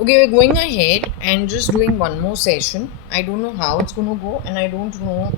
Okay, we're going ahead and just doing one more session. I don't know how it's going to go, and I don't know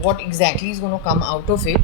what exactly is going to come out of it,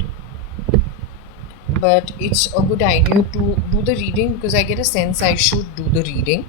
but it's a good idea to do the reading because I get a sense I should do the reading.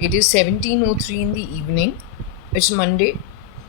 It is 17:03 in the evening. It's Monday,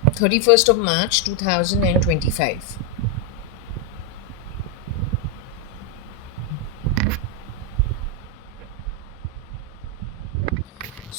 31st of March 2025.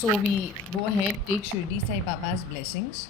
So we go ahead, take Shirdi Sai Baba's blessings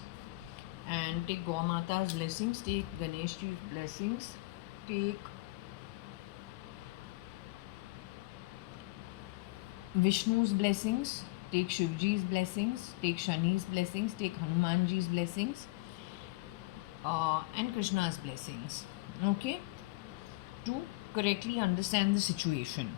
and take Gaur Mata's blessings, take Ganesh Ji's blessings, take Vishnu's blessings, take Shivji's blessings, take Shani's blessings, take Hanumanji's blessings, and Krishna's blessings. Okay? To correctly understand the situation.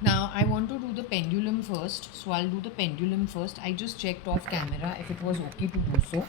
Now, I want to do the pendulum first. So, I'll do the pendulum first. I just checked off camera if it was okay to do so.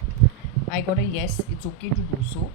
I got a yes, it's okay to do so.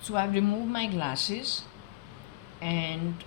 So, I've removed my glasses and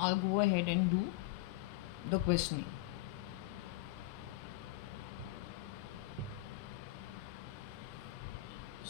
I'll go ahead and do the questioning.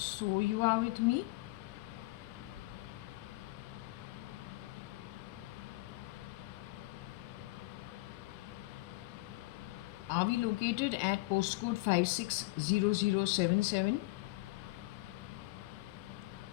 So, you are with me? Are we located at postcode 560077?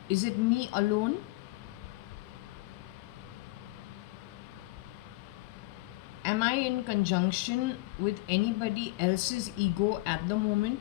Is it me alone? Am I in conjunction with anybody else's ego at the moment?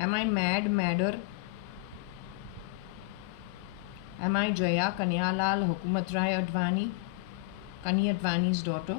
Am I mad, madder? Am I Jaya Kanyalal Hukumat Rai Advani, Kani Advani's daughter?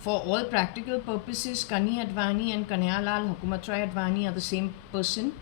For all practical purposes, Kani Advani and Kanyalal Hukumat Rai Advani are the same person.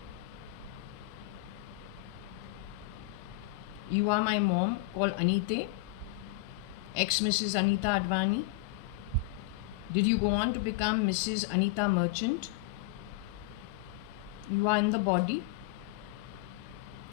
You are my mom, called Anite, ex-Mrs. Anita Advani. Did you go on to become Mrs. Anita Merchant? You are in the body.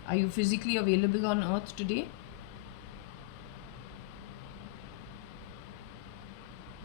Are you physically available on earth today?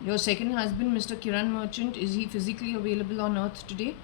Your second husband, Mr. Kiran Merchant, is he physically available on earth today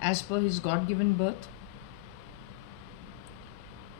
as per his God-given birth?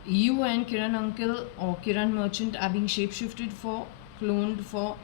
You and Kiran uncle or Kiran Merchant are being shapeshifted for, cloned for,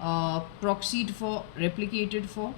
proxied for, replicated for.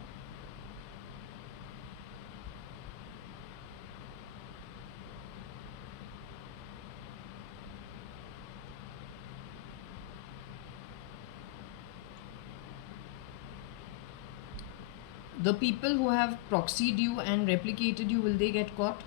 The people who have proxied you and replicated you, will they get caught?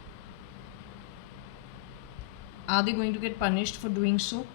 Are they going to get punished for doing so?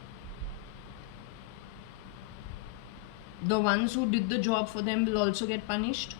The ones who did the job for them will also get punished?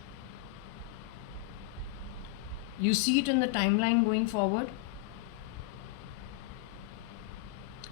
You see it in the timeline going forward?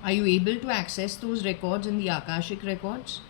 Are you able to access those records in the Akashic records?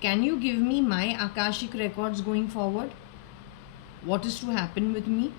Can you give me my Akashic records going forward? What is to happen with me?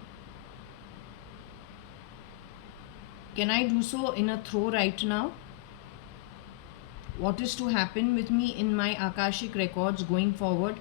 Can I do so in a throw right now? What is to happen with me in my Akashic records going forward?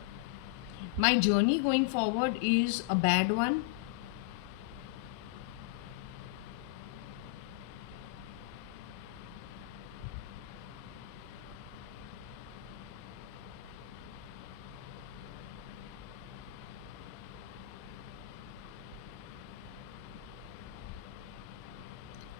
My journey going forward is a bad one.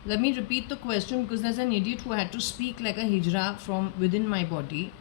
Let me repeat the question because there's an idiot who had to speak like a hijra from within my body.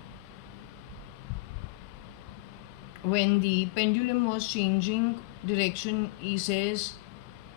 When the pendulum was changing direction, he says,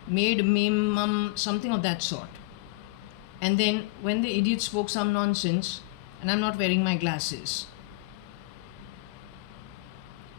made, mim, mum, something of that sort. And then when the idiot spoke some nonsense, and I'm not wearing my glasses,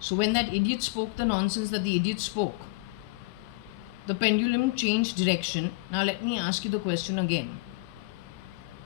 So when that idiot spoke the nonsense that the idiot spoke, the pendulum changed direction. Now let me ask you the question again.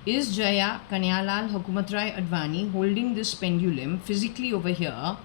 Is Jaya Kanyalal Hukumatrai-ADVANI holding this pendulum physically over here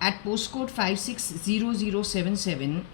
at postcode 560077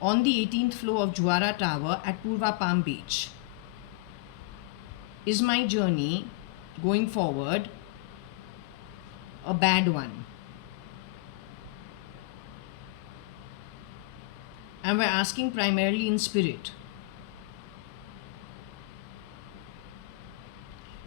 on the 18th floor of Juara Tower at Purva Palm Beach? Is my journey going forward a bad one? And we're asking primarily in spirit.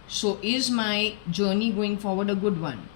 So is my journey going forward a good one?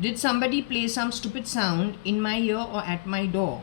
Did somebody play some stupid sound in my ear or at my door?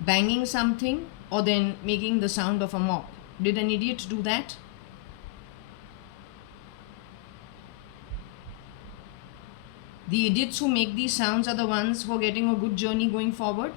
Banging something or then making the sound of a mop? Did an idiot do that? The idiots who make these sounds are the ones who are getting a good journey going forward.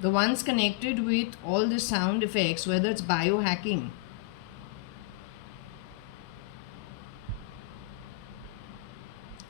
The ones connected with all the sound effects, whether it's biohacking,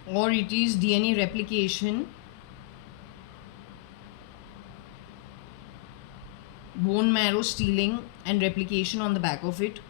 or it is DNA replication, bone marrow stealing and replication on the back of it,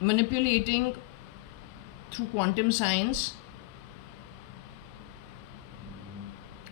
manipulating through quantum science,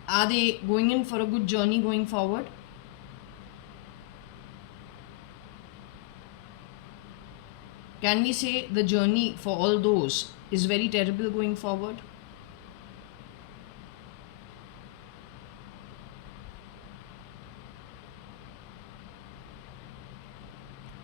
are they going in for a good journey going forward? Can we say the journey for all those is very terrible going forward?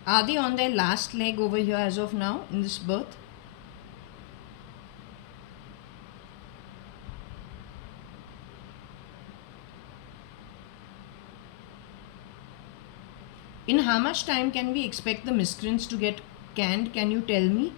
Are they on their last leg over here as of now in this birth? In how much time can we expect the miscreants to get canned? Can you tell me?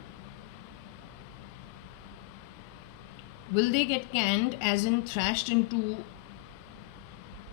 Will they get canned as in thrashed into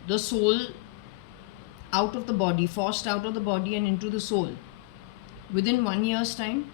the soul, out of the body, forced out of the body and into the soul within 1 year's time?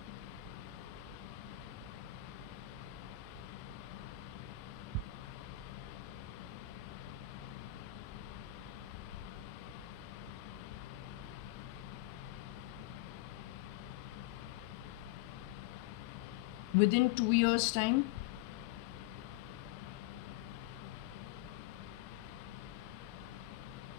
Within 2 years' time?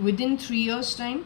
Within 3 years' time?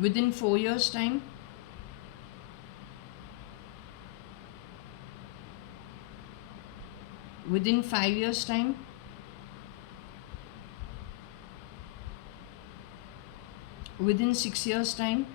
Within 4 years' time? Within 5 years' time? Within 6 years' time?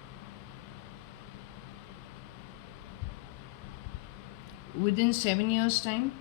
Within 7 years' time?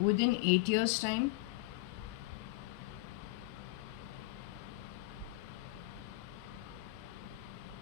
Within 8 years' time?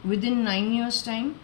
Within 9 years' time?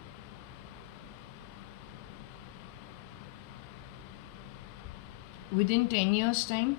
Within 10 years' time?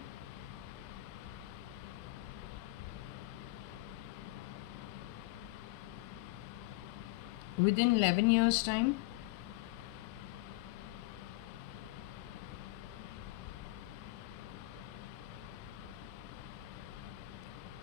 Within 11 years' time?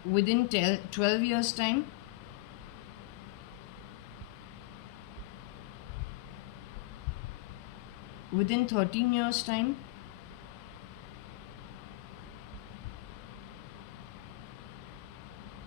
Within 12 years' time? Within 13 years' time?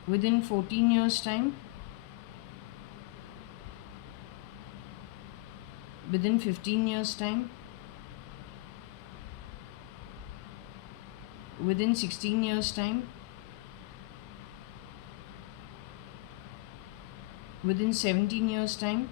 Within 14 years' time? Within 15 years' time? Within 16 years' time? Within 17 years' time?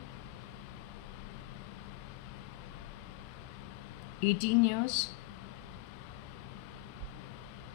18 years?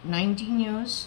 19 years,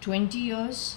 20 years,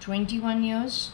21 years,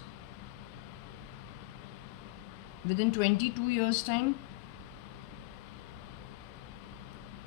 within 22 years time,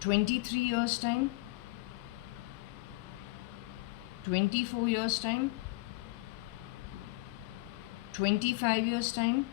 23 years time, 24 years time, 25 years time,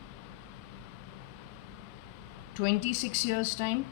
26 years time,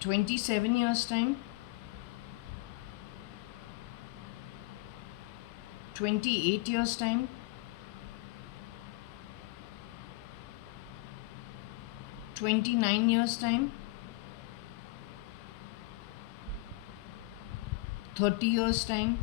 27 years time, 28 years time, 29 years time, 30 years time,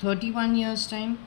31 years time,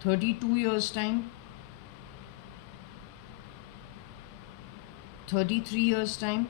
32 years time, 33 years time,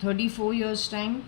34 years time,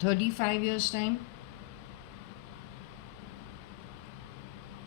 35 years time,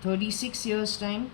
36 years time,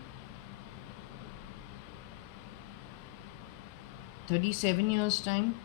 37 years time,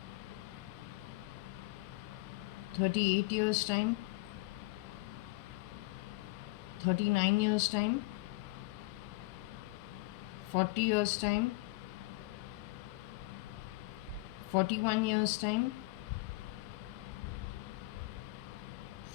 38 years time, 39 years time, 40 years time, 41 years time,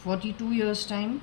42 years time,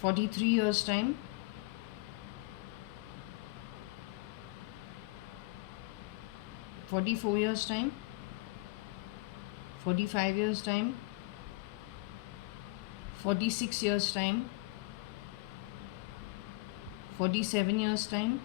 43 years time, 44 years time, 45 years time, 46 years time, 47 years time,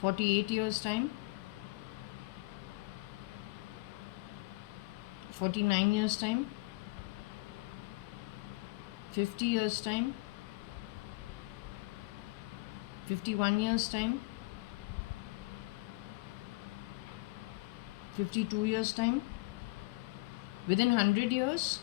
48 years time, 49 years time, 50 years time, 51 years time, 52 years time, within 100 years,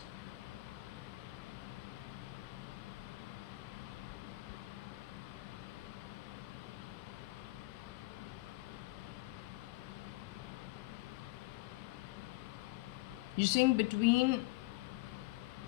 you're saying between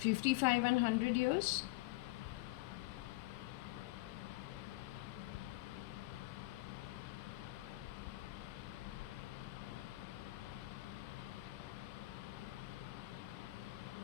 55 and 100 years?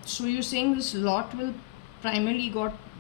So you're saying this lot will primarily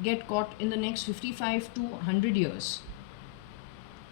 get caught in the next 55 to 100 years.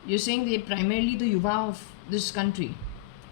You're saying they're primarily the yuva of this country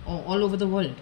or all over the world,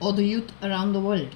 or the youth around the world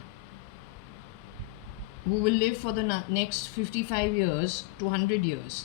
who will live for the next 55 years to 100 years.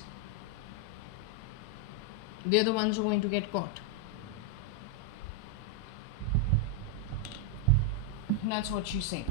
They're the ones who are going to get caught. That's what she's saying.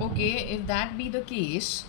Okay, if that be the case,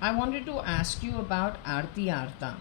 I wanted to ask you about Arti Arta.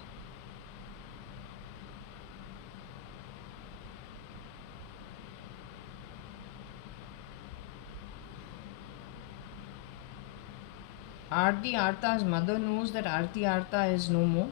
Arti Arta's mother knows that Arti Arta is no more,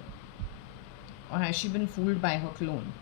or has she been fooled by her clone?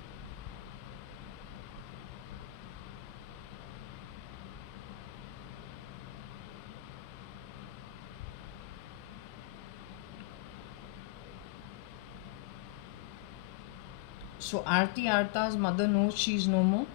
So Arti Arta's mother knows she's no more.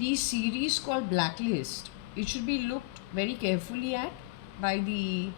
the series called Blacklist, it should be looked very carefully at by the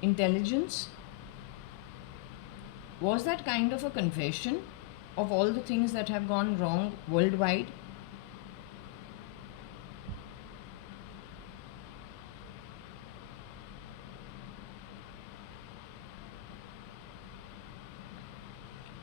intelligence. Was that kind of a confession of all the things that have gone wrong worldwide?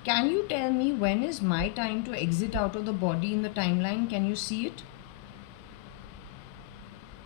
Can you tell me when is my time to exit out of the body in the timeline? Can you see it?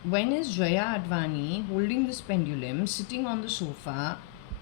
When is Jaya.ADVANI holding this pendulum, sitting on the sofa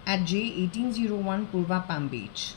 at J1801 Purva Palm Beach,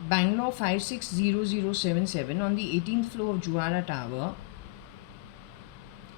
Bangalore 560077 on the 18th floor of Juara Tower?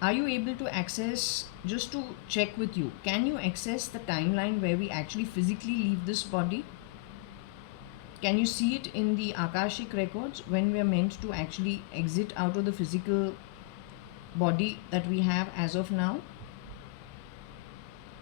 Are you able to access, just to check with you, can you access the timeline where we actually physically leave this body? Can you see it in the Akashic records when we are meant to actually exit out of the physical body that we have as of now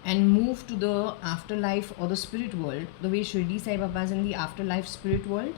and move to the afterlife or the spirit world, the way Shirdi Sai Baba is in the afterlife spirit world?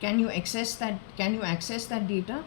Can you access that? Can you access that data?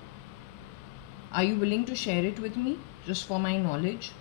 Are you willing to share it with me just for my knowledge?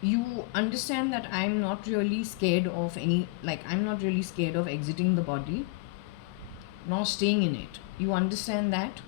You understand that I'm not really scared of I'm not really scared of exiting the body nor staying in it. You understand that?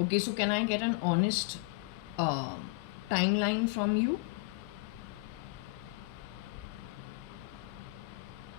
Okay, so can I get an honest timeline from you?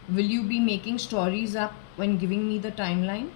Will you be making stories up when giving me the timeline?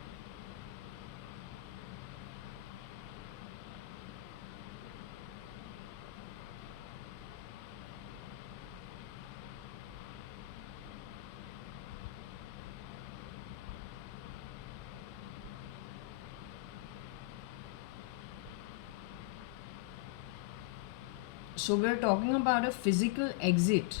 So we're talking about a physical exit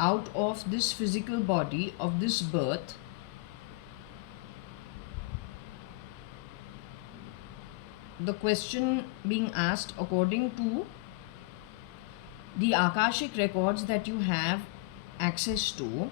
out of this physical body of this birth. The question being asked according to the Akashic records that you have access to,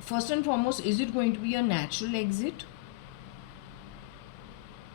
first and foremost, is it going to be a natural exit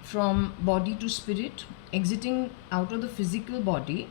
from body to spirit, exiting out of the physical body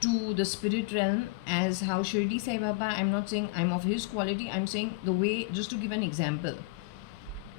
to the spirit realm, as how Shirdi Sai Baba, I'm not saying I'm of his quality, I'm saying the way, just to give an example,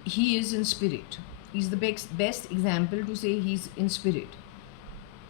he is in spirit. He's the best example to say he's in spirit.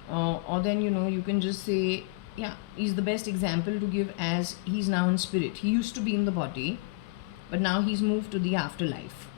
Or then, you can just say, yeah, he's the best example to give as he's now in spirit. He used to be in the body, but now he's moved to the afterlife.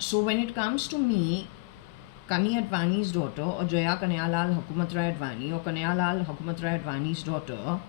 So when it comes to me, Kani Advani's daughter, or Jaya Kanayalal Hukumatrai Advani, or Kanayalal Hukumatrai Advani's daughter,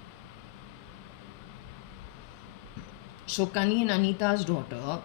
so Kani and Anita's daughter,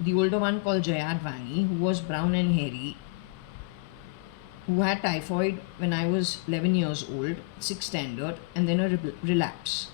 the older one called JAYA.ADVANI, who was brown and hairy, who had typhoid when I was 11 years old, 6th standard, and then a relapse.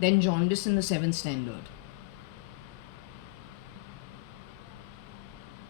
Then jaundice in the 7th standard.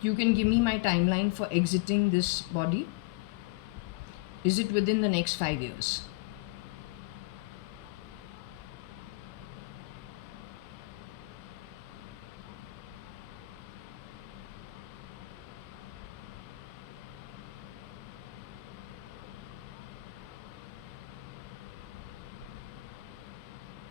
You can give me my timeline for exiting this body. Is it within the next 5 years?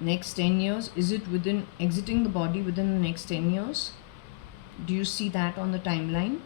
Next 10 years, is it within exiting the body within the next 10 years? Do you see that on the timeline?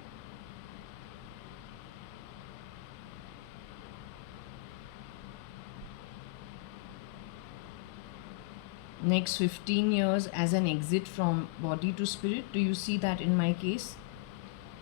Next 15 years as an exit from body to spirit, do you see that in my case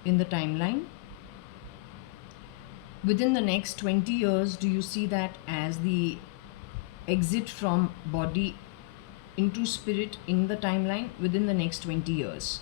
in the timeline? Within the next 20 years, do you see that as the exit from body into spirit in the timeline within the next 20 years?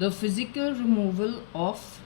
the physical removal of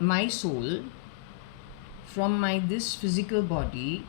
my soul from my this physical body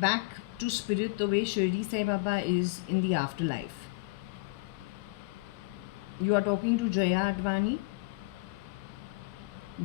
back to spirit the way Shirdi Sai Baba is in the afterlife. You are talking to Jaya.ADVANI?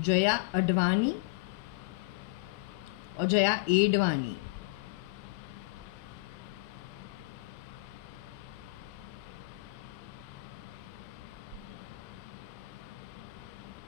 Jaya.ADVANI or JAYA.ADVANI?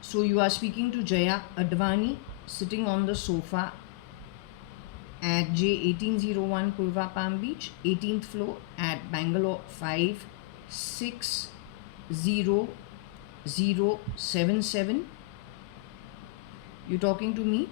So you are speaking to Jaya.ADVANI sitting on the sofa at J1801 Purva Palm Beach, 18th floor at Bangalore 5600077. You talking to me?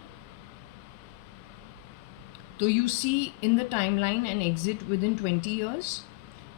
So you see in the timeline an exit within 20 years,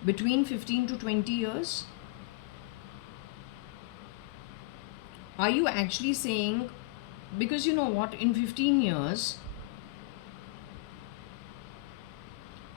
between 15 to 20 years. Are you actually saying, because you know what, in 15 years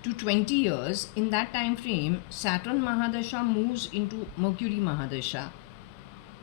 to 20 years, in that time frame, Saturn Mahadasha moves into Mercury Mahadasha.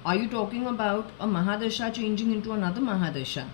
Are you talking about a Mahadasha changing into another Mahadasha?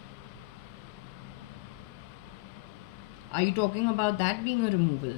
Are you talking about that being a removal?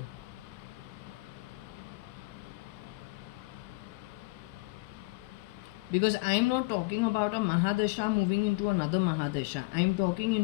Because I am not talking about a Mahadasha moving into another Mahadasha. I am talking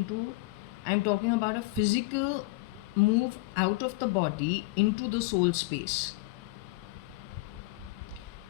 about a physical move out of the body into the soul space,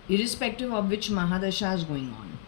irrespective of which Mahadasha is going on.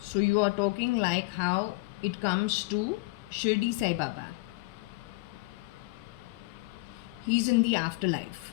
So you are talking like how it comes to Shirdi Sai Baba. He's in the afterlife.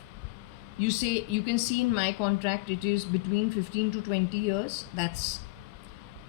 You say, you can see in my contract it is between 15 to 20 years. That's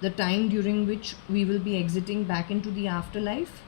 the time during which we will be exiting back into the afterlife.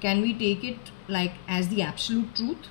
Can we take it like as the absolute truth?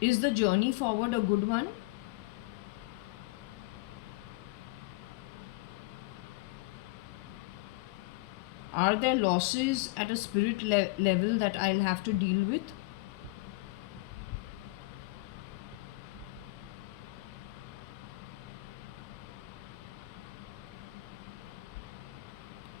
Is the journey forward a good one? Are there losses at a spirit level that I'll have to deal with?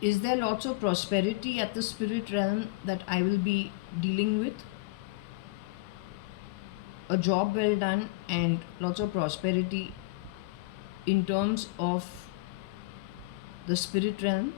Is there lots of prosperity at the spirit realm that I will be dealing with? A job well done and lots of prosperity in terms of the spirit realm?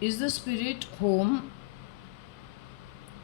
Is the spirit home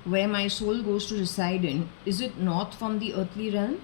where my soul goes to reside in, is it north from the earthly realm?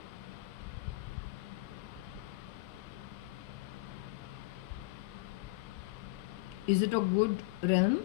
Is it a good realm?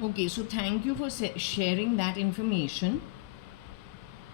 Okay, so thank you for sharing that information.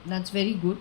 That's very good.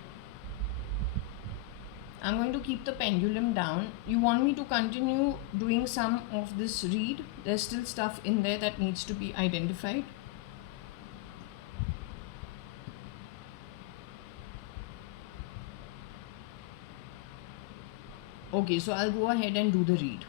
I'm going to keep the pendulum down. You want me to continue doing some of this read? There's still stuff in there that needs to be identified. Okay, so I'll go ahead and do the read.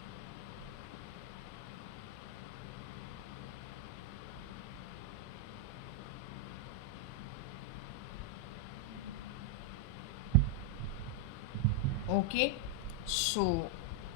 Okay, so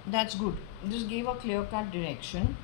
that's good. This gave a clear-cut direction.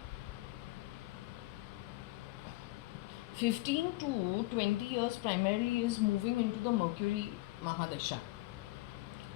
15 to 20 years primarily is moving into the Mercury Mahadasha.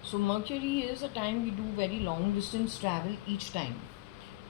So Mercury is a time we do very long distance travel each time.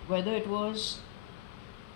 Whether it was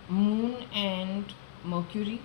Moon and Mercury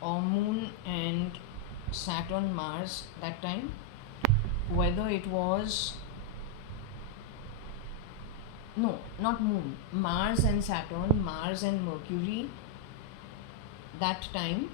or Moon and Saturn, Mars that time. Whether it was, no, not Moon, Mars and Saturn, Mars and Mercury, that time,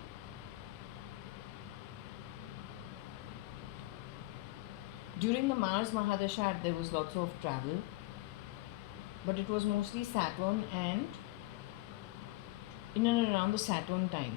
during the Mars Mahadasha, there was lots of travel, but it was mostly Saturn and in and around the Saturn time.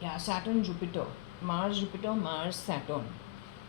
Yeah, Saturn, Jupiter, Mars, Jupiter, Mars, Saturn.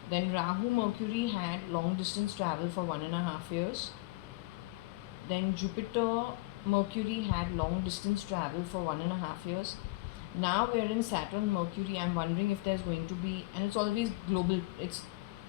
Then Rahu, Mercury had long distance travel for 1.5 years. Then Jupiter, Mercury had long distance travel for 1.5 years. Now we're in Saturn, Mercury. I'm wondering if there's going to be, and it's always global, it's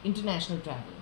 international travel.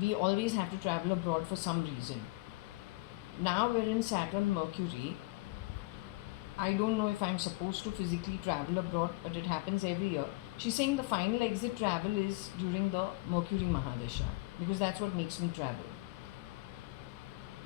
We always have to travel abroad for some reason. Now we're in Saturn, Mercury. I don't know if I'm supposed to physically travel abroad, but it happens every year. She's saying the final exit travel is during the Mercury Mahadasha, because that's what makes me travel.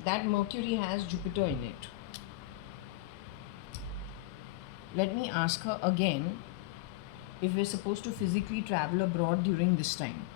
That Mercury has Jupiter in it. Let me ask her again if we're supposed to physically travel abroad during this time.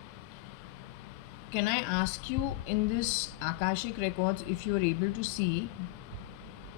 Can I ask you in this Akashic records if you're able to see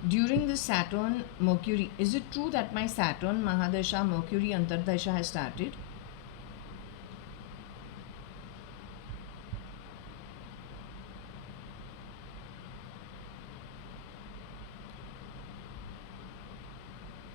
during this Saturn Mercury, is it true that my Saturn Mahadasha Mercury Antardasha has started?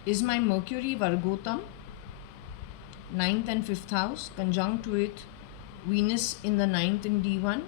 Is my Mercury Vargotam, 9th and 5th house, conjunct with Venus in the 9th in D1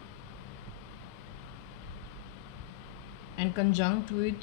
and conjunct with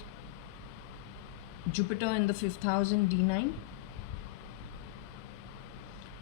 Jupiter in the 5th house in D9?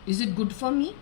Is it good for me?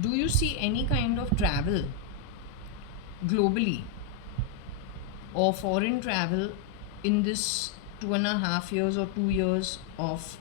Do you see any kind of travel globally or foreign travel in this 2.5 years or 2 years of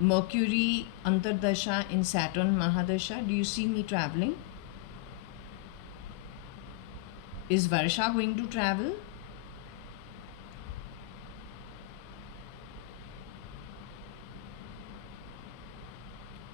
Mercury Antardasha in Saturn Mahadasha? Do you see me traveling? Is Varsha going to travel?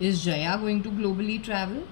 Is Jaya going to globally travel?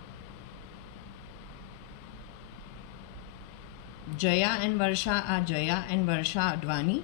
Jaya and Varsha are Jaya and Varsha.ADVANI.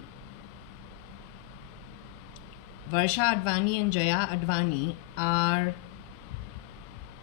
Varsha.ADVANI and JAYA.ADVANI are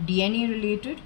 DNA related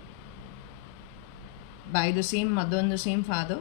by the same mother and the same father.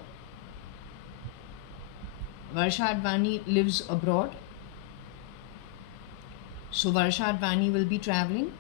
Varsha.ADVANI lives abroad, so Varsha.ADVANI will be traveling.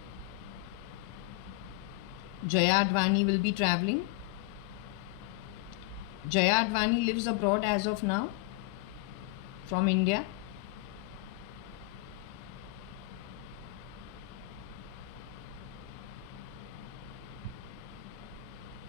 JAYA.ADVANI will be traveling. JAYA.ADVANI lives abroad as of now from India.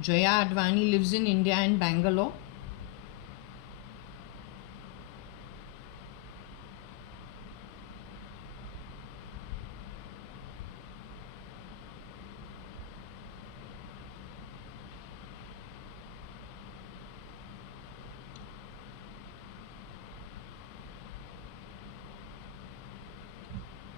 JAYA.ADVANI lives in India and Bangalore.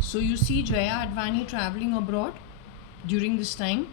So you see JAYA.ADVANI traveling abroad during this time.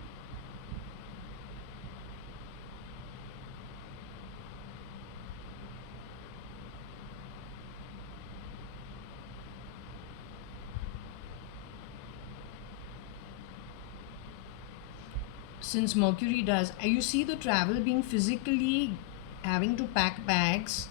Since Mercury does, you see the travel being physically having to pack bags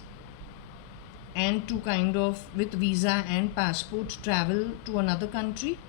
and to kind of with visa and passport travel to another country.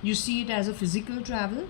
You see it as a physical travel.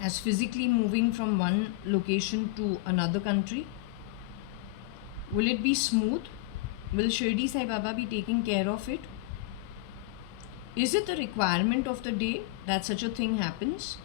As physically moving from one location to another country. Will it be smooth? Will Shirdi Sai Baba be taking care of it? Is it the requirement of the day that such a thing happens?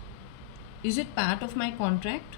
Is it part of my contract?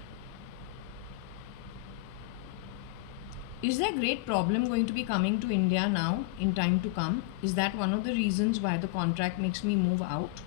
Is there a great problem going to be coming to India now in time to come? Is that one of the reasons why the contract makes me move out?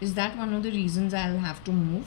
Is that one of the reasons I'll have to move?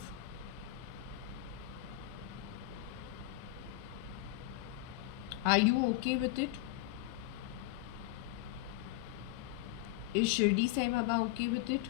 Are you okay with it? Is Shirdi Sai Baba okay with it?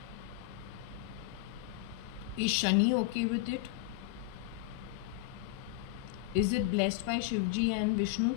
Is Shani okay with it? Is it blessed by Shivji and Vishnu?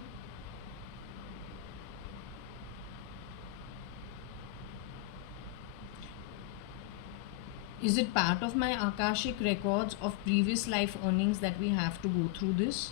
Is it part of my Akashic records of previous life earnings that we have to go through this?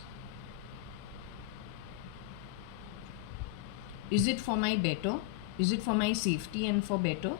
Is it for my better? Is it for my safety and for better?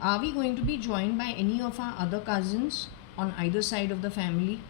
Are we going to be joined by any of our other cousins on either side of the family?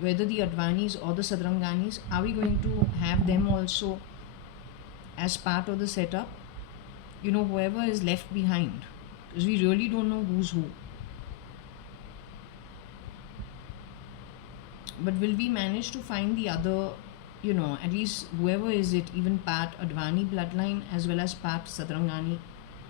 Whether the Advanis or the Sadranganis, are we going to have them also as part of the setup? You know, whoever is left behind, because we really don't know who's who. But will we manage to find the other, you know, at least whoever is it, even part Advani bloodline as well as part Sadrangani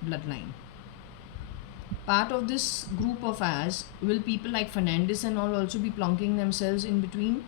bloodline? Part of this group of ours, will people like Fernandez and all also be plonking themselves in between?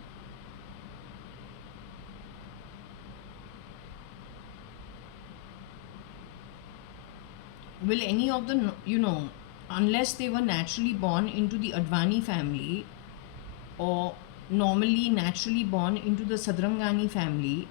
Will any of the, you know, unless they were naturally born into the Advani family or normally naturally born into the Sadrangani family,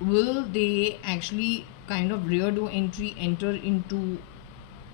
will they actually kind of rear door entry enter into,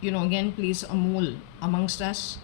you know, again place a mole amongst us?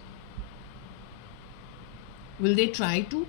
Will they try to?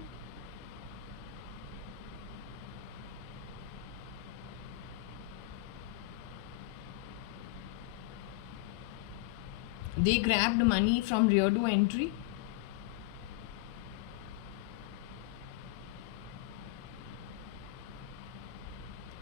They grabbed money from rear door entry.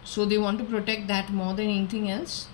So they want to protect that more than anything else.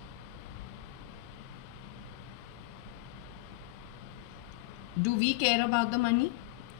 Do we care about the money?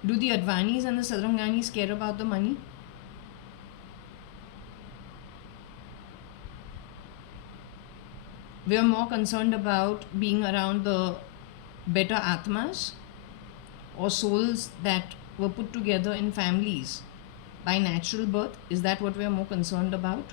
Do the Advanis and the Sadranganis care about the money? We are more concerned about being around the better Atmas or souls that were put together in families by natural birth. Is that what we are more concerned about?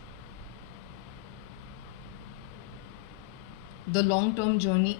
The long-term journey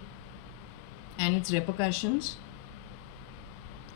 and its repercussions.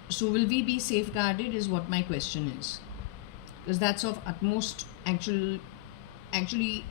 So will we be safeguarded is what my question is, because that's of utmost actually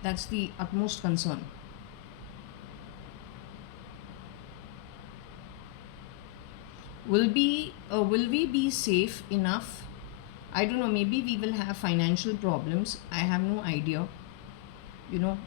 that's the utmost concern. Will we be safe enough? I don't know, maybe we will have financial problems. I have no idea. You know,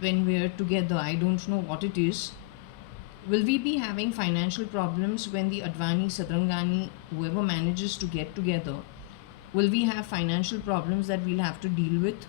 when we're together, I don't know what it is. Will we be having financial problems when the Advani, Sadrangani, whoever manages to get together? Will we have financial problems that we'll have to deal with?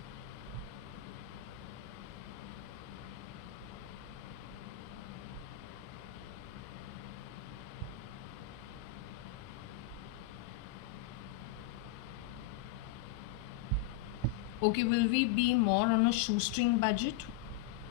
Okay, will we be more on a shoestring budget?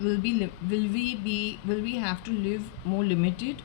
Will we have to live more limited?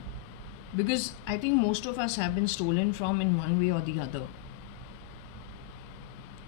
Because I think most of us have been stolen from in one way or the other.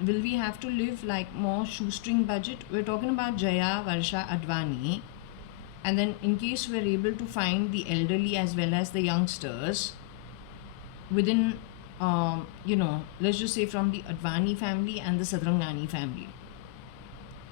Will we have to live like more shoestring budget? We're talking about Jaya, Varsha, Advani, and then in case we're able to find the elderly as well as the youngsters within, you know, let's just say from the Advani family and the Sadrangani family.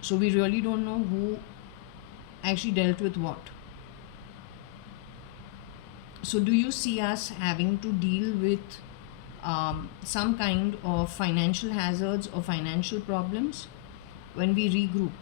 So we really don't know who actually dealt with what. So do you see us having to deal with some kind of financial hazards or financial problems when we regroup?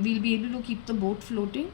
We'll be able to keep the boat floating.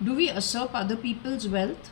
Do we usurp other people's wealth?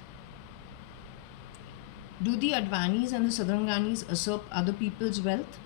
Do the Advanis and the Sadranganis usurp other people's wealth?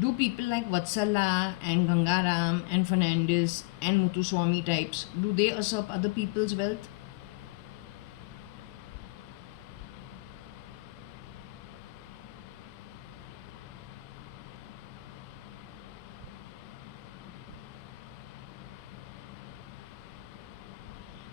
Do people like Vatsala and Gangaram and Fernandez and Muthuswamy types, do they usurp other people's wealth?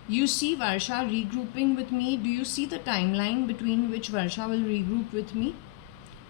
You see Varsha regrouping with me. Do you see the timeline between which Varsha will regroup with me?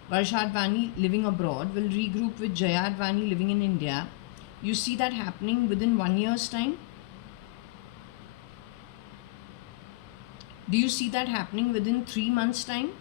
Varsha.ADVANI living abroad will regroup with JAYA.ADVANI living in India. You see that happening within 1 year's time? Do you see that happening within 3 months' time?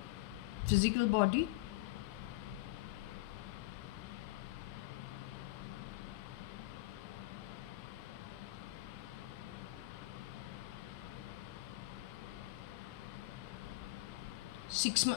Physical body?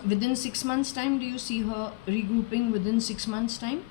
Within 6 months' time, do you see her regrouping within 6 months' time?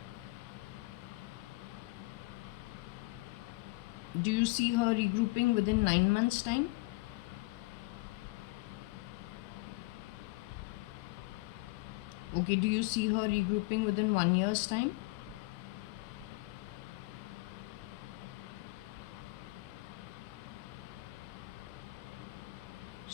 Do you see her regrouping within 9 months' time? Okay, do you see her regrouping within 1 year's time?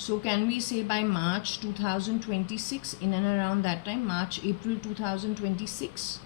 So can we say by March 2026, in and around that time, March, April 2026?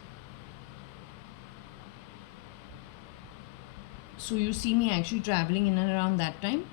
So you see me actually traveling in and around that time?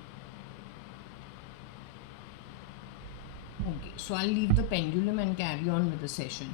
Okay, so I'll leave the pendulum and carry on with the session.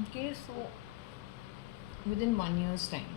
Okay, so within 1 year's time.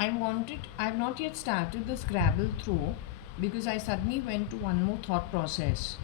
I've not yet started the Scrabble throw because I suddenly went to one more thought process.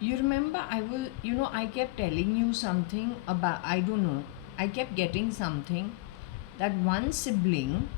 You remember I kept telling you something about, I kept getting something that one sibling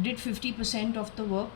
did 50% of the work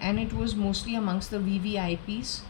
and it was mostly amongst the VVIPs.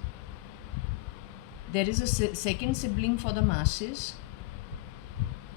There is a second sibling for the masses.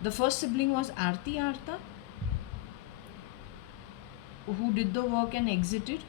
The first sibling was Arti Arta, who did the work and exited.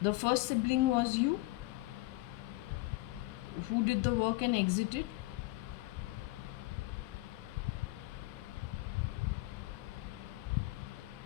The first sibling was you, who did the work and exited.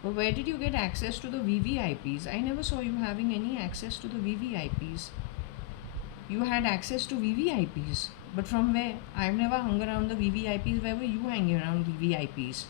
But where did you get access to the VVIPs? I never saw you having any access to the VVIPs. You had access to VVIPs, but from where? I've never hung around the VVIPs. Where were you hanging around VVIPs?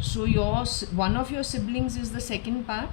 So one of your siblings is the second part.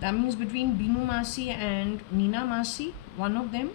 That means between Binu Masi and Nina Masi, one of them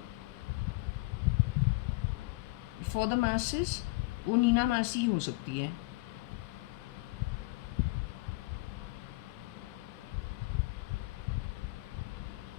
for the masses, वो नीना मासी हो सकती है.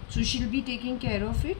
So she'll be taking care of it.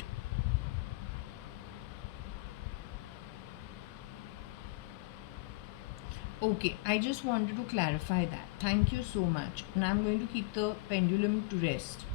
Okay, I just wanted to clarify that. Thank you so much. And I'm going to keep the pendulum to rest.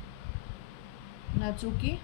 That's okay.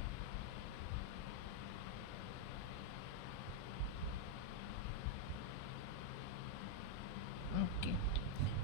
Okay.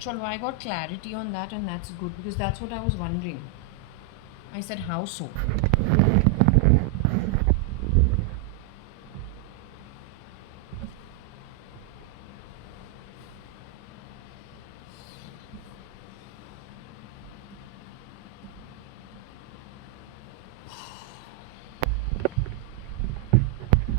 Chalo, I got clarity on that and that's good because that's what I was wondering. I said, how so?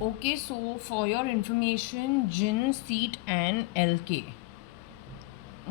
Okay, so for your information, Jin, Seat and LK.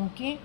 Okay.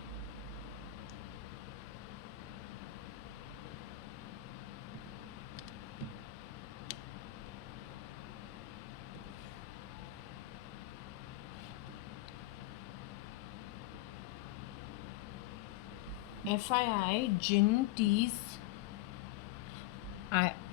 FII, Jin, T's,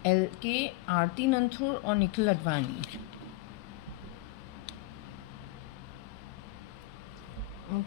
LK, Aarti Nanthur और Nikhil Advani.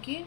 Okay.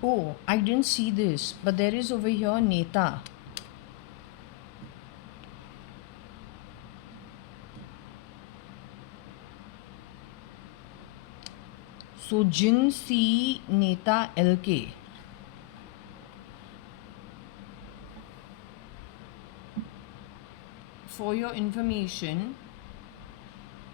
Oh, I didn't see this, but there is over here Neta. So Jin C Neta LK. For your information,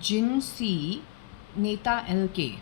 Jin C Neta LK.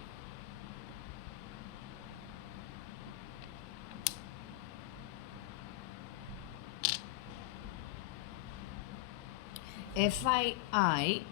FII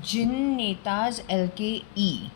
Jin Netas LKE.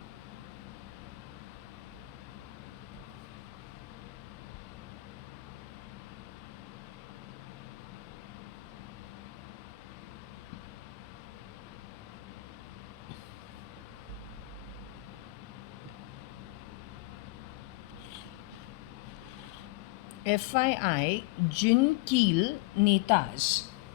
FII Jin Keel Netas.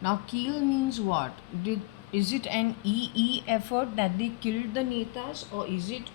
Now Keel means what? Is it an EE effort that they killed the Netas, or is it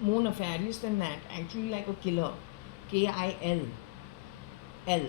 more nefarious than that? Actually, like a killer. KIL. L.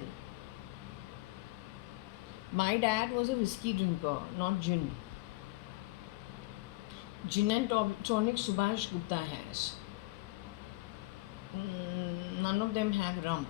My dad was a whiskey drinker, not gin. Gin and tonic Subhash Gupta has. None of them have rum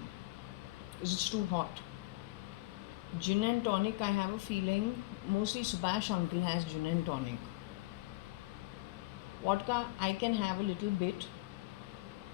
because it's too hot. Gin and tonic, I have a feeling mostly Subhash uncle has gin and tonic. Vodka, I can have a little bit,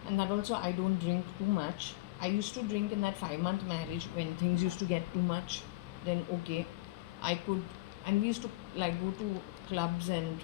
and that also I don't drink too much. I used to drink in that 5-month marriage when things used to get too much. Then okay, I could, and we used to like go to clubs, and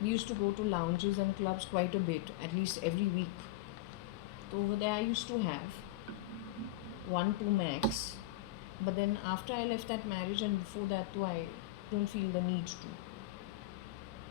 we used to go to lounges and clubs quite a bit, at least every week. So over there I used to have 1-2 max, but then after I left that marriage and before that too, I don't feel the need to.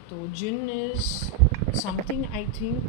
So gin is something I think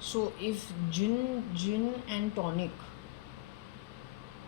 so if gin and tonic,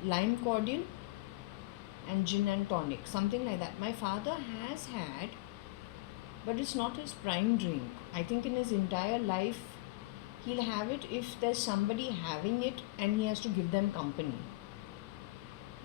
lime cordial and gin and tonic, something like that. My father has had, but it's not his prime drink. I think in his entire life he'll have it if there's somebody having it and he has to give them company.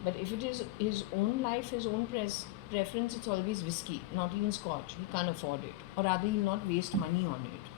But if it is his own life, his own preference, it's always whiskey, not even scotch. He can't afford it, or rather he'll not waste money on it.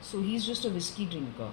So he's just a whiskey drinker.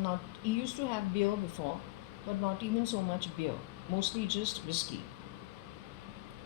Not, he used to have beer before, but not even so much beer. Mostly just whiskey.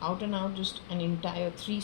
Out and out, just an entire three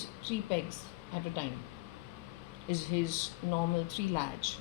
pegs at a time is his normal 3 large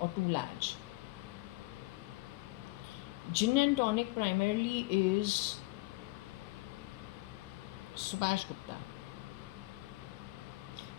or 2 large. Gin and tonic primarily is Subhash Gupta.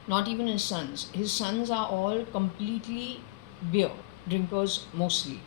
Not even his sons. His sons are all completely beer drinkers mostly.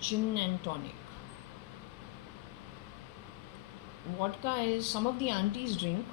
Gin and tonic. Vodka is, some of the aunties drink,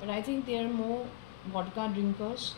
but I think they are more vodka drinkers.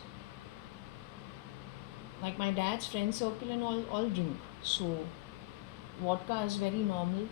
Like my dad's friend circle and all drink. So vodka is very normal.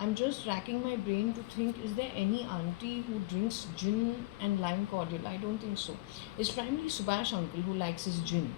I'm just racking my brain to think, is there any auntie who drinks gin and lime cordial? I don't think so. It's primarily Subhash uncle who likes his gin.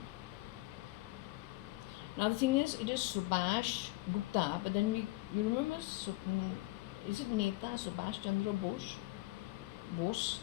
Now the thing is, it is Subhash Gupta, but then you remember, is it Neta Subhash Chandra Bose? Bose?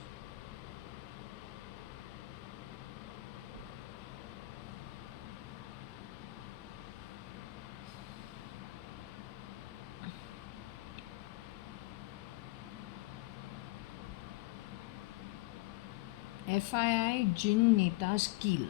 FII Gin Neta's Keel.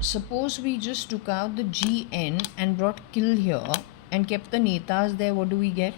Suppose we just took out the GN and brought kill here and kept the Netas there, what do we get?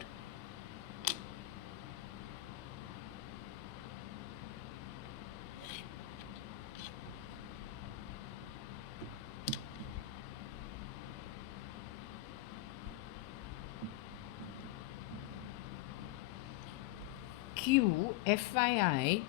Q FII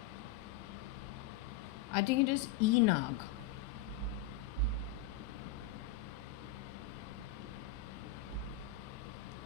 I think it is E-Nag.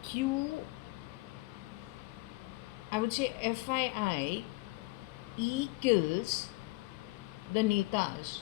Q, I would say FII, E kills the Netas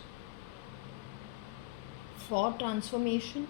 for transformation.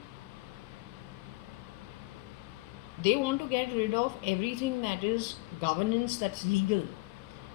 They want to get rid of everything that is governance that's legal.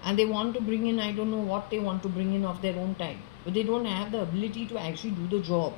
And they want to bring in, I don't know what they want to bring in of their own time. But they don't have the ability to actually do the job.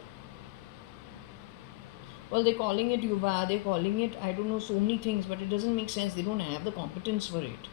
Well, they're calling it Yuva, they're calling it, I don't know, so many things, but it doesn't make sense. They don't have the competence for it.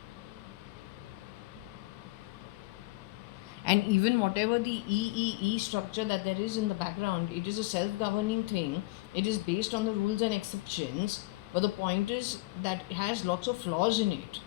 And even whatever the EEE structure that there is in the background, it is a self-governing thing. It is based on the rules and exceptions. But the point is that it has lots of flaws in it.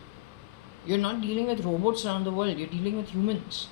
You're not dealing with robots around the world, you're dealing with humans.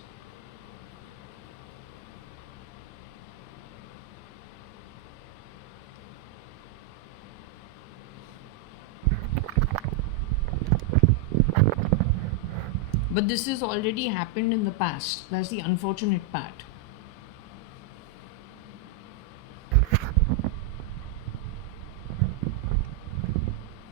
But this has already happened in the past. That's the unfortunate part.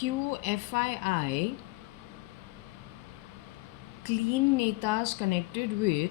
QFII, clean netas connected with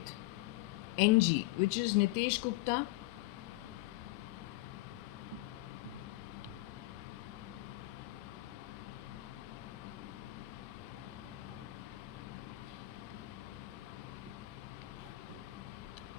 NG, which is Nitesh Gupta,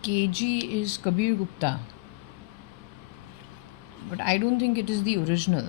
KG is Kabir Gupta, but I don't think it is the original.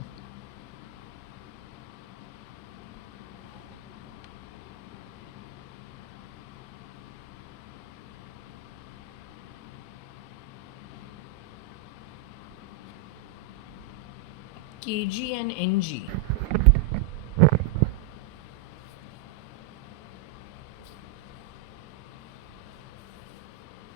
KG and NG.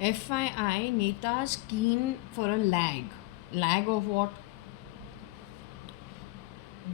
FII, netas keen for a lag. Lag of what?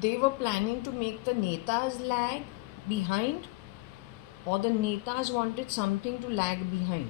They were planning to make the netas lag behind, or the netas wanted something to lag behind.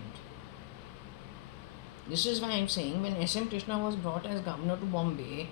This is why I'm saying when SM Krishna was brought as governor to Bombay,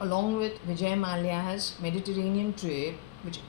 along with Vijay Mallya's Mediterranean trip, which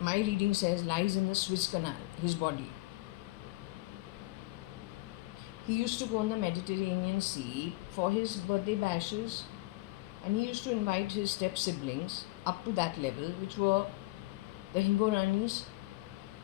my reading says lies in the Suez Canal, his body. He used to go on the Mediterranean Sea for his birthday bashes, and he used to invite his step siblings up to that level, which were the Hingoranis.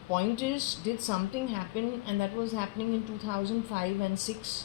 Point is, did something happen, and that was happening in 2005 and 6?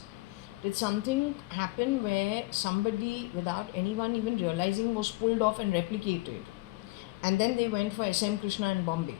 Did something happen where somebody, without anyone even realizing, was pulled off and replicated? And then they went for SM Krishna in Bombay.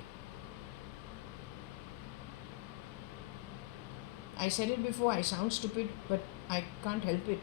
I said it before, I sound stupid, but I can't help it.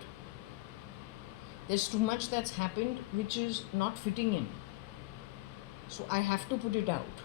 There's too much that's happened which is not fitting in. So I have to put it out.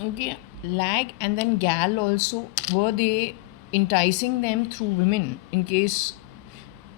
Okay, lag and then gal also, were they enticing them through women in case,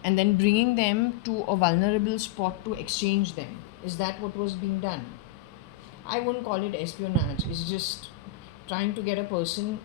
and then bringing them to a vulnerable spot to exchange them? Is that what was being done? I wouldn't call it espionage. It's just trying to get a person,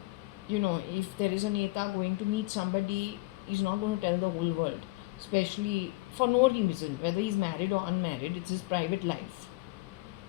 if there is a neta going to meet somebody, he's not going to tell the whole world, especially for no reason, whether he's married or unmarried, it's his private life.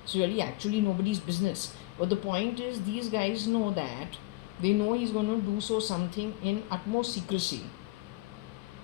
It's really actually nobody's business. But the point is, these guys know that they know he's going to do so something in utmost secrecy.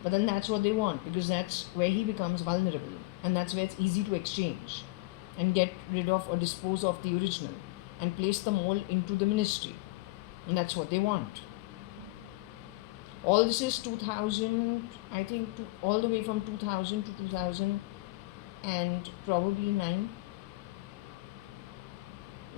But then that's what they want, because that's where he becomes vulnerable, and that's where it's easy to exchange and get rid of or dispose of the original and place them all into the ministry. And that's what they want. All this is 2000, I think, all the way from 2000 to 2000 and probably 9,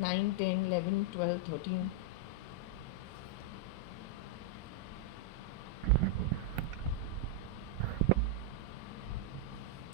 10, 11, 12, 13.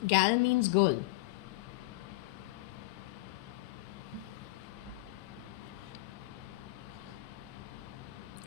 Gal means girl.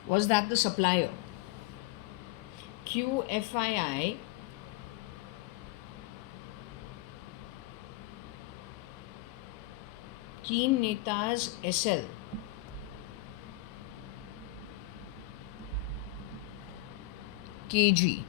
Was that the supplier? QFII Keen Netas SL. KG.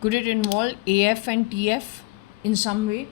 Could it involve AF and TF in some way?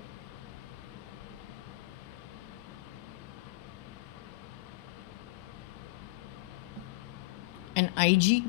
An IG?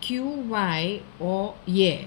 QY or yeah.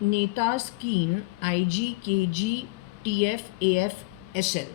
Netas Keen IG KG TF AF SL.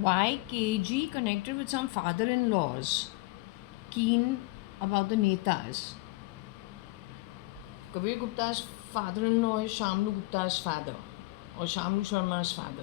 Why KG connected with some father-in-laws keen about the Netas? Kabir Gupta's father-in-law is Shamlu Gupta's father, or Shamlu Sharma's father.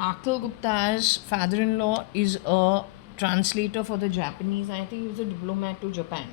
Akhil Gupta's father-in-law is a translator for the Japanese. I think he was a diplomat to Japan.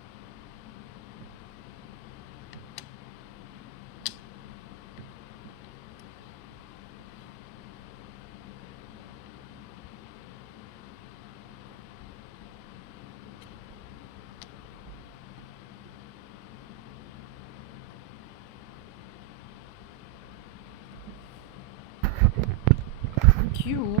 Q,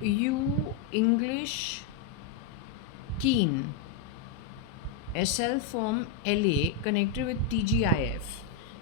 U, English, keen. SL from LA connected with TGIF.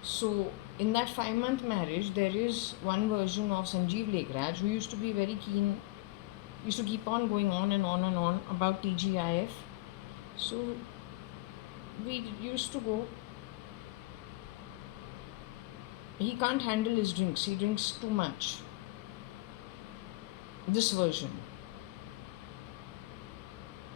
So, in that 5 month marriage, there is one version of Sanjeev Lekhraj who used to be very keen, used to keep on going on and on and on about TGIF. So, we used to go. He can't handle his drinks, he drinks too much. This version.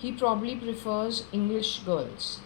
He probably prefers English girls.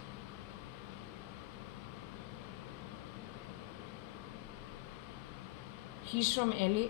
He's from LA.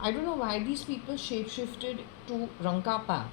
I don't know why these people shapeshifted to Ranka Park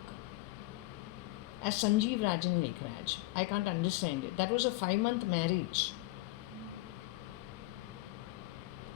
as Sanjeev Rajan Lekhraj. I can't understand it. That was a 5 month marriage.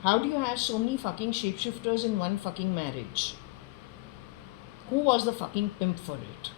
How do you have so many fucking shapeshifters in one fucking marriage? Who was the fucking pimp for it?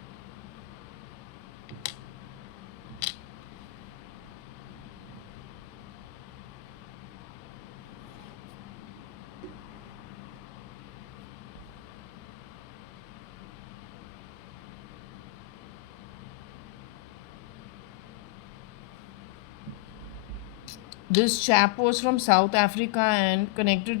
This chap was from South Africa and connected.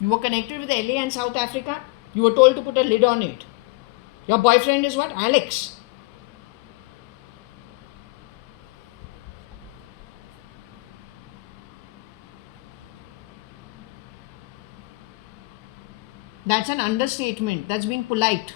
You were connected with LA and South Africa? You were told to put a lid on it. Your boyfriend is what? Alex. That's an understatement. That's being polite.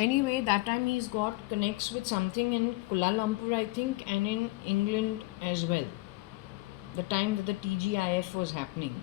Anyway, that time he's got connects with something in Kuala Lumpur, I think, and in England as well. The time that the TGIF was happening.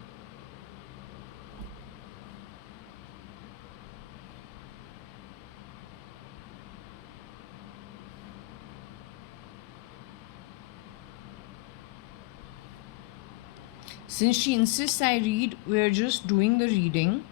Since she insists I read, we're just doing the reading.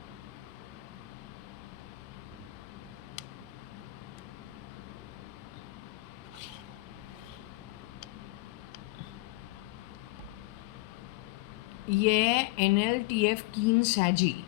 ये NLTF Keen Saji.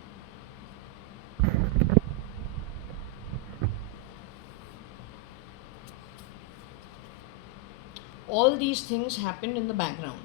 All these things happened in the background.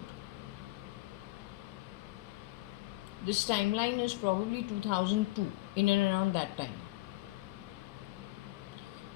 This timeline is probably 2002, in and around that time.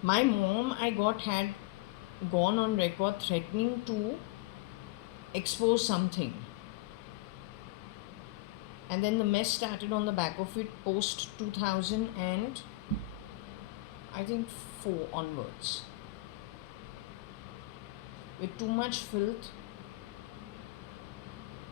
My mom, had gone on record threatening to expose something. And then the mess started on the back of it post 2000 and I think 4 onwards. With too much filth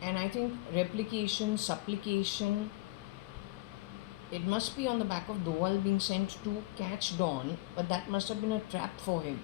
and I think replication, supplication. It must be on the back of Dowal being sent to catch Dawn, but that must have been a trap for him.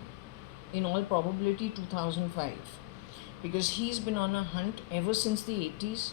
In all probability 2005. Because he's been on a hunt ever since the 80s.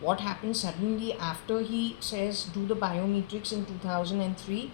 What happened suddenly after he says do the biometrics in 2003,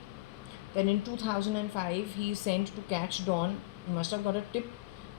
then in 2005 he sent to catch Dawn. He must have got a tip.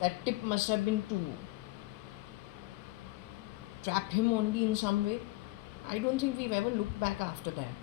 That tip must have been to trap him only in some way. I don't think we've ever looked back after that.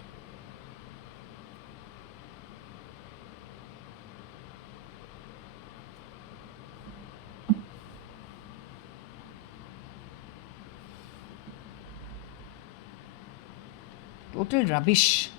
Total rubbish.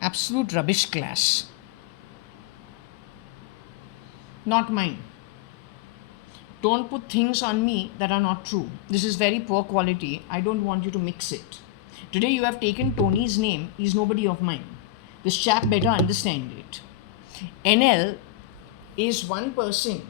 Absolute rubbish class. Not mine. Don't put things on me that are not true. This is very poor quality. I don't want you to mix it. Today you have taken Tony's name. He's nobody of mine. This chap better understand it. NL is one person.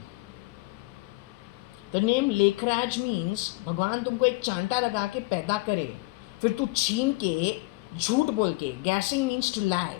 The name Lekhraj means भगवान तुमको एक चांटा लगा के पैदा करे, फिर तू छीन के झूठ बोल के. Gassing means to lie.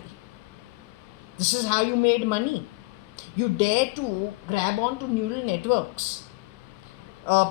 This is how you made money. You dare to grab onto neural networks,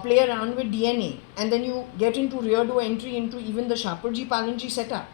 play around with DNA, and then you get into rear door entry into even the Shapoorji Palanji setup.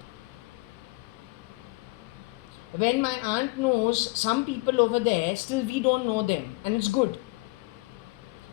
When my aunt knows some people over there, still we don't know them, and it's good.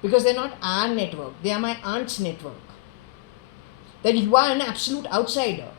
Because they're not our network, they are my aunt's network. Then you are an absolute outsider.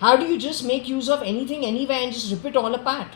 How do you just make use of anything anywhere and just rip it all apart?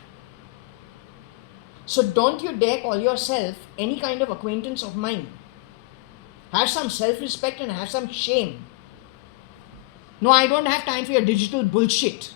So don't you dare call yourself any kind of acquaintance of mine. Have some self-respect and have some shame. No, I don't have time for your digital bullshit.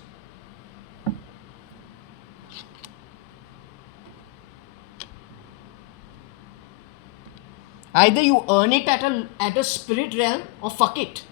Either you earn it at a spirit realm or fuck it.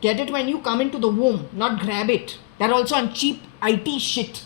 Get it when you come into the womb, not grab it. They're also on cheap IT shit.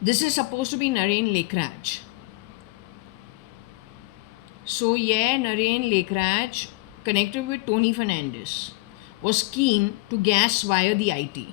This is supposed to be Naren Lekhraj. So yeah, Naren Lekhraj connected with Tony Fernandez was keen to gas via the IT.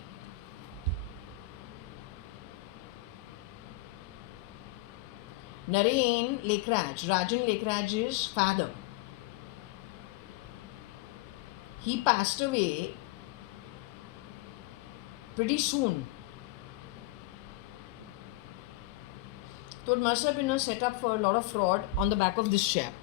Naren Lekhraj, Rajan Lekhraj's father, he passed away pretty soon. So it must have been a setup for a lot of fraud on the back of this chap.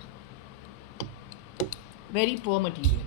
Very poor material.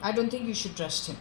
I don't think you should trust him.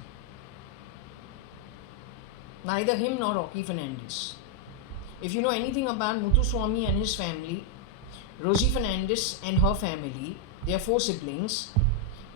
Neither him nor Rocky Fernandez. If you know anything about Muthuswamy and his family, Rosie Fernandez and her family, they are 4 siblings,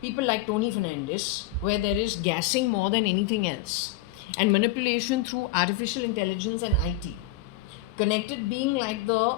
people like Tony Fernandez, where there is gassing more than anything else, and manipulation through artificial intelligence and IT. Connected being like the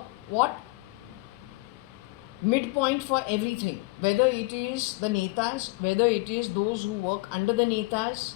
midpoint for everything, whether it is the netas, whether it is those who work under the netas.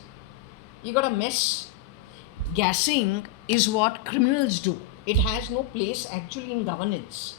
You got a mess. Gassing is what criminals do. It has no place actually in governance.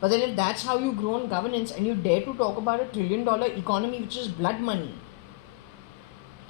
But then if that's how you grow in governance and you dare to talk about $1 trillion economy which is blood money,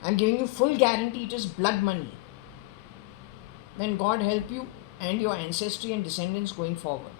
I'm giving you full guarantee it is blood money, then God help you and your ancestry and descendants going forward.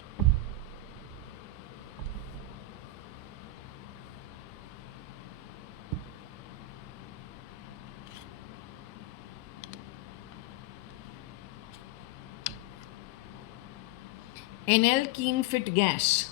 NL keen fit gas.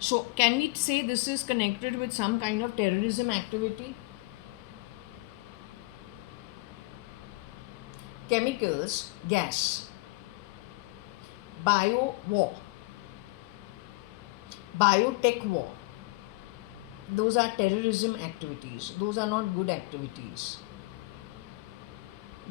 So can we say this is connected with some kind of terrorism activity? Chemicals, gas, bio war, biotech war. Those are terrorism activities. Those are not good activities.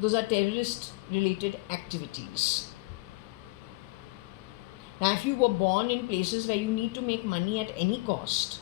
Those are terrorist related activities. Now, if you were born in places where you need to make money at any cost,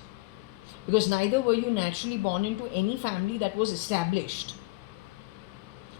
because neither were you naturally born into any family that was established,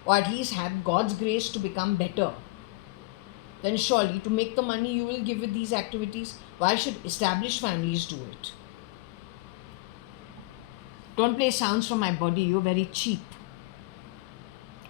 or at least had God's grace to become better, then surely to make the money you will give with these activities, why should established families do it? Don't play sounds from my body, you're very cheap.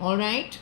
Alright?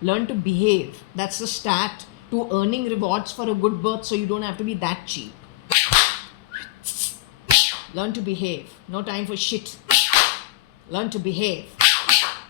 Learn to behave. That's the start to earning rewards for a good birth, so you don't have to be that cheap. Learn to behave. No time for shit. Learn to behave.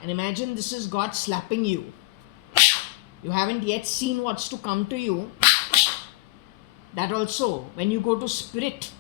And imagine this is God slapping you. You haven't yet seen what's to come to you. That also, when you go to spirit,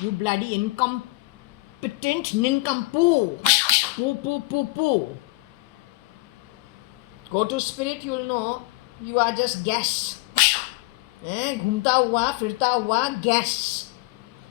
you bloody incompetent nincompoop. Poo. Go to spirit, you'll know you are just gas. घूमता हुआ फिरता हुआ gas.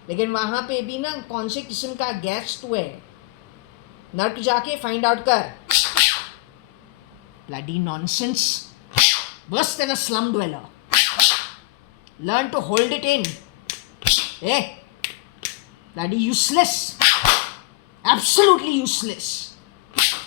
लेकिन वहाँ पे भी ना कौन से किस्म का गैस तू है, नर्क जाके फाइंड आउट कर. Bloody nonsense. Worse than a slum dweller. Learn to hold it in. Eh? Bloody useless. Absolutely useless.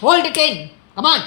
Hold it in. Come on.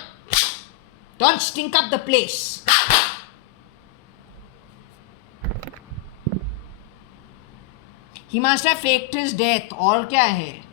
Don't stink up the place. He must have faked his death. और क्या है?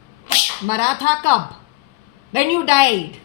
मरा था कब? When you died.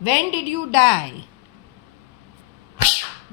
When did you die?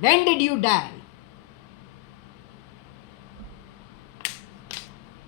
When did you die?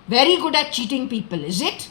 Very good at cheating people, is it?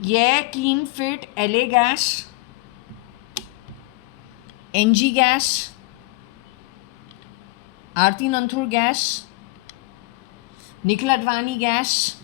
Yeah, Keen Fit, LA Gas, NG Gas, Aarti Nanthur Gas, JAYA.ADVANI Gas,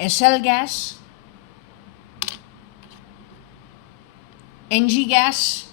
SL Gas, NG Gas,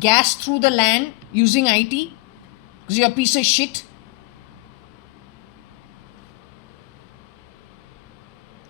gas through the land using IT because you're a piece of shit.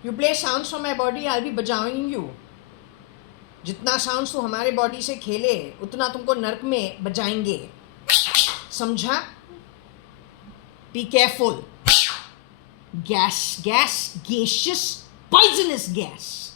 You play sounds from my body, I'll be बजाएंगे you. जितना sounds तू हमारे body से खेले उतना तुमको नर्क में बजाएंगे. समझा? Be careful. Gas, gaseous, poisonous gas.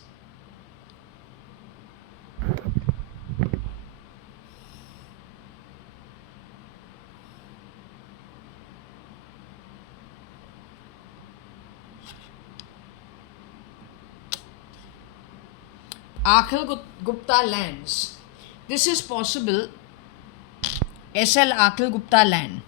Akhil Gupta lands. This is possible. SL Akhil Gupta land.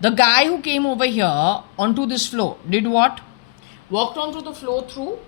The guy who came over here onto this floor did what? Walked onto the floor through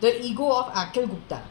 the ego of Akhil Gupta.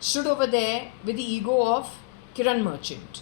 Stood over there with the ego of Kiran Merchant.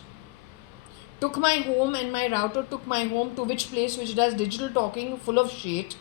Took my home and my router took my home to which place which does digital talking full of shit.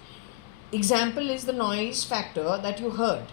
Example is the noise factor that you heard.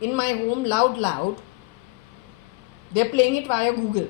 In my home, loud, they're playing it via Google.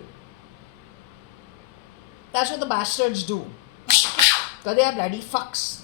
That's what the bastards do. Because they are bloody fucks.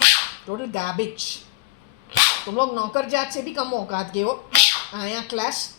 Total garbage. तुम लोग नौकर जात से भी कम औकात के हो. आया class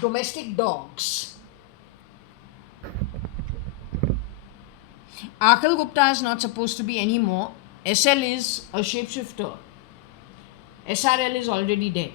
domestic dogs. Akhil Gupta is not supposed to be anymore. SL is a shapeshifter. SRL is already dead.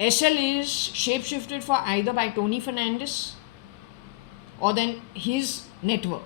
SL is shapeshifted for either by Tony Fernandez or then his network.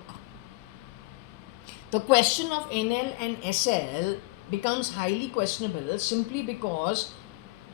The question of NL and SL becomes highly questionable simply because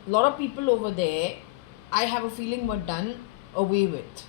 a lot of people over there, I have a feeling, were done away with.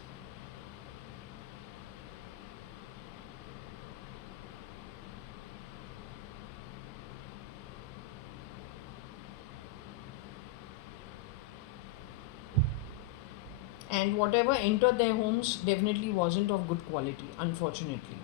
And whatever entered their homes definitely wasn't of good quality, unfortunately.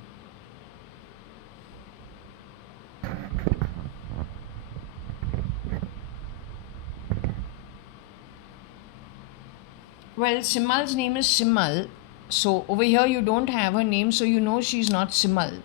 Well, Simal's name is Simal. So over here you don't have her name, so you know she's not Simal.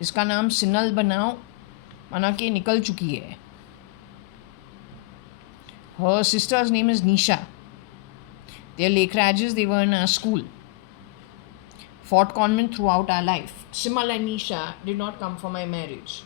इसका नाम सिनल बनाओ, माना के निकल चुकी है. Her sister's name is Nisha. They're Lakrages, they were in our school. Fort convent throughout our life. Simal and Nisha did not come for my marriage.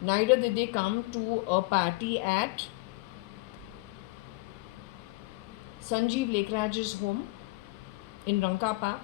Neither did they come to a party at Sanjeev Lakrage's home in Ranka Park.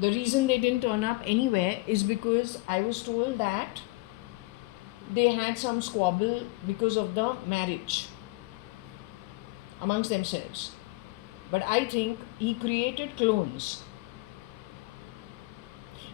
The reason they didn't turn up anywhere is because I was told that they had some squabble because of the marriage amongst themselves. But I think he created clones.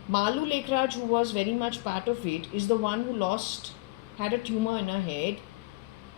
Malu Lekraj, who was very much part of it, is the one who lost had a tumor in her head.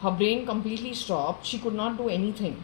Her brain completely stopped. She could not do anything.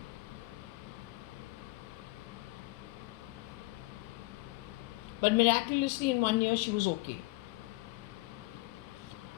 But miraculously, in 1 year, she was okay.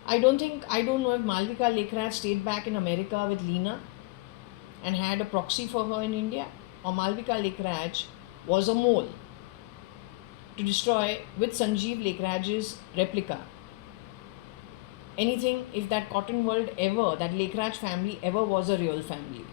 I don't know if Malvika Lekhraj stayed back in America with Leena and had a proxy for her in India, or Malvika Lekhraj was a mole to destroy with Sanjeev Lekhraj's replica. Anything if that cotton world ever, that Lekhraj family ever was a real family.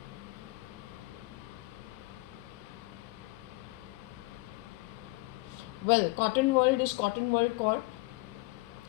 Well, Cotton World is Cotton World Corp.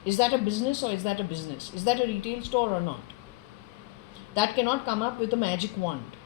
Is that a business or is that a business? Is that a retail store or not? That cannot come up with a magic wand.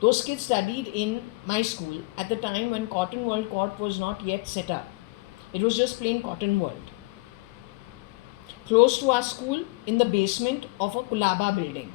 Those kids studied in my school at the time when Cotton World Corp was not yet set up. It was just plain Cotton World. Close to our school, in the basement of a Kulaba building.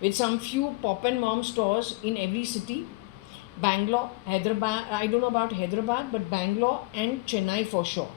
With some few pop and mom stores in every city. Bangalore, Hyderabad, I don't know about Hyderabad, but Bangalore and Chennai for sure.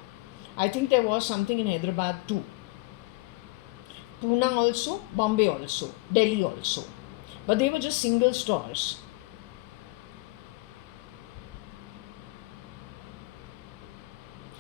I think there was something in Hyderabad too. Pune also, Bombay also, Delhi also. But they were just single stores.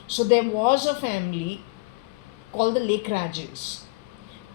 So there was a family called the Lekhrajs.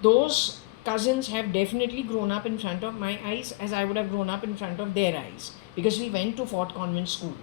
Those cousins have definitely grown up in front of my eyes as I would have grown up in front of their eyes, because we went to Fort Convent School.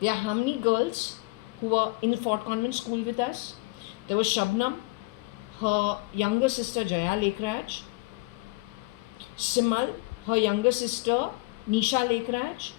There are how many girls who were in Fort Convent School with us? There was Shabnam, her younger sister Jaya Lekhraj, Simal, her younger sister Nisha Lekhraj,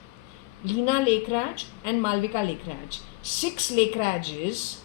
Leena Lekhraj and Malvika Lekhraj. 6 Lekhrajs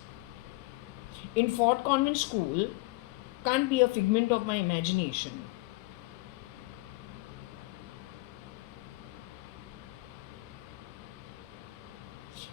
in Fort Convent School can't be a figment of my imagination.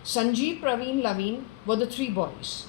Sanjeev, Praveen, Laveen were the 3 boys.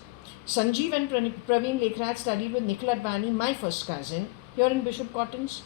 Sanjeev and Praveen Lekhraj studied with JAYA.ADVANI, my first cousin, here in Bishop Cottons.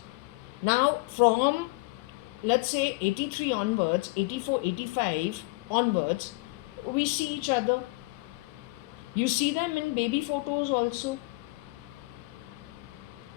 Now, from let's say 83 onwards, 84, 85 onwards, we see each other. You see them in baby photos also.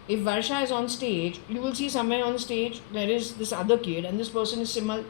If Varsha is on stage, you will see somewhere on stage there is this other kid and this person is Simal.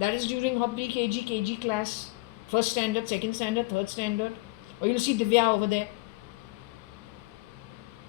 That is during her pre-KG, KG class, first standard, second standard, third standard. Or you'll see Divya over there.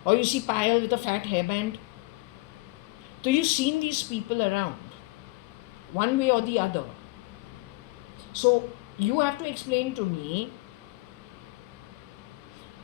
Or you see Payal with a fat hairband. So you've seen these people around, one way or the other. So you have to explain to me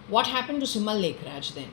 what happened to Simal Lekhraj then.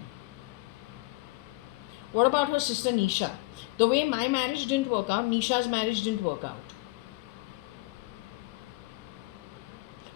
What about her sister Nisha? The way my marriage didn't work out, Nisha's marriage didn't work out.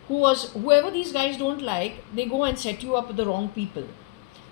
Whoever these guys don't like, they go and set you up with the wrong people.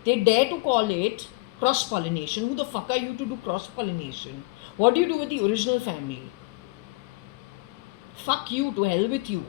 They dare to call it cross-pollination. Who the fuck are you to do cross-pollination? What do you do with the original family? Fuck you, to hell with you.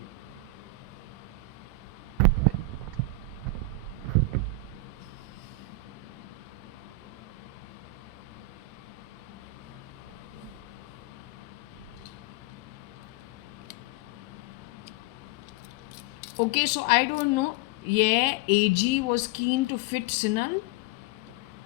Okay, so I don't know. Yeah, AG was keen to fit Sinal.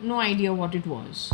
No idea what it was.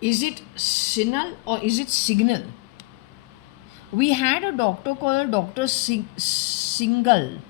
Is it Sinal or is it Signal? We had a doctor called Dr. Singal.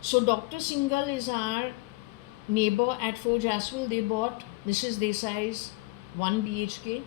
So Dr. Singal is our neighbor at Fort Jaswell. They bought Mrs. Desai's 1 BHK.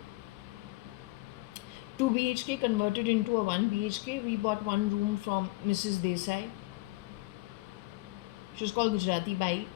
2 BHK converted into a 1 BHK. We bought 1 room from Mrs. Desai. She was called Gujarati Bai.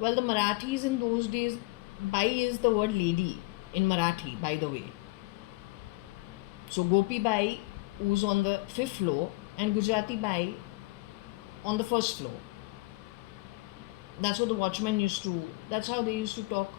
Well, the Marathis in those days, Bai is the word lady in Marathi, by the way. So Gopi Bai, who's on the 5th floor, and Gujarati Bai on the 1st floor. That's what the watchmen that's how they used to talk.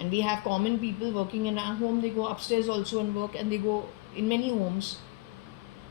And we have common people working in our home. They go upstairs also and work, and they go in many homes.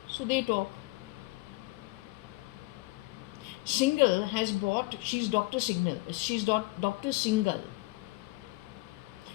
So they talk. Singhal has bought, she's Dr. Signal, she's Dr. Singhal.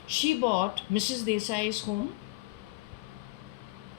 She bought Mrs. Desai's home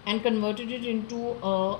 and converted it into a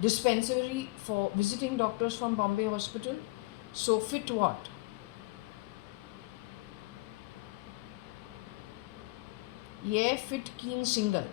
dispensary for visiting doctors from Bombay Hospital. So fit what? Yeah, fit keen Singhal.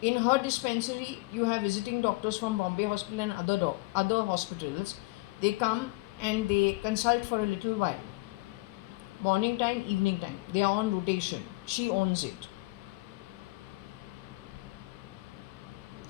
In her dispensary, you have visiting doctors from Bombay Hospital and other hospitals. They come and they consult for a little while. Morning time, evening time. They are on rotation. She owns it.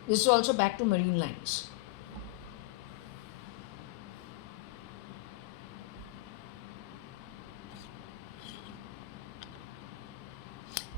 This is also back to Marine Lines.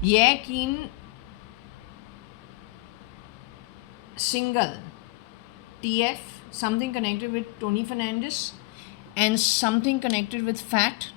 Yeah, keen Singhal, TF, something connected with Tony Fernandez and something connected with fat.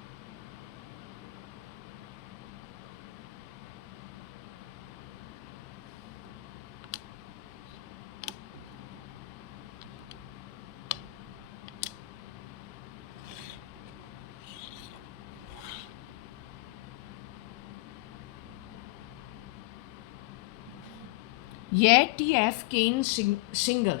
Yeah, TF Kane Singhal.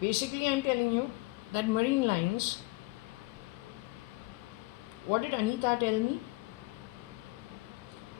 Basically, I'm telling you that Marine Lines, what did Anita tell me?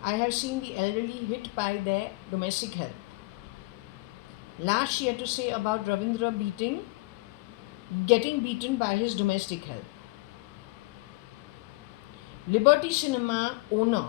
I have seen the elderly hit by their domestic help. Last she had to say about Ravindra getting beaten by his domestic help. Liberty Cinema owner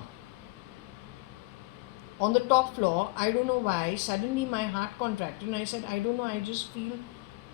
on the top floor, I don't know why, suddenly my heart contracted and I said, I don't know, I just feel,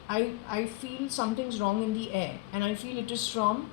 I feel something's wrong in the air and I feel it is from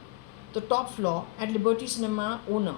the top floor at Liberty Cinema owner.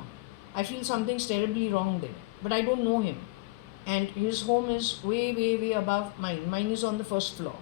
I feel something's terribly wrong there, but I don't know him. And his home is way, way, way above mine. Mine is on the first floor.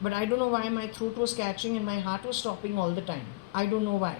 But I don't know why my throat was catching and my heart was stopping all the time. I don't know why.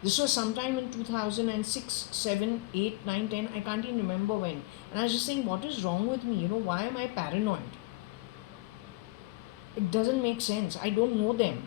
This was sometime in 2006, 7, 8, 9, 10. I can't even remember when. And I was just saying, what is wrong with me? Why am I paranoid? It doesn't make sense. I don't know them.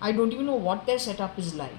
I don't even know what their setup is like.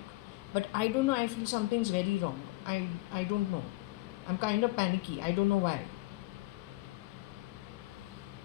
But I don't know. I feel something's very wrong. I don't know. I'm kind of panicky. I don't know why.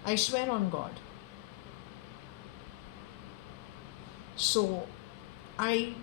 I swear on God. So, I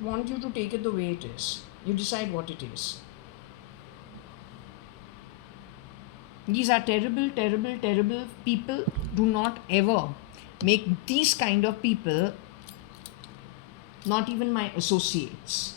want you to take it the way it is. You decide what it is. These are terrible, terrible, terrible people. Do not ever make these kind of people not even my associates.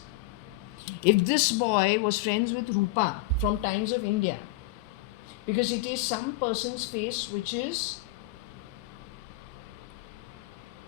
If this boy was friends with Rupa from Times of India, because it is some person's face which is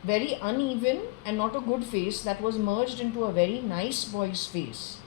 very uneven and not a good face that was merged into a very nice boy's face,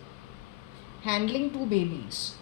handling two babies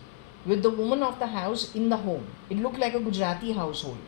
with the woman of the house in the home. It looked like a Gujarati household.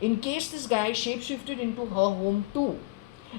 In case this guy shapeshifted into her home too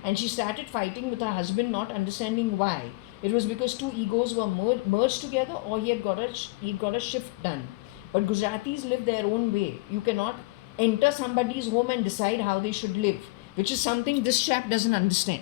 and she started fighting with her husband, not understanding why, it was because two egos were merged together or he got a shift done. But Gujaratis live their own way. You cannot enter somebody's home and decide how they should live, which is something this chap doesn't understand,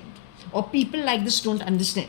or people like this don't understand.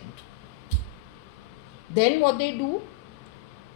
Then what they do,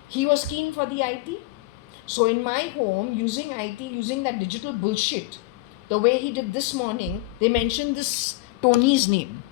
he was keen for the IT. So in my home, using IT, using that digital bullshit, the way he did this morning, they mentioned this Tony's name.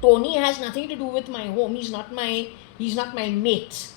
Tony has nothing to do with my home. He's not my mate.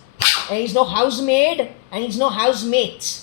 And he's no housemaid and he's no housemate.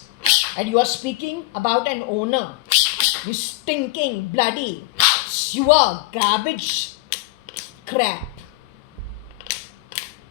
And you are speaking about an owner. You stinking, bloody, sewer, garbage, crap.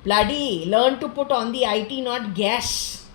Bloody, learn to put on the IT, not gas.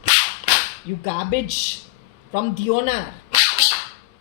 You garbage from the owner.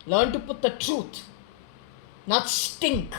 Learn to put the truth, not stink.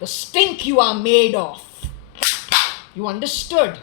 The stink you are made of. You understood?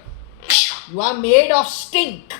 You are made of stink.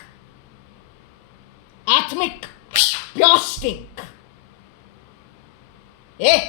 Atmic. Pure stink. Eh?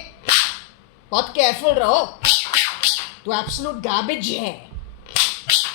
बहुत careful रहो. तो absolute garbage है.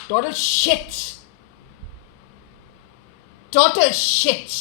Total shit. Total shit.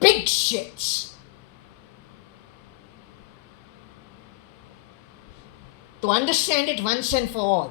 Big shit. To understand it once and for all.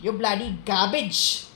You bloody garbage.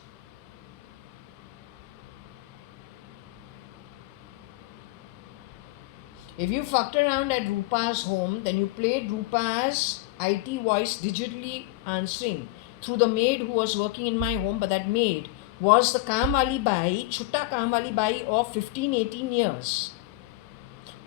If you fucked around at Rupa's home, then you played Rupa's IT voice digitally answering through the maid who was working in my home, but that maid was the Kamwali Bai, Chutta Kamwali Bai of 15-18 years,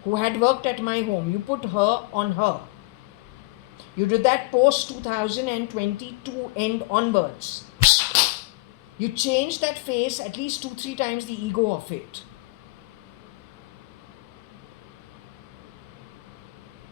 who had worked at my home. You put her on her. You did that post 2022 end onwards. You changed that face at least 2-3 times the ego of it.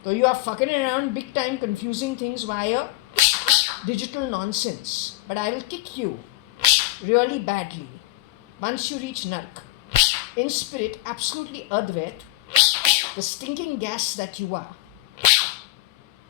So you are fucking around big time, confusing things via digital nonsense. But I will kick you really badly once you reach Nark. In spirit, absolutely Advait, the stinking gas that you are.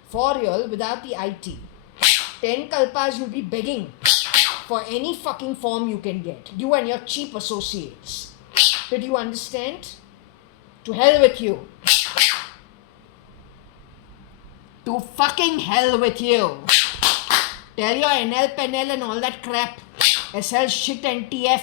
For real, without the IT. 10 kalpas you'll be begging for any fucking form you can get. You and your cheap associates. Did you understand? To hell with you. To fucking hell with you. Tell your NL, PNL and all that crap. SL shit and TF.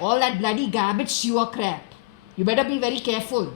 All that bloody garbage sewer crap. You better be very careful.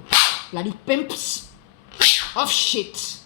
Bloody pimps of shit.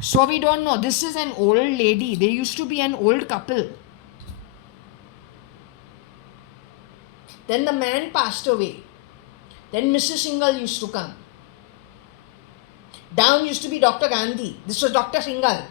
So we don't know. This is an old lady. They used to be an old couple. Then the man passed away. Then Mrs. Singhal used to come. Down used to be Dr. Gandhi. This was Dr. Singhal.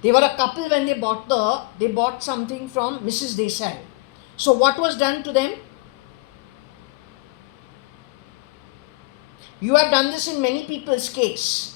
They were a couple when they bought something from Mrs. Desai. So what was done to them? You have done this in many people's case.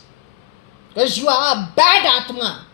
Because you are a bad Atma.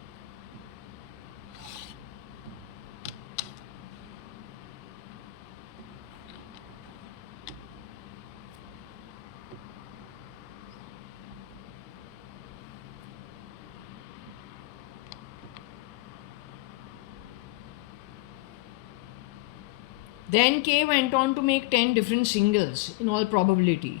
Then K went on to make 10 different singles, in all probability.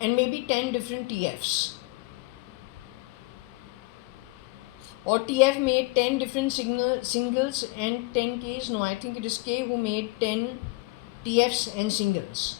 And maybe 10 different TFs. Or TF made 10 different singles and 10 Ks. No, I think it is K who made 10 TFs and singles.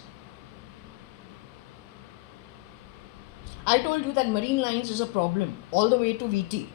I told you that Marine Lines is a problem all the way to VT.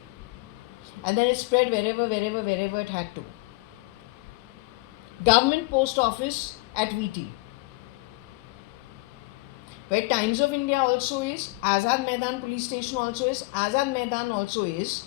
And then it spread wherever it had to. Government Post Office at VT. Where Times of India also is, Azad Maidan Police Station also is, Azad Maidan also is,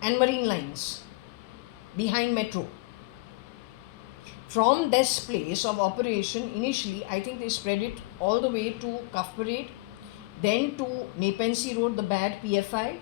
and Marine Lines behind Metro. From this place of operation, initially, I think they spread it all the way to Cuff Parade, then to Nepean Road, the bad PFI.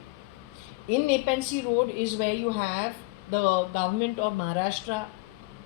In Nepean Road is where you have the government of Maharashtra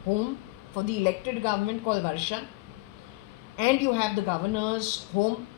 home for the elected government called Varsha, and you have the governor's home.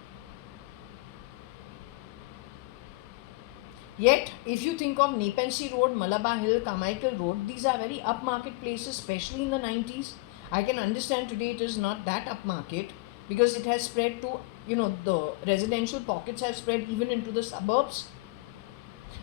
Yet, if you think of Nepean Road, Malabar Hill, Carmichael Road, these are very upmarket places, especially in the 90s. I can understand today it is not that upmarket because it has spread to, the residential pockets have spread even into the suburbs.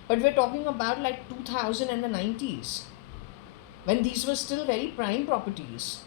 But we're talking about like 2000 and the 90s, when these were still very prime properties.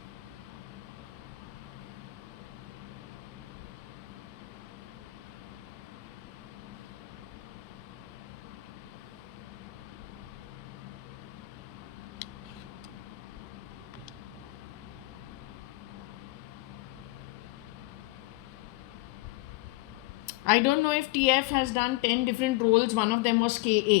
I don't know if TF has done 10 different roles. One of them was KA.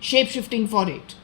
Shape-shifting for it.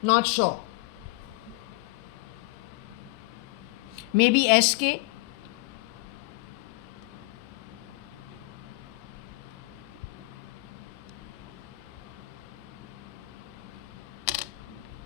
Not sure. Maybe SK.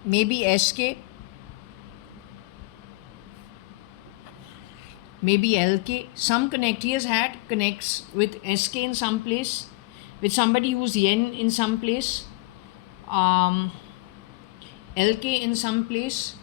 Maybe SK. Maybe LK. Some connect. He has had connects with SK in some place, with somebody who's yen in some place, LK in some place.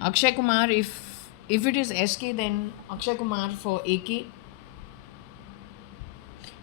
Akshay Kumar, if it is SK, then Akshay Kumar for AK.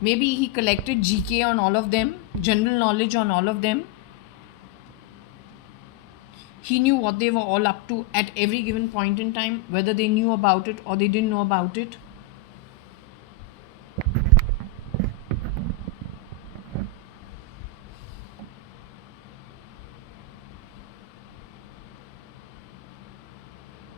Maybe he collected GK on all of them, general knowledge on all of them. He knew what they were all up to at every given point in time, whether they knew about it or they didn't know about it.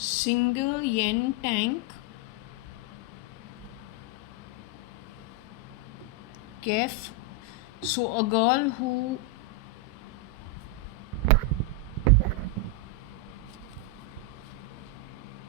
Single yen tank, Kef. So a girl who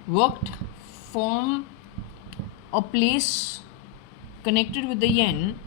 worked from a place connected with the yen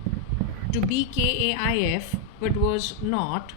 to be KAIF but was not.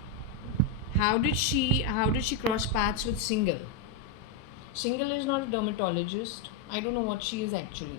How did she cross paths with Single? Single is not a dermatologist. I don't know what she is actually.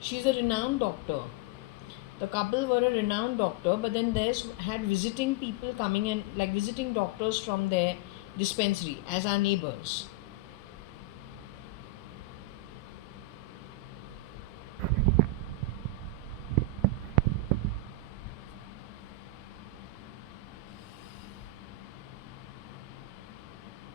She's a renowned doctor. The couple were a renowned doctor, but then there's had visiting people coming in, like visiting doctors from their dispensary as our neighbors.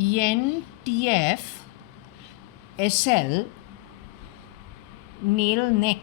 Yen TF SL nail neck.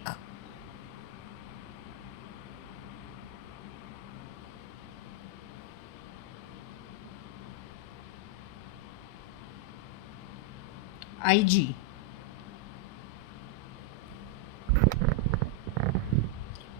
IG.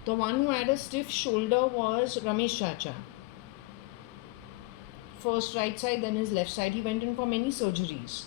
The one who had a stiff shoulder was Ramesh Chacha. First right side, then his left side. He went in for many surgeries.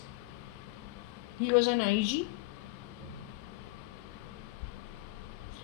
He was an IG.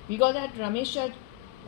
We got that Ramesh Chacha.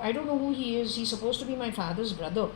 I don't know who he is. He's supposed to be my father's brother.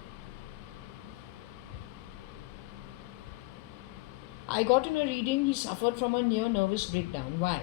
I got in a reading he suffered from a near nervous breakdown. Why?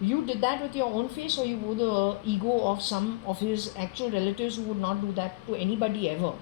You did that with your own face, or you wore the ego of some of his actual relatives who would not do that to anybody ever?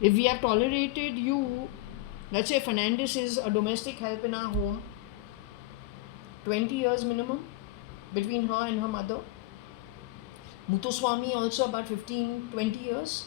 If we have tolerated you, let's say Fernandez is a domestic help in our home, 20 years minimum between her and her mother. Muthuswami also about 15, 20 years.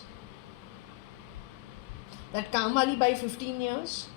That Kamali by 15 years.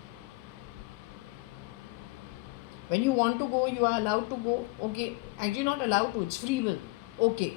When you want to go, you are allowed to go. Okay, actually not allowed to, it's free will. Okay.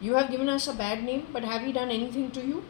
You have given us a bad name, but have we done anything to you?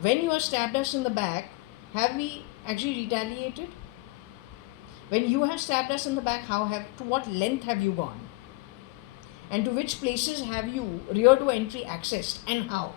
When you have stabbed us in the back, have we actually retaliated? When you have stabbed us in the back, to what length have you gone? And to which places have you rear to entry accessed, and how?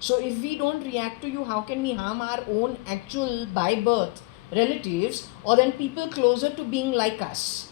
So if we don't react to you, how can we harm our own actual by birth relatives, or then people closer to being like us?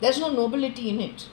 There's no nobility in it.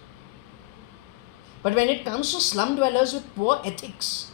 But when it comes to slum dwellers with poor ethics,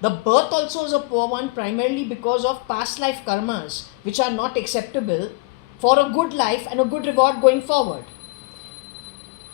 the birth also is a poor one, primarily because of past life karmas, which are not acceptable for a good life and a good reward going forward.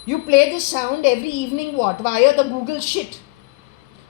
You play this sound every evening, via the Google shit.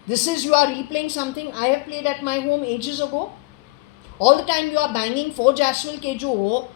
This is, you are replaying something I have played at my home ages ago. All the time you are banging 4 Jaswal ke jo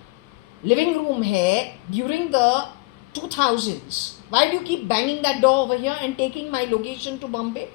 living room hai during the 2000s. Why do you keep banging that door over here and taking my location to Bombay?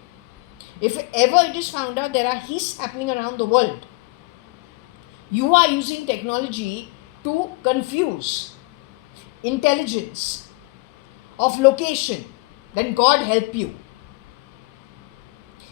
If ever it is found out there are hiss happening around the world, you are using technology to confuse intelligence of location, then God help you.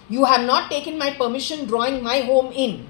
You have not taken my permission drawing my home in,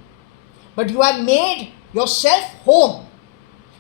but you have made yourself home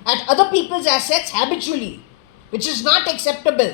at other people's assets habitually, which is not acceptable.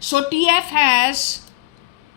So TF has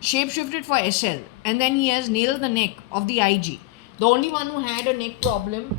shapeshifted for SL, and then he has nailed the neck of the IG. The only one who had a neck problem,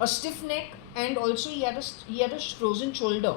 a stiff neck, and also he had a frozen shoulder,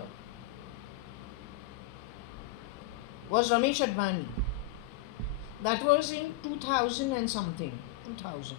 was Ramesh Advani. That was in 2000 and something. 2000.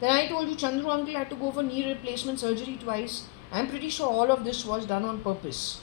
Then I told you Chandru uncle had to go for knee replacement surgery twice. I'm pretty sure all of this was done on purpose.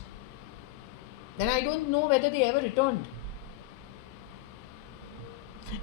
Then I don't know whether they ever returned.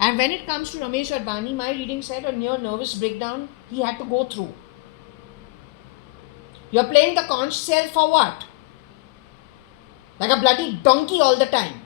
And when it comes to Ramesh Advani, my reading said a near nervous breakdown he had to go through. You're playing the conch shell for what? Like a bloody donkey all the time.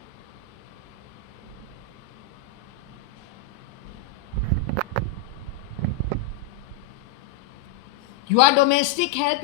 You are domestic help.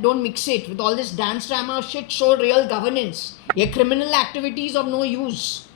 Don't mix it with all this dance drama shit. Show real governance. ये criminal activities of no use.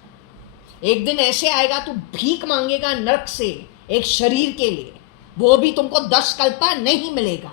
एक दिन ऐसे आएगा तू भीख मांगेगा नरक से एक शरीर के लिए, वो भी तुमको 10 कल्पा नहीं मिलेगा.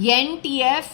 NTF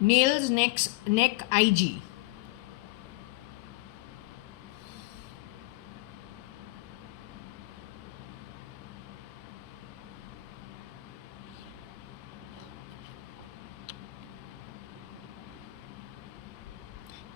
nails neck IG.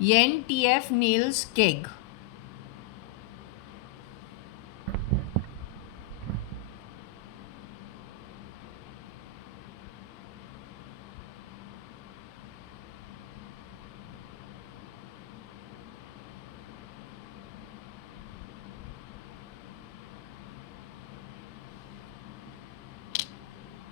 NTF nails keg.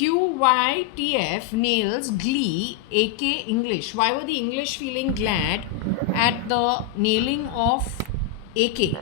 QYTF nails glee, AK English. Why were the English feeling glad at the nailing of AK?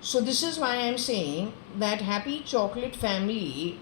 So this is why I am saying that happy chocolate family,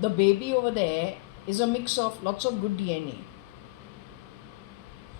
the baby over there is a mix of lots of good DNA.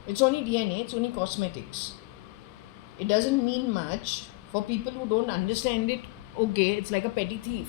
It's only DNA, it's only cosmetics. It doesn't mean much for people who don't understand it. Okay, it's like a petty thief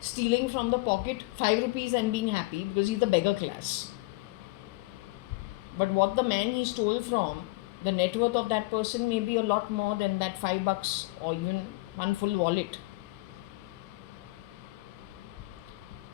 stealing from the pocket 5 rupees and being happy because he's the beggar class. But what the man he stole from the net worth of that person may be a lot more than that $5 or even one full wallet.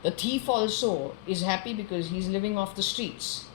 The thief also is happy because he's living off the streets.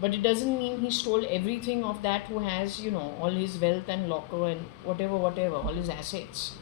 But it doesn't mean he stole everything of that who has, all his wealth and locker and whatever, all his assets,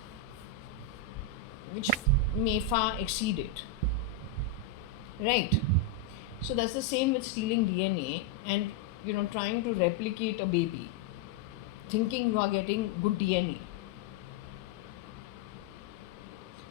which may far exceed it. Right? So that's the same with stealing DNA and, trying to replicate a baby, thinking you are getting good DNA.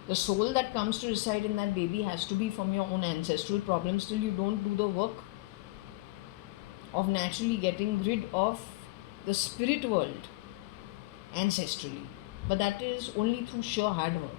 The soul that comes to reside in that baby has to be from your own ancestral problems till you don't do the work of naturally getting rid of the spirit world ancestrally. But that is only through sheer hard work.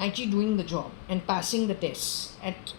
Actually doing the job and passing the tests at,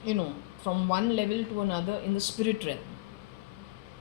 from one level to another in the spirit realm.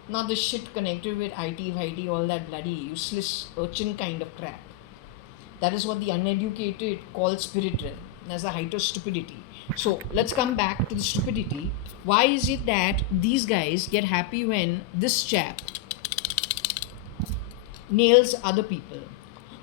Not the shit connected with IT, all that bloody useless urchin kind of crap. That is what the uneducated call spirit realm. That's the height of stupidity. So let's come back to the stupidity. Why is it that these guys get happy when this chap nails other people?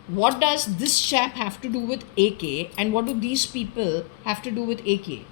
What does this chap have to do with AK and what do these people have to do with AK?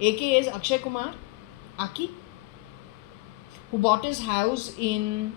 AK is Akshay Kumar, Aki, who bought his house in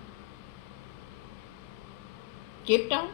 Cape Town.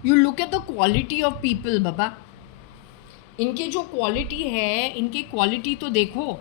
You look at the quality of people, बाबा. इनके जो quality है, इनके quality तो देखो.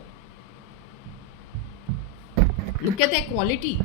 Look at their quality.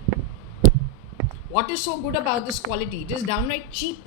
What is so good about this quality? It is downright cheap.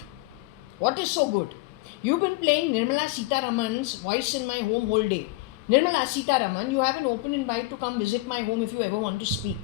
What is so good? You've been playing Nirmala Sitharaman's voice in my home whole day. Nirmala Sitharaman, you have an open invite to come visit my home if you ever want to speak.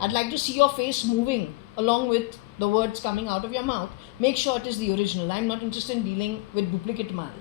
I'd like to see your face moving along with the words coming out of your mouth. Make sure it is the original. I'm not interested in dealing with duplicate mal.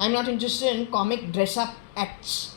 I'm not interested in comic dress-up acts.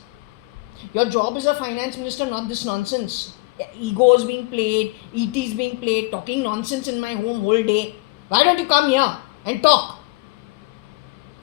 Your job is a finance minister, not this nonsense. Ego is being played, ET is being played, talking nonsense in my home whole day. Why don't you come here and talk?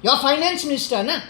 You're finance minister, na?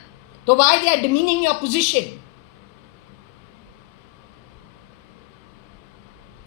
So why they are demeaning your position?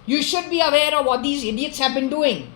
You should be aware of what these idiots have been doing.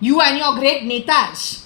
You and your great netas.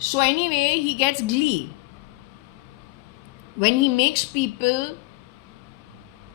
So anyway, he gets glee when he makes people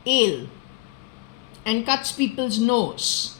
ill and cuts people's nose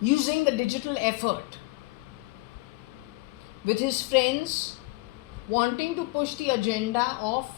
using the digital effort with his friends wanting to push the agenda of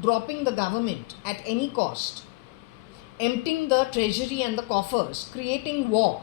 dropping the government at any cost, emptying the treasury and the coffers, creating war,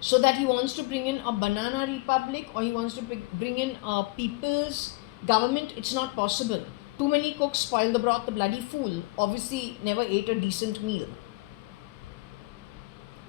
so that he wants to bring in a banana republic or he wants to bring in a people's government. It's not possible. Too many cooks spoil the broth. The bloody fool obviously never ate a decent meal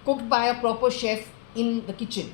cooked by a proper chef in the kitchen.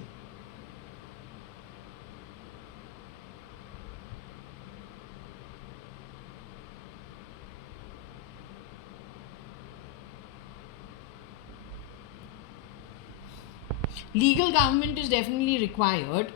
Legal government is definitely required,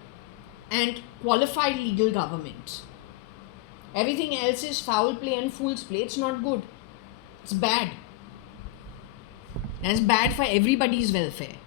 and qualified legal government. Everything else is foul play and fool's play. It's not good. It's bad. And it's bad for everybody's welfare.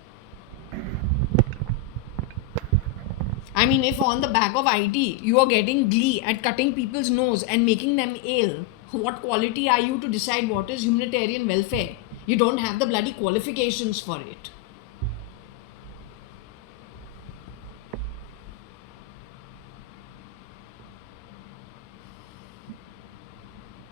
I mean, if on the back of IT you are getting glee at cutting people's nose and making them ill, what quality are you to decide what is humanitarian welfare? You don't have the bloody qualifications for it.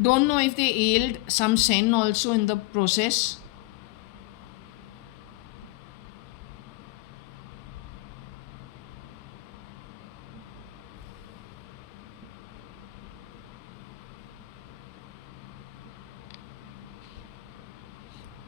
Don't know if they ailed some sen also in the process.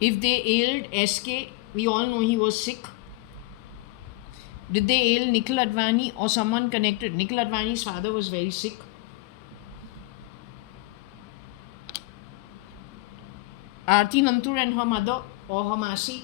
If they ailed SK, we all know he was sick. Did they ail Nikhil Advani or someone connected? Nikhil Advani's father was very sick. Aarti Nantur and her mother or her Masi.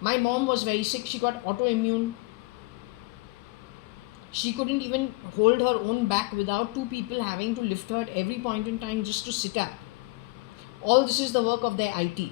My mom was very sick. She got autoimmune. She couldn't even hold her own back without two people having to lift her at every point in time just to sit up. All this is the work of their IT.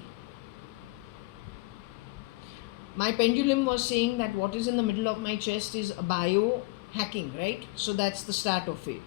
My pendulum was saying that what is in the middle of my chest is biohacking, right? So that's the start of it.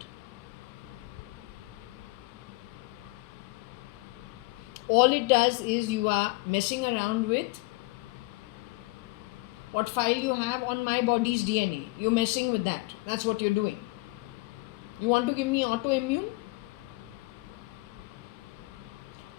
All it does is you are messing around with what file you have on my body's DNA. You're messing with that. That's what you're doing. You want to give me autoimmune?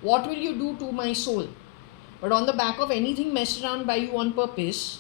What will you do to my soul? But on the back of anything messed around by you on purpose,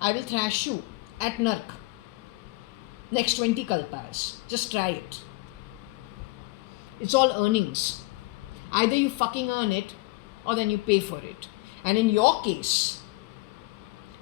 I will thrash you at Nark. Next 20 kalpas. Just try it. It's all earnings. Either you fucking earn it or then you pay for it. And in your case,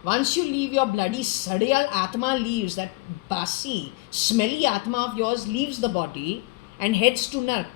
once you leave your bloody Sadiyal Atma leaves, that basi, smelly Atma of yours leaves the body and heads to Nark,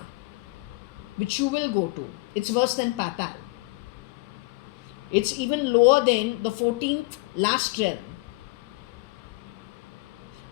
which you will go to. It's worse than Patal. It's even lower than the 14th last realm.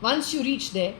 Once you reach there,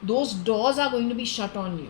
those doors are going to be shut on you.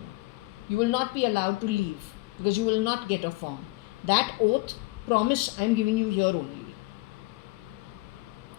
You will not be allowed to leave because you will not get a form. That oath, promise I am giving you here only.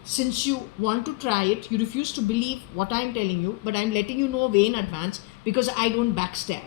Since you want to try it, you refuse to believe what I am telling you, but I am letting you know way in advance because I don't backstab.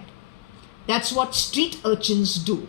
That's what street urchins do.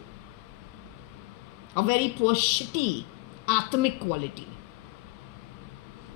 A very poor, shitty, atomic quality.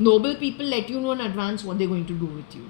Noble people let you know in advance what they're going to do with you.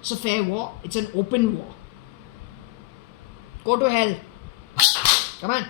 It's a fair war. It's an open war. Go to hell. Come on.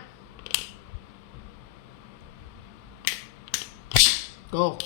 Go.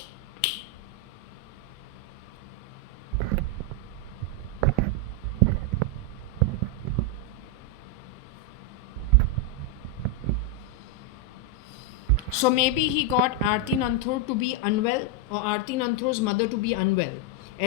So maybe he got Aarti Nanthur to be unwell or Aarti Nanthur's mother to be unwell.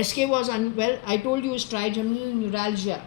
SK was unwell. I told you it's trigeminal neuralgia.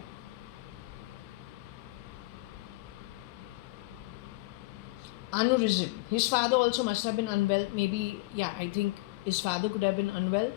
Aneurysm. His father also must have been unwell. Maybe, yeah, I think his father could have been unwell.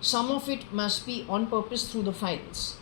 Some of it must be on purpose through the files.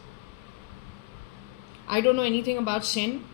I don't know anything about Sen.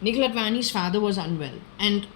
Nikhil Advani's father was unwell and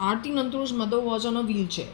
Aarti Nanthur's mother was on a wheelchair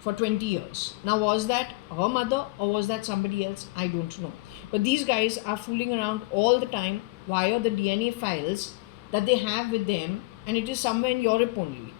for 20 years. Now, was that her mother or was that somebody else? I don't know. But these guys are fooling around all the time via the DNA files that they have with them, and it is somewhere in Europe only.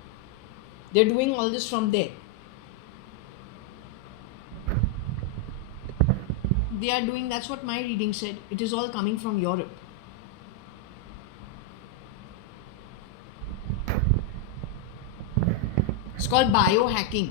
They're doing all this from there. They are doing, that's what my reading said, it is all coming from Europe. It's called biohacking.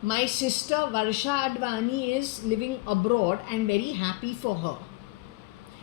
My sister JAYA.ADVANI is living abroad and very happy for her.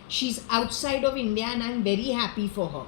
She's outside of India and I'm very happy for her.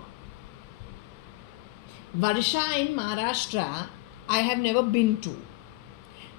Varsha in Maharashtra, I have never been to.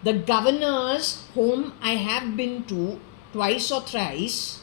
The governor's home I have been to twice or thrice,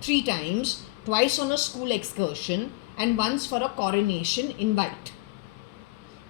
3 times, twice on a school excursion and once for a coronation invite.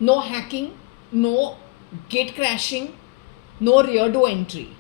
No hacking, no gate crashing, no rear door entry.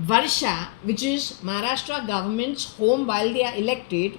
Varsha, which is Maharashtra government's home while they are elected,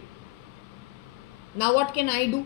now what can I do?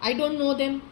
I don't know them.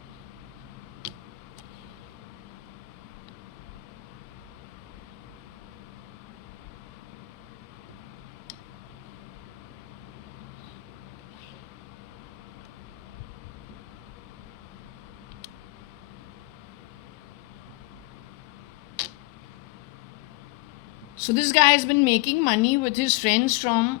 So this guy has been making money with his friends from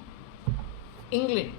England,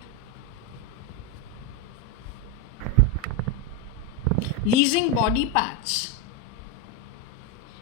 leasing body parts.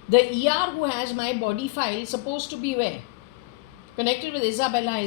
The ER who has my body file is supposed to be where? Connected with Isabella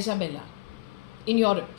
in Europe.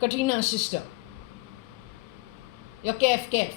Katrina's sister. Your Kef.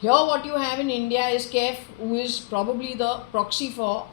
Here what you have in India is Kef, who is probably the proxy for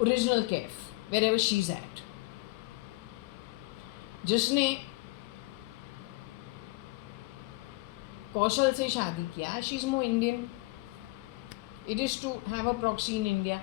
original Kef, wherever she's at. जिसने कौशल से शादी किया, she's more Indian. It is to have a proxy in India,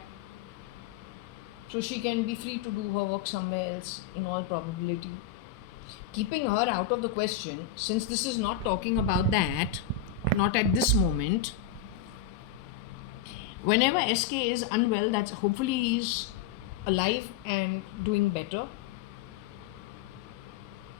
so she can be free to do her work somewhere else in all probability. Keeping her out of the question, since this is not talking about that, not at this moment. Whenever SK is unwell, that's hopefully he's alive and doing better.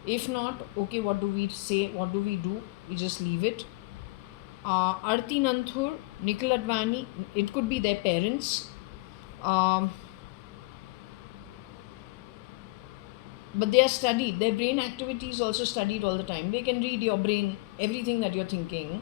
If not, okay, what do we say? What do we do? We just leave it. Arti Nanthur, Nikhil Advani, it could be their parents. But they are studied. Their brain activity is also studied all the time. They can read your brain, everything that you're thinking.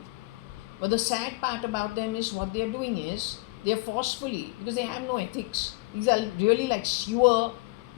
But the sad part about them is what they are doing is they are forcefully, because they have no ethics. These are really like sewer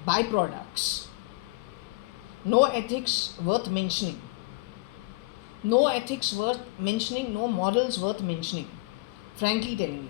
byproducts. No ethics worth mentioning. No ethics worth mentioning, no morals worth mentioning. Frankly telling you.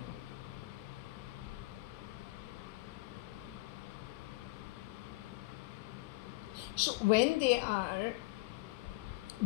So when they are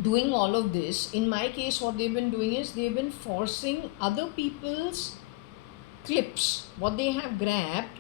doing all of this, in my case what they've been doing is they've been forcing other people's clips, what they have grabbed.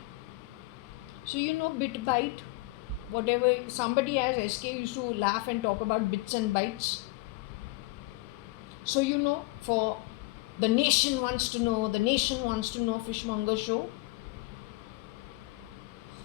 So bit bite, whatever, somebody as SK used to laugh and talk about bits and bytes. So for the nation wants to know Fishmonger show.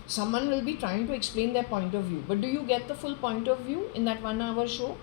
Someone will be trying to explain their point of view. But do you get the full point of view in that 1 hour show?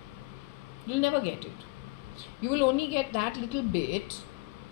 You'll never get it. You will only get that little bit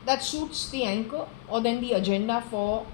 that suits the anchor or then the agenda for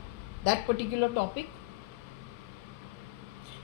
that particular topic.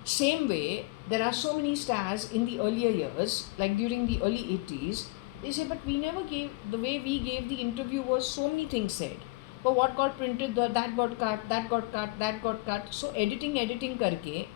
Same way, there are so many stars in the earlier years, like during the early 80s, they say, but we never gave, the way we gave the interview was so many things said. But what got printed, that got cut. So editing करके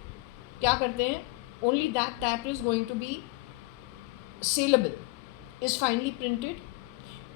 क्या करते हैं? Only that tap is going to be saleable, is finally printed.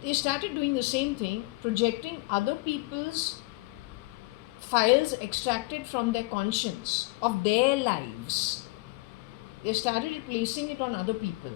They started doing the same thing, projecting other people's files extracted from their conscience of their lives. They started replacing it on other people.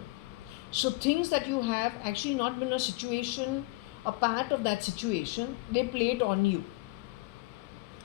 So things that you have actually not been a situation, a part of that situation, they play it on you.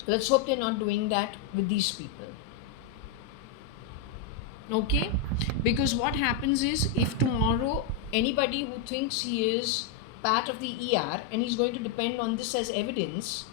Let's hope they're not doing that with these people. Okay? Because what happens is, if tomorrow anybody who thinks he is part of the ER and he's going to depend on this as evidence,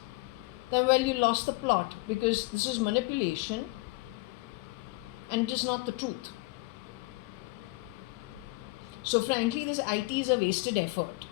then well, you lost the plot, because this is manipulation and it is not the truth. So frankly, this IT is a wasted effort.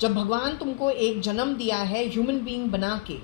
जब भगवान तुमको एक जन्म दिया है human being बना के,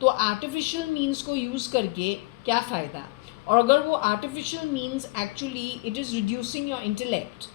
तो आर्टिफिशियल मीन्स को यूज़ करके क्या फ़ायदा? और अगर वो artificial means actually it is reducing your intellect,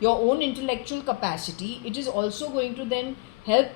your own intellectual capacity, it is also going to then help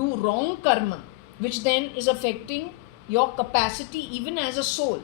do wrong karma, which then is affecting your capacity even as a soul.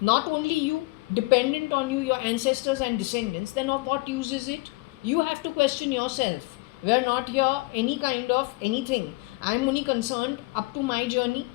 Not only you, dependent on you, your ancestors and descendants, then of what use is it? You have to question yourself. We are not here any kind of anything. I am only concerned up to my journey.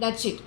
That's it.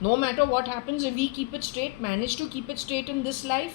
No matter what happens, if we keep it straight, manage to keep it straight in this life,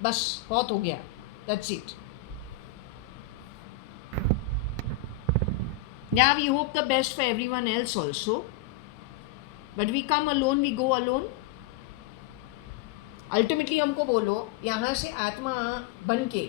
bas, bahut ho gaya. That's it. Yeah, we hope the best for everyone else also. But we come alone, we go alone. Ultimately हमको बोलो, यहाँ से आत्मा बन के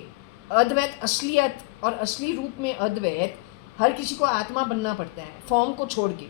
अद्वैत असलियत और असली रूप में अद्वैत, हर किसी को आत्मा बनना पड़ता है, फॉर्म को छोड़ के,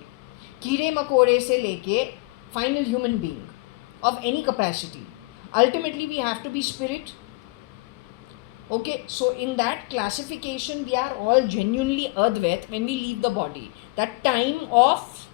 कीड़े मकोड़े से लेके final human being of any capacity. Ultimately we have to be spirit. Okay, so in that classification, we are all genuinely Advait when we leave the body. That time of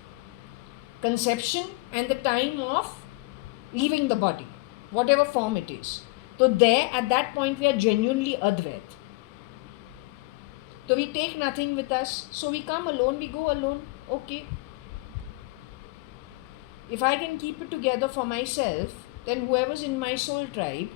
conception and the time of leaving the body, whatever form it is. So there, at that point, we are genuinely Advait. So we take nothing with us. So we come alone, we go alone. Okay. If I can keep it together for myself, then whoever's in my soul tribe,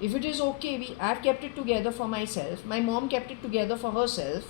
if it is okay, I've kept it together for myself, my mom kept it together for herself,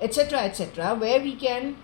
etc., where we can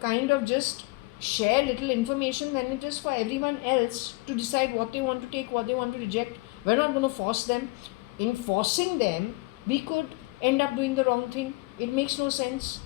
kind of just share little information, then it is for everyone else to decide what they want to take, what they want to reject. We're not going to force them. In forcing them, we could end up doing the wrong thing. It makes no sense,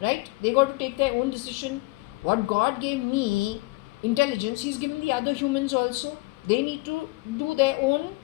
right? They got to take their own decision. What God gave me, intelligence, He's given the other humans also. They need to do their own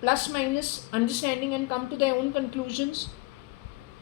plus minus understanding and come to their own conclusions.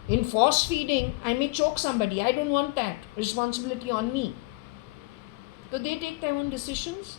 In force feeding, I may choke somebody. I don't want that responsibility on me. So they take their own decisions.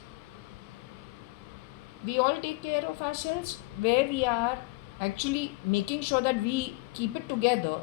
We all take care of ourselves, where we are actually making sure that we keep it together.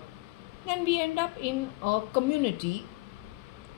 Then we end up in a community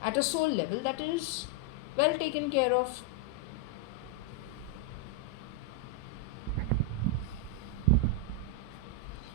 at a soul level that is well taken care of.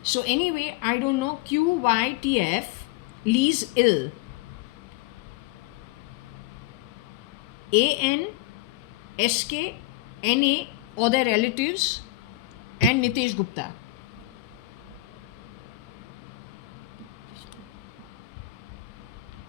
So anyway, I don't know, QYTF, Lee's ill. AN, SK, NA or their relatives, and Nitesh Gupta.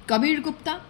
Kabir Gupta.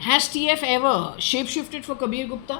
Has TF ever shapeshifted for Kabir Gupta?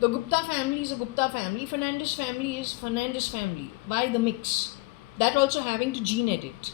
The Gupta family is a Gupta family. Fernandez family is Fernandez family by the mix. That also having to gene edit.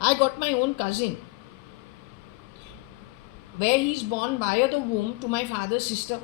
I got my own cousin where he's born via the womb to my father's sister.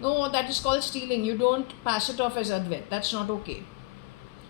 No, that is called stealing. You don't pass it off as Advait. That's not okay.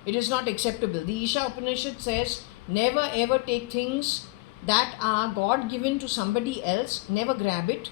It is not acceptable. The Isha Upanishad says, never ever take things that are God given to somebody else. Never grab it.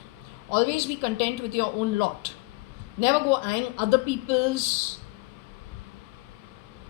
Always be content with your own lot. Never go eyeing other people's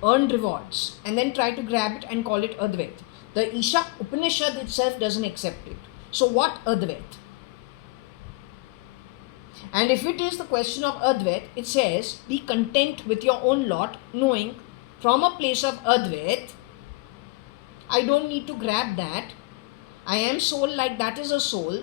earned rewards and then try to grab it and call it Advait. The Isha Upanishad itself doesn't accept it. So what Advait? And if it is the question of Advait, it says, be content with your own lot, knowing from a place of Advait, I don't need to grab that. I am soul, like that is a soul.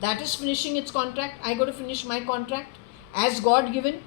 That is finishing its contract. I got to finish my contract as God given.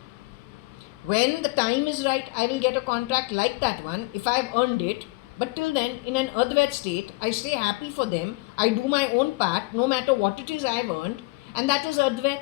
When the time is right, I will get a contract like that one if I have earned it. But till then, in an Advait state, I stay happy for them. I do my own part, no matter what it is I have earned. And that is Advait.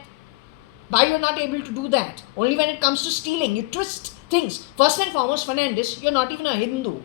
Why you are not able to do that? Only when it comes to stealing, you twist things. First and foremost, Fernandez, you're not even a Hindu.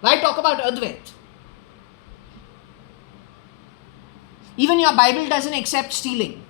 Why talk about Advait? Even your Bible doesn't accept stealing.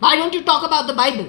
Why don't you talk about the Bible?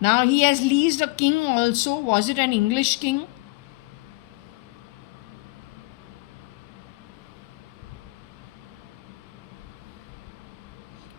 Now he has leased a king also. Was it an English king?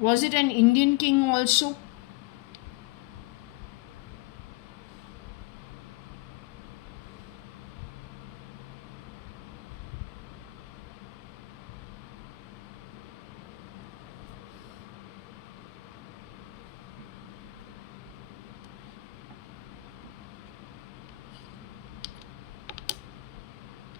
Was it an Indian king also?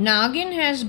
Nagin has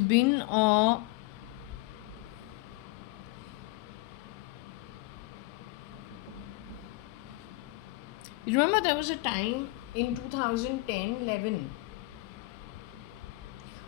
been a You remember there was a time in 2010 11,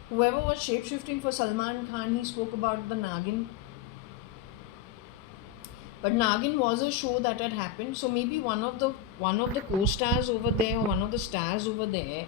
whoever was shapeshifting for Salman Khan, he spoke about the Nagin. But Nagin was a show that had happened, so maybe one of the co-stars over there, or one of the stars over there,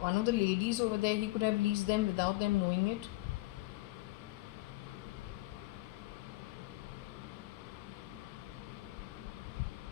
one of the ladies over there, he could have leased them without them knowing it.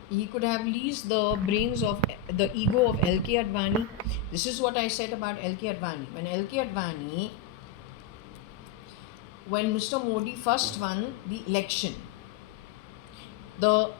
He could have leased the brains of the ego of L.K. Advani. This is what I said about L.K. Advani. When Mr. Modi first won the election, the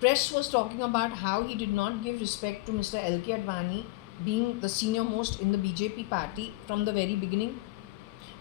press was talking about how he did not give respect to Mr. L.K. Advani being the senior most in the BJP party from the very beginning.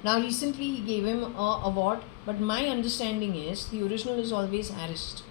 Now recently he gave him an award, but my understanding is the original is always harassed.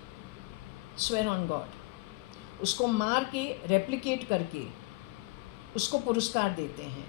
Swear on God. उसको मार के replicate करके उसको पुरस्कार देते हैं,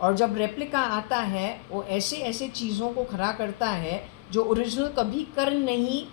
और जब रेप्लिका आता है वो ऐसे ऐसे चीज़ों को खड़ा करता है जो ओरिजिनल कभी कर नहीं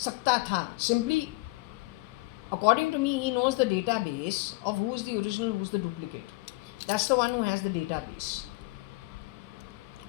सकता था. Simply, according to me, he knows the database of who is the original, who is the duplicate. That's the one who has the database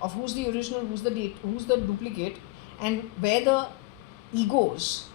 of who's the original, who's the duplicate, and where the egos,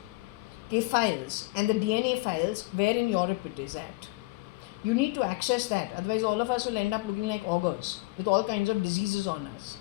files and the DNA files, where in Europe it is at. You need to access that, otherwise all of us will end up looking like augurs with all kinds of diseases on us.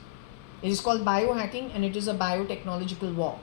It is called biohacking, and it is a biotechnological war.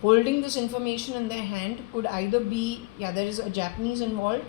Holding this information in their hand could either be, there is a Japanese involved,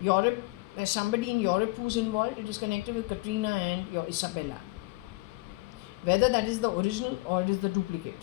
Europe, there's somebody in Europe who's involved. It is connected with Katrina and your Isabella. Whether that is the original or it is the duplicate.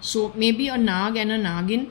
So maybe a Nag and a Nagin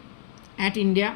at India.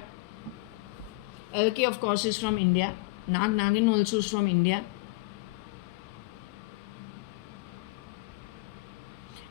LK of course is from India. Nagin also is from India.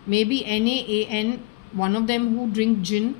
Maybe NAAN, one of them who drink gin.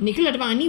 Nikhil Advani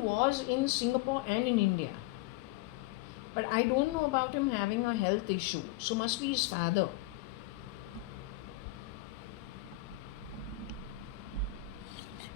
was in Singapore and in India. But I don't know about him having a health issue. So must be his father.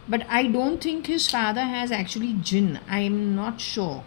But I don't think his father has actually jinn. I'm not sure.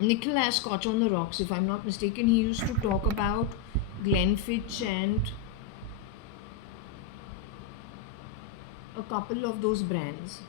Nikhil has Scotch on the Rocks, if I'm not mistaken. He used to talk about Glenfiddich and a couple of those brands.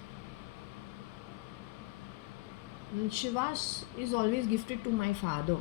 And Shivas is always gifted to my father.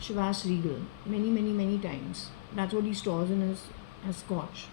Shivas Regal. Many times. That's what he stores in his Scotch.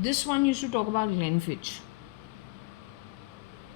This one used to talk about Glenfiddich.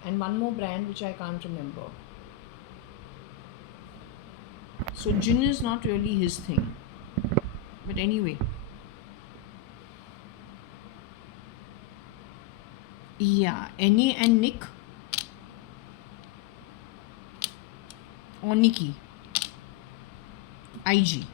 And one more brand which I can't remember. So gin is not really his thing. But anyway. Yeah, Annie and Nick. Or Nikki. IG.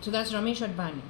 So that's Ramesh Advani.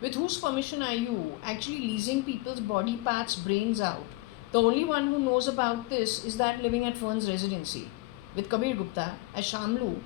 With whose permission are you actually leasing people's body parts, brains out? The only one who knows about this is that living at Fern's residency with Kabir Gupta as Shamlu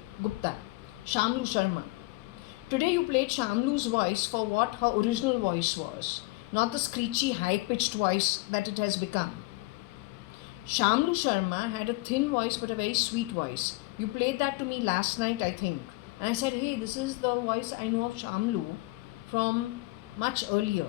Sharma. Today you played Shamlu's voice for what her original voice was, not the screechy, high-pitched voice that it has become. Shamlu Sharma had a thin voice but a very sweet voice. You played that to me last night, I think. And I said, hey, this is the voice I know of Shamlu from much earlier.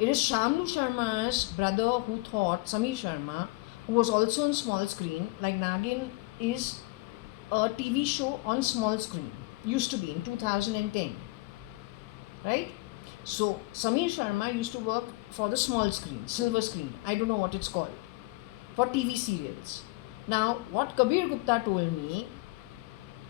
It is Shamlu Sharma's brother who thought, Samir Sharma, who was also on small screen, like Nagin is a TV show on small screen. Used to be in 2010. Right? So, Samir Sharma used to work for the small screen, silver screen. I don't know what it's called. For TV serials. Now, what Kabir Gupta told me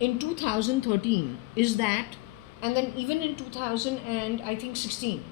in 2013 is that, and then even in 2000 and I think 16,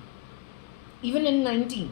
even in 19,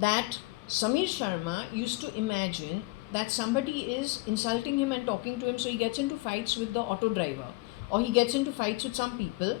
that Samir Sharma used to imagine that somebody is insulting him and talking to him, so he gets into fights with the auto driver, or he gets into fights with some people.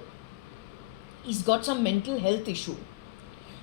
He's got some mental health issue.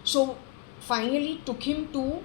So finally took him to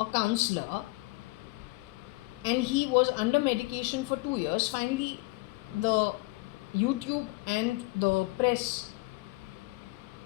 a counselor, and he was under medication for 2 years. Finally, the YouTube and the press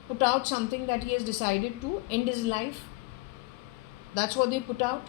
put out something that he has decided to end his life. That's what they put out.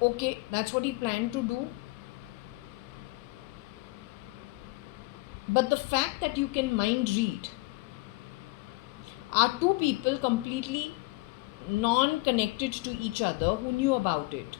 Okay, that's what he planned to do. But the fact that you can mind read are two people completely non-connected to each other who knew about it.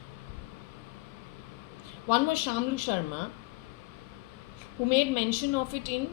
One was Shamlu Sharma, who made mention of it in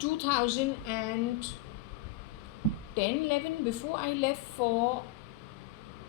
2010-11, before I left for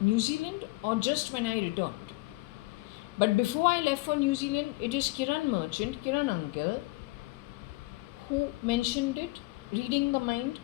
New Zealand, or just when I returned. But before I left for New Zealand, it is Kiran Merchant, Kiran Uncle, who mentioned it, reading the mind.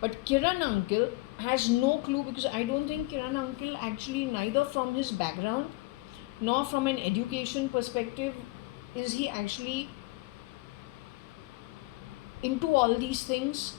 But Kiran Uncle has no clue, because I don't think Kiran Uncle actually, neither from his background nor from an education perspective, is he actually into all these things.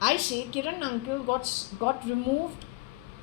I say Kiran Uncle got removed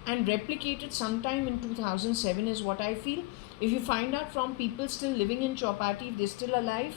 and replicated sometime in 2007 is what I feel. If you find out from people still living in Chowpatty, if they're still alive,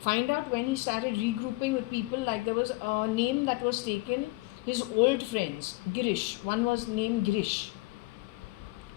find out when he started regrouping with people. Like there was a name that was taken, his old friends, Girish. One was named Girish,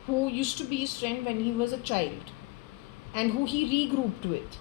who used to be his friend when he was a child, and who he regrouped with.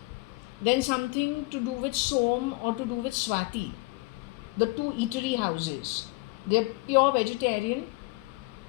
Then something to do with Som or to do with Swati, the two eatery houses. They're pure vegetarian,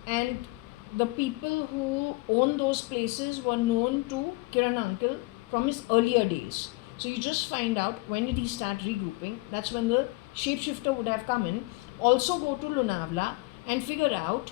and the people who own those places were known to Kiran Uncle from his earlier days. So you just find out when did he start regrouping. That's when the shapeshifter would have come in. Also go to Lonavala and figure out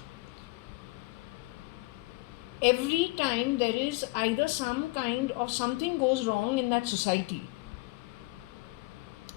every time there is either some kind of something goes wrong in that society.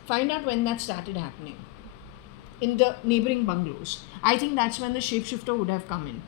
Find out when that started happening in the neighboring bungalows. I think that's when the shapeshifter would have come in.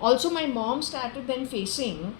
Also, my mom started then facing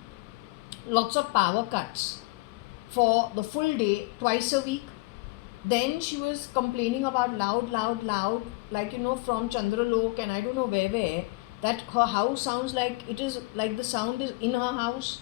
lots of power cuts for the full day, twice a week. Then she was complaining about loud, like, from Chandralok and I don't know where, that her house sounds like it is like the sound is in her house.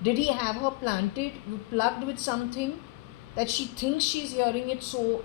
Did he have her plugged with something that she thinks she's hearing it? So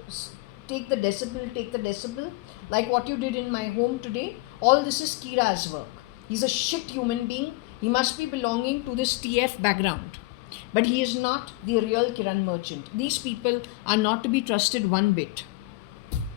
take the decibel, like what you did in my home today. All this is Kira's work. He's a shit human being. He must be belonging to this TF background. But he is not the real Kiran Merchant. These people are not to be trusted one bit.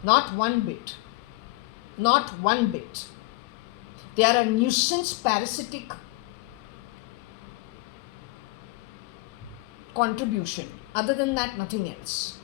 Not one bit. Not one bit. They are a nuisance, parasitic contribution. Other than that, nothing else.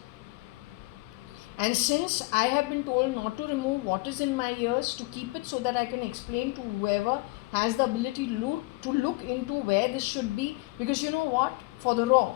And since I have been told not to remove what is in my ears, to keep it so that I can explain to whoever has the ability to look into where this should be, because you know what? For the raw,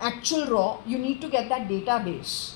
actual raw, you need to get that database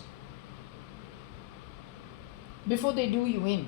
before they do you in.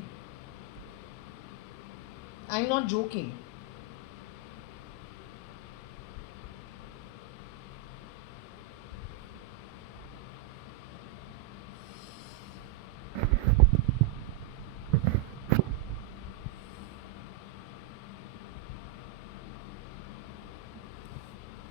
I'm not joking.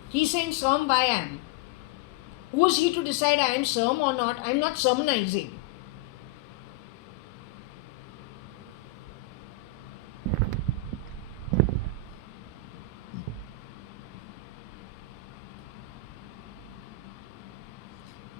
He's saying Serm I am. Who is he to decide I am Serm or not? I'm not sermonizing.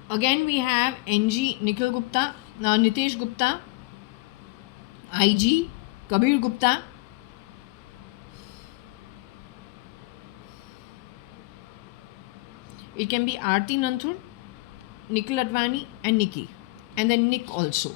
Again we have NG Nikhil Gupta, Nitesh Gupta, IG Kabir Gupta. It can be Aarti Nanthur, Nikhil Advani and Nikki, and then Nick also.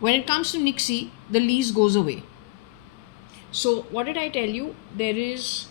When it comes to Nixie, the lease goes away. So what did I tell you? There is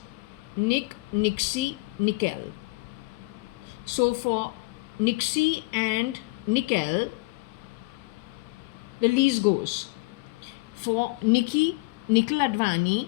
Nick, Nixie, Nickel. So for Nixie and Nickel, the lease goes. For Nikki, Nikhil Advani,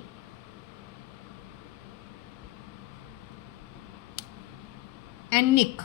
and Nick,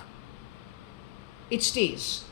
it stays.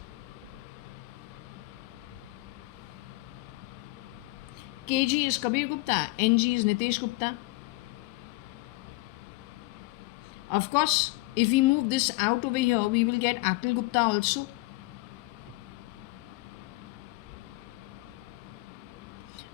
KG is Kabir Gupta, NG is Nitesh Gupta. Of course, if we move this out over here, we will get Atul Gupta also.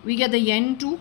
We get the yen too.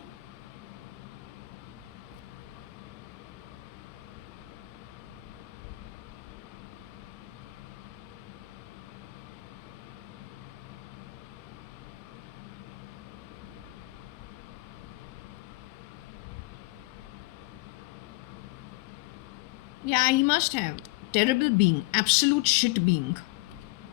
Yeah, he must have. Terrible being, absolute shit being.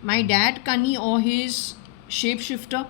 My dad, Kani, or his shapeshifter.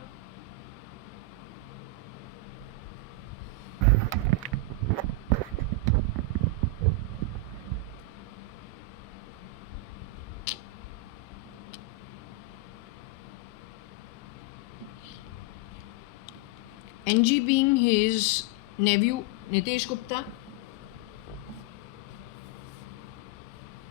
NG being his nephew, Nitesh Gupta.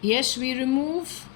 Yes, we remove.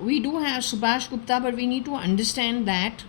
We do have Subhash Gupta, but we need to understand that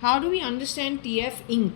how do we understand TF Inc.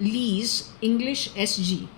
Lease English SG?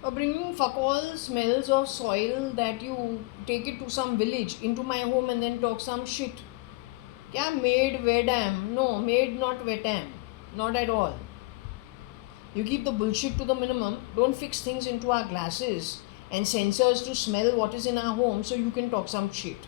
Or bringing fuck all smells of soil that you take it to some village into my home and then talk some shit. Kya made vedam? No, made not vetam. Not at all. You keep the bullshit to the minimum. Don't fix things into our glasses and sensors to smell what is in our home so you can talk some shit.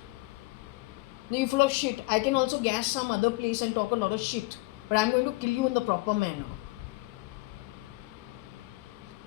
No, you're full of shit. I can also gas some other place and talk a lot of shit. But I'm going to kill you in the proper manner.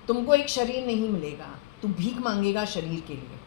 तुमको एक शरीर नहीं मिलेगा, तू भीख मांगेगा शरीर के लिए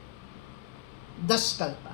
10 कल्पा.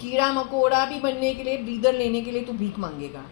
कीड़ा मकोड़ा भी बनने के लिए, ब्रीदर लेने के लिए तू भीख मांगेगा.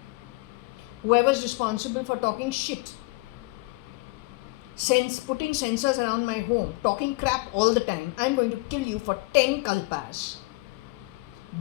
Whoever is responsible for talking shit, putting sensors around my home, talking crap all the time, I'm going to kill you for 10 kalpas.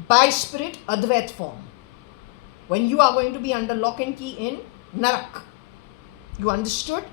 By spirit, Advait form. When you are going to be under lock and key in Narak. You understood?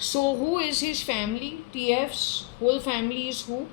So who is his family? TF's whole family is who?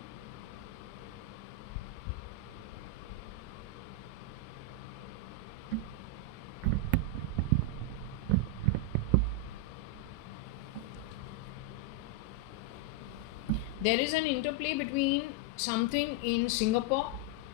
There is an interplay between something in Singapore,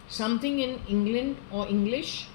something in England or English,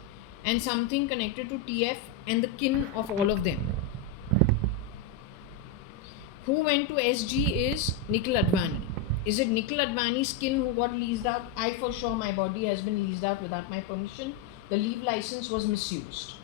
and something connected to TF and the kin of all of them. Who went to SG is Nikhil Advani. Is it Nikhil Advani's skin who got leased out? I for sure, my body has been leased out without my permission. The leave license was misused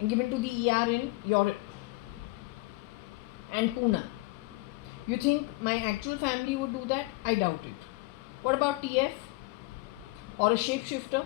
and given to the ER in Europe. and Pune. You think my actual family would do that? I doubt it. What about TF or a shapeshifter?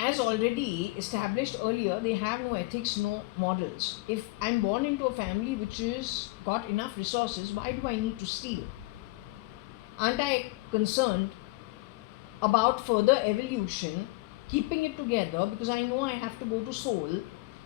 As already established earlier, they have no ethics, no morals. If I'm born into a family which is got enough resources, why do I need to steal? Aren't I concerned about further evolution, keeping it together, because I know I have to go to soul,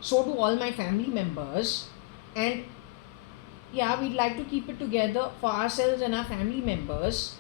so do all my family members, and yeah, we'd like to keep it together for ourselves and our family members.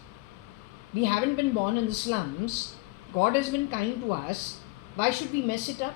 We haven't been born in the slums. God has been kind to us. Why should we mess it up?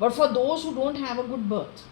But for those who don't have a good birth,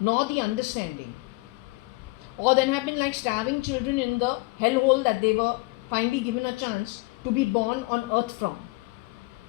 nor the understanding, or then have been like starving children in the hellhole that they were finally given a chance to be born on earth from,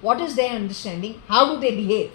what is their understanding? How do they behave?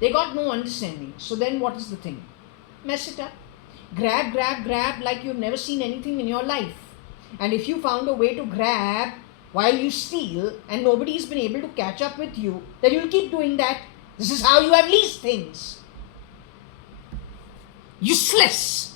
They got no understanding. So then what is the thing? Mess it up. Grab like you've never seen anything in your life. And if you found a way to grab while you steal and nobody's been able to catch up with you, then you'll keep doing that. This is how you have leased things. Useless.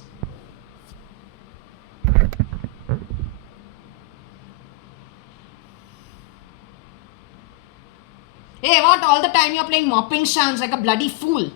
Hey, what? All the time you're playing mopping sounds like a bloody fool.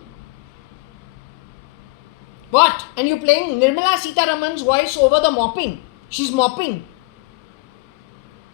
What? And you're playing Nirmala Sitaraman's voice over the mopping. She's mopping.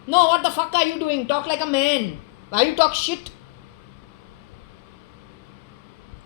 No, what the fuck are you doing? Talk like a man. Why you talk shit?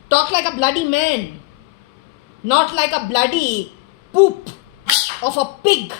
Talk like a bloody man. Not like a bloody poop of a pig.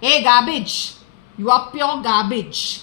Hey, garbage. You are pure garbage.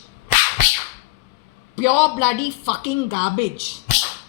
Pure bloody fucking garbage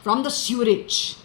from the sewerage.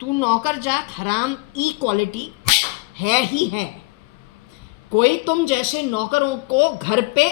तू नौकर जात हराम equality है ही है. कोई तुम जैसे नौकरों को घर पे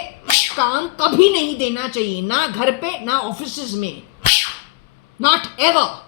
काम कभी नहीं देना चाहिए. ना घर पे ना ऑफिसेज में. Not ever.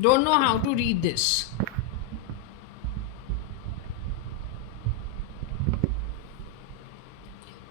Don't know how to read this.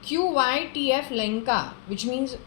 QYTF Lanka, which means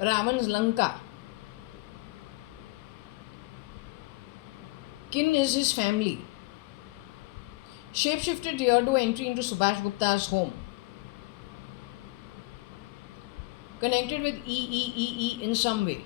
Ravan's Lanka. Kin is his family. Shapeshifted here to entry into Subhash Gupta's home. Connected with EEEE in some way.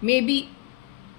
Maybe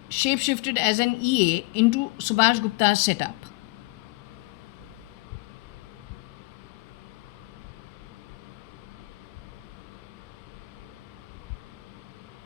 shapeshifted as an EA into Subhash Gupta's setup.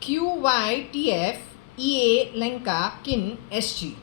QYTF EA Lanka Kin SG.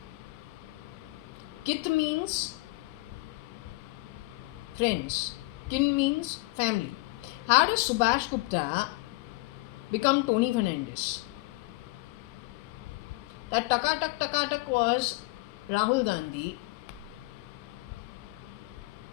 Kith means friends. Kin means family. How does Subhash Gupta become Tony Fernandez? That Takatak was Rahul Gandhi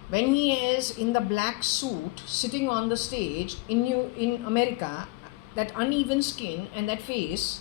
when he is in the black suit sitting on the stage in America. That uneven skin and that face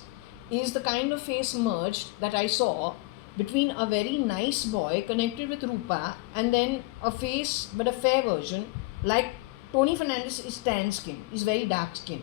is the kind of face merged that I saw between a very nice boy connected with Rupa and then a face but a fair version like Tony Fernandez is tan skin, is very dark skin,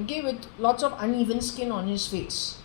okay, with lots of uneven skin on his face.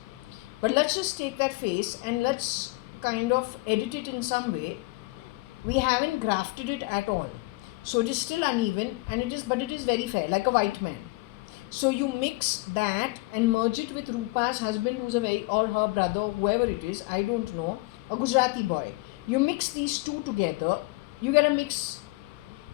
But let's just take that face and let's kind of edit it in some way. We haven't grafted it at all, so it is still uneven and it is very fair, like a white man. So you mix that and merge it with Rupa's husband, who's or her brother, whoever it is, I don't know, a Gujarati boy. You mix these two together, you get a mix.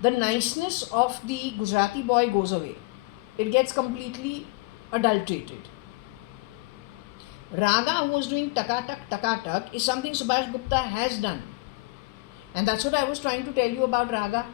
The niceness of the Gujarati boy goes away. It gets completely adulterated. Raga, who was doing takatak, is something Subhash Gupta has done. And that's what I was trying to tell you about Raga.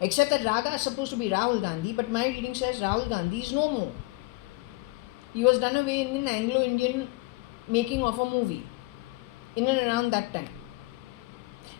Except that Raga is supposed to be Rahul Gandhi, but my reading says Rahul Gandhi is no more. He was done away in an Anglo-Indian making of a movie in and around that time.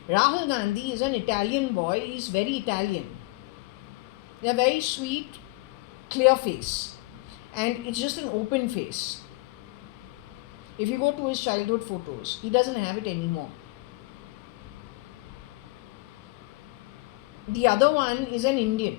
Rahul Gandhi is an Italian boy. He's very Italian. They're very sweet, clear face. And it's just an open face. If you go to his childhood photos, he doesn't have it anymore. The other one is an Indian.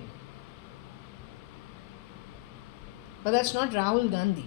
But that's not Rahul Gandhi.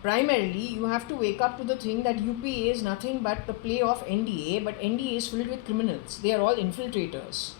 Primarily, you have to wake up to the thing that UPA is nothing but the play of NDA, but NDA is filled with criminals. They are all infiltrators.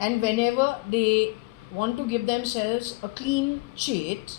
And whenever they want to give themselves a clean sheet,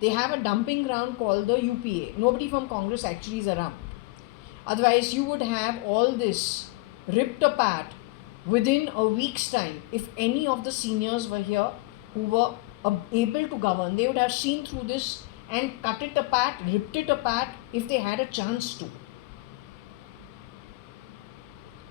they have a dumping ground called the UPA. Nobody from Congress actually is around. Otherwise, you would have all this ripped apart within a week's time. If any of the seniors were here who were able to govern, they would have seen through this and cut it apart, ripped it apart if they had a chance to.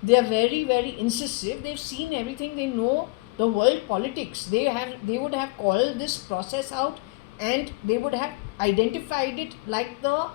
They are very, very incisive. They've seen everything. They know the world politics. They would have called this process out, and they would have identified it like the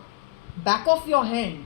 back of your hand,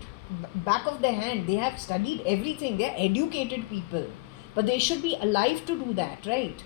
back of their hand. They have studied everything. They are educated people, but they should be alive to do that, right?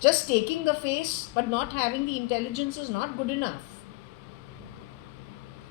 Just taking the face but not having the intelligence is not good enough.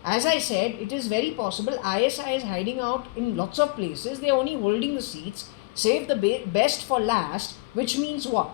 As I said, it is very possible ISI is hiding out in lots of places. They are only holding the seats, save the best for last, which means what?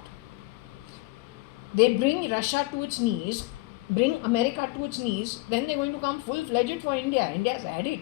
They bring Russia to its knees, bring America to its knees, then they're going to come full-fledged for India. India's had it.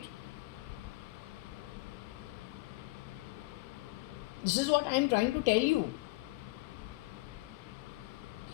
This is what I am trying to tell you.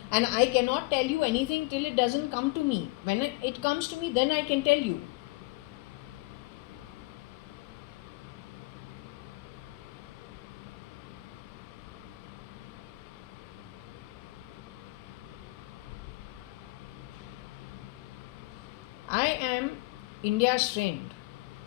And I cannot tell you anything till it doesn't come to me. When it comes to me, then I can tell you. I am India's friend,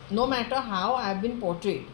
no matter how I have been portrayed.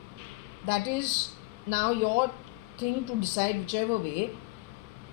That is now your thing to decide whichever way.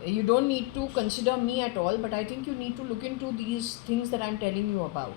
You don't need to consider me at all, but I think you need to look into these things that I'm telling you about.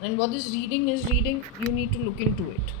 And what this reading is reading, you need to look into it.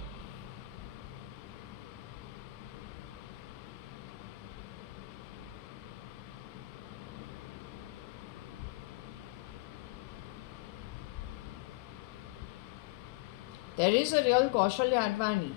There is a real JAYA.ADVANI.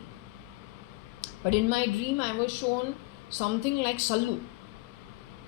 But in my dream, I was shown something like Sallu.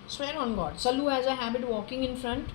Swear on God. Sallu has a habit of walking in front.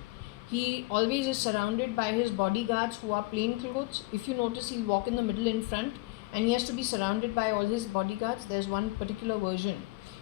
He always is surrounded by his bodyguards who are plain clothes. If you notice, he'll walk in the middle in front and he has to be surrounded by all his bodyguards. There's one particular version.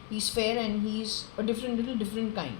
He's fair and he's a little different kind.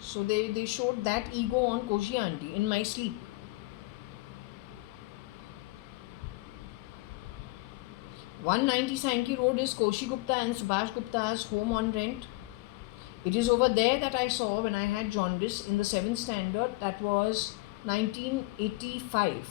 So they showed that ego on Koshi Auntie in my sleep. "190 Sankey Road is Koshi Gupta and Subhash Gupta's home on rent. It is over there that I saw when I had jaundice in the 7th standard. That was 1985.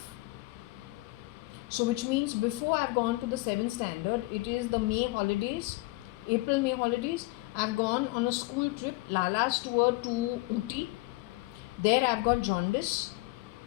So which means before I've gone to the 7th standard, it is the May holidays, April-May holidays. I've gone on a school trip, Lala's tour to Ooty. There I've got jaundice,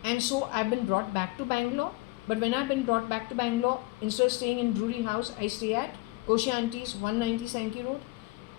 and so I've been brought back to Bangalore. But when I've been brought back to Bangalore, instead of staying in Drury House, I stay at Koshi Auntie's 190 Sankey Road.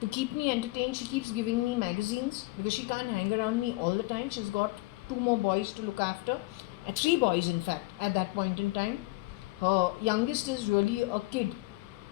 To keep me entertained, she keeps giving me magazines because she can't hang around me all the time. She's got 2 more boys to look after. 3 boys, in fact, at that point in time. Her youngest is really a kid.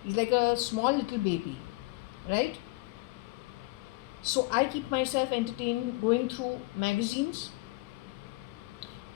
He's like a small little baby, right? So I keep myself entertained going through magazines.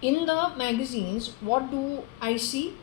In the magazines, what do I see?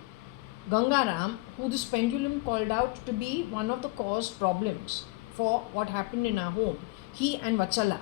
Gangaram, who this pendulum called out to be one of the cause problems for what happened in our home. He and Vatsala,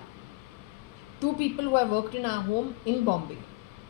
2 people who have worked in our home in Bombay.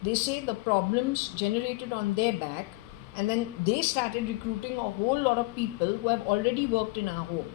They say the problems generated on their back And then they started recruiting a whole lot of people who have already worked in our home.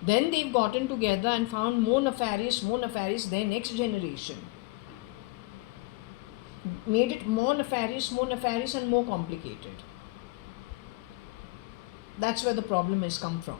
Then they've gotten together and found more nefarious, their next generation. Made it more nefarious, and more complicated. That's where the problem has come from.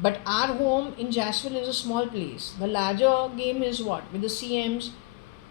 But our home in Jaswell is a small place. The larger game is what? With the CMs,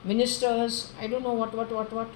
ministers, I don't know what.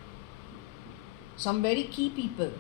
Some very key people.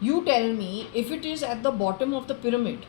You tell me if it is at the bottom of the pyramid.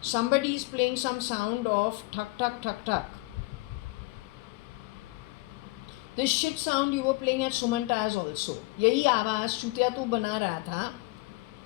Somebody is playing some sound of thak thak thak thak. This shit sound you were playing at Sumantas also. यही आवाज चुतिया तू बना रहा था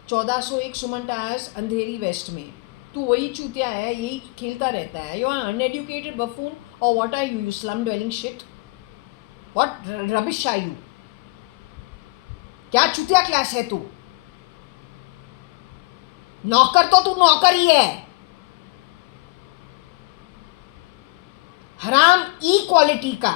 1401 सुमंटास अंधेरी waste में. तू वही चूतिया है, यही खेलता रहता है. यू आर अनएडुकेटेड बफून और what are you slum dwelling shit? What rubbish are you? क्या चूतिया क्लास है तू? नौकर तो तू नौकर ही है. हराम ई क्वालिटी का.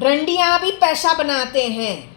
रंडियां भी पैसा बनाते हैं.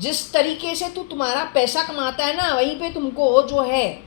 जिस तरीके से तू तुम्हारा पैसा कमाता है ना, वहीं पे तुमको जो है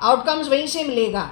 आउटकम्स वहीं से मिलेगा.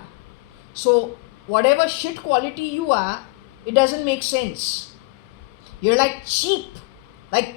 So whatever shit quality you are, it doesn't make sense. Your like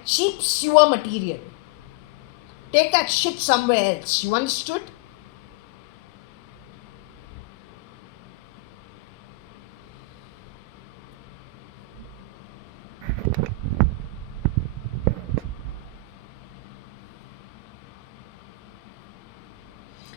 cheap sewer material. Take that shit somewhere else. You understood?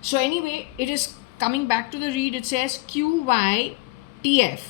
So anyway, it is coming back to the read. It says QYTF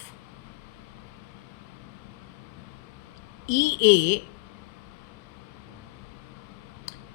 EA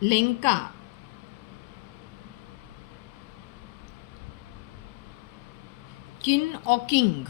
Lenka Kin or King.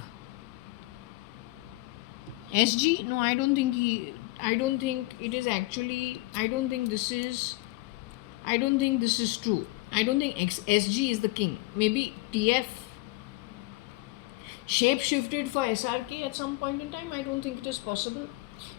SG? No, I don't think it is actually, I don't think this is true. I don't think SG is the king. Maybe TF shape-shifted for SRK at some point in time. I don't think it is possible.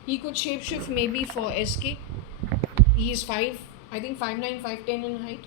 He could shape-shift maybe for SK. He is 5'9", 5'10" in height.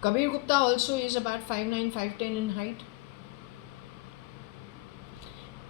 Kabir Gupta also is about 5'9", 5'10" in height.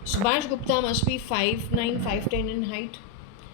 Subhash Gupta must be 5'9", 5'10" in height.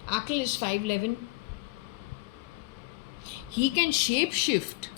Akil is 5'11". He can shape shift.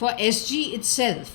For SG itself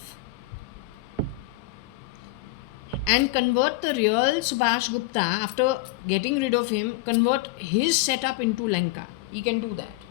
and convert the real Subhash Gupta after getting rid of him, convert his setup into Lanka. He can do that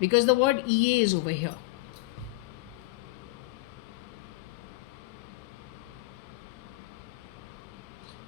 because the word EA is over here.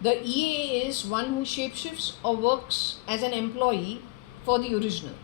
The EA is one who shapeshifts or works as an employee for the original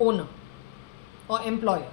owner or employer.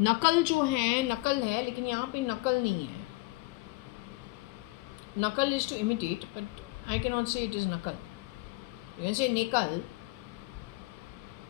नकल जो है नकल है, लेकिन यहाँ पे नकल नहीं है. नकल is to imitate, but I cannot say it is nakal. You can say nekal,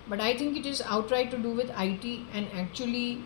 but I think it is outright to do with IT and actually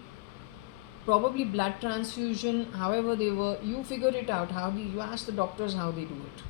probably blood transfusion. However they were, you figure it out. You ask the doctors how they do it.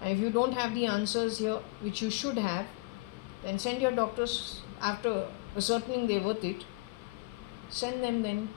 And if you don't have the answers here, which you should have, then send your doctors after ascertaining they're worth it. Send them then.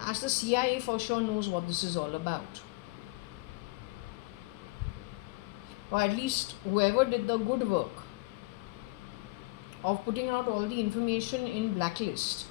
Ask the CIA, for sure knows what this is all about. Or at least whoever did the good work of putting out all the information in blacklist.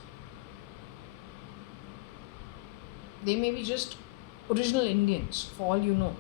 They may be just original Indians, for all you know,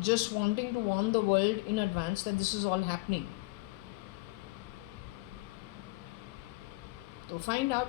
just wanting to warn the world in advance that this is all happening. To find out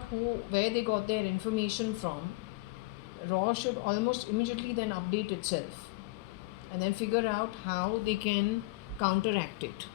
where they got their information from, Raw should almost immediately then update itself and then figure out how they can counteract it.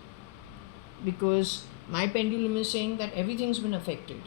Because my pendulum is saying that everything's been affected.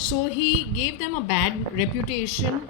So he gave them a bad reputation,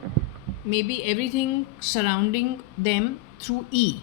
maybe everything surrounding them through E.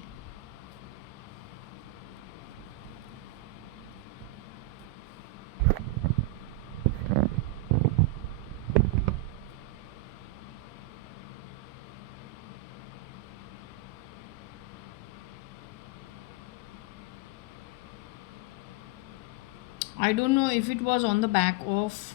I don't know if it was on the back of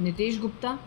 Nitesh Gupta.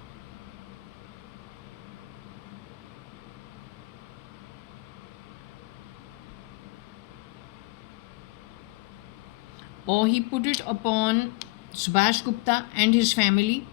Or he put it upon Subhash Gupta and his family,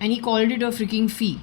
and he called it a freaking fee.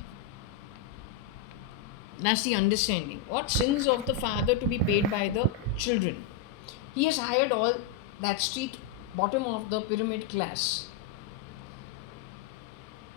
That's the understanding. What sins of the father to be paid by the children? He has hired all that street bottom of the pyramid class.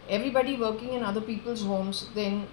Everybody working in other people's homes, then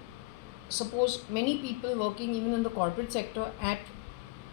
suppose many people working even in the corporate sector at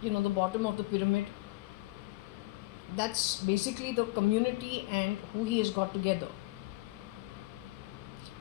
the bottom of the pyramid. That's basically the community and who he has got together.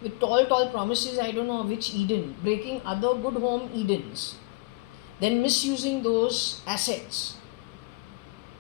With tall promises, I don't know which Eden, breaking other good home Edens, then misusing those assets.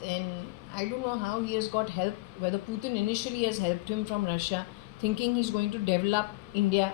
Then I don't know how he has got help, whether Putin initially has helped him from Russia, thinking he's going to develop India.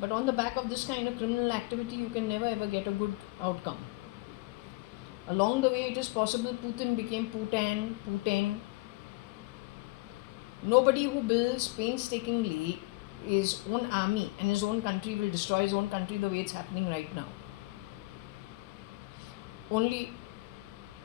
But on the back of this kind of criminal activity, you can never ever get a good outcome. Along the way, it is possible Putin became Putin. Nobody who builds painstakingly his own army and his own country will destroy his own country the way it's happening right now. Only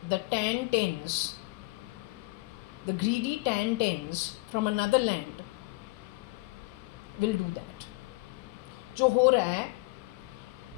the tan tens, the greedy tan tens from another land will do that. जो हो रहा है,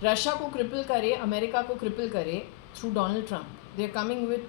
Russia को cripple करे, America को cripple करे through Donald Trump. They're coming with,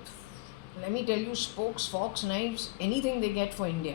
let me tell you, spokes, forks, knives, anything they get for India.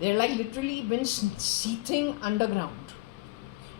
They're like literally been seething underground.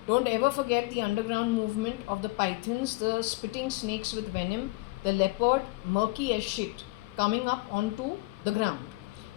Don't ever forget the underground movement of the pythons, the spitting snakes with venom, the leopard, murky as shit, coming up onto the ground.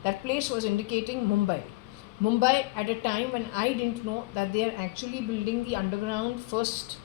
That place was indicating Mumbai. Mumbai at a time when I didn't know that they are actually building the underground first,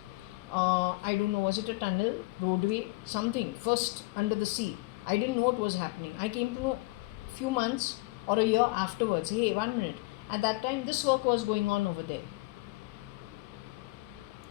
I don't know, was it a tunnel, roadway, something, first under the sea. I didn't know it was happening. I came to know a few months or a year afterwards. Hey, 1 minute. At that time, this work was going on over there.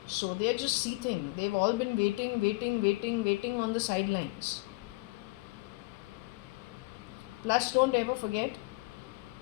So they're just seething. They've all been waiting on the sidelines. Plus, don't ever forget,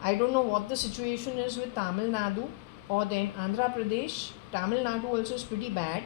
I don't know what the situation is with Tamil Nadu or then Andhra Pradesh. Tamil Nadu also is pretty bad,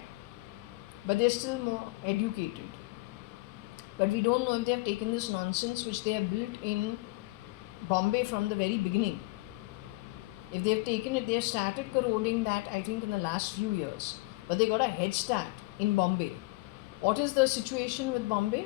but they're still more educated. But we don't know if they have taken this nonsense which they have built in Bombay from the very beginning. If they've taken it, they've started corroding that, I think, in the last few years. But they got a head start in Bombay. What is the situation with Bombay?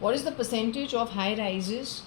What is the percentage of high rises,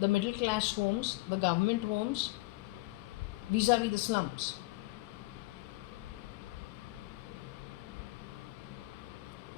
the middle class homes, the government homes, vis a vis the slums?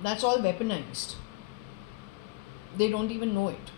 That's all weaponized. They don't even know it.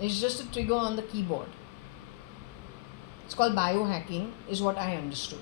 It's just a trigger on the keyboard. It's called biohacking, is what I understood.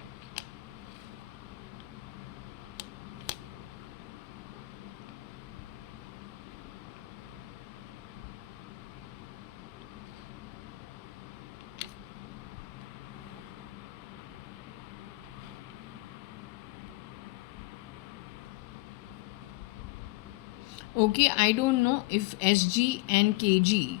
Okay, I don't know if SG and KG,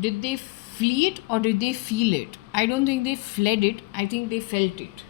did they flee it or did they feel it? I don't think they fled it, I think they felt it.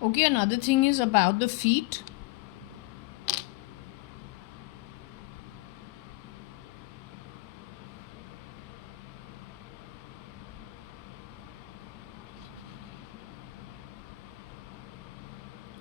Okay, another thing is about the feet.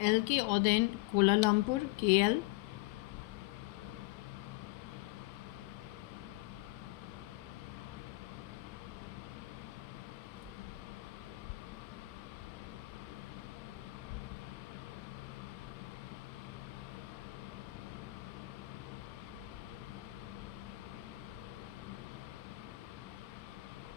LK or then Kuala Lumpur, KL.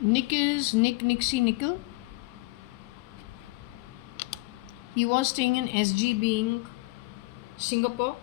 Nick is Nick Nixie Nickel. He was staying in SG, being Singapore.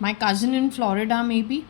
My cousin in Florida, maybe.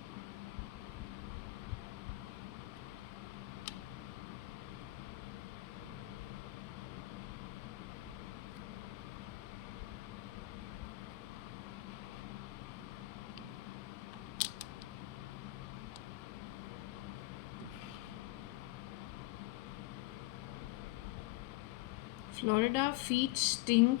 Florida feet stink.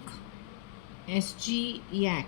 SG yak.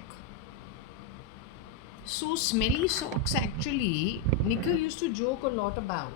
So smelly socks actually Nikhil used to joke a lot about.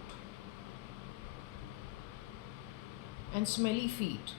And smelly feet.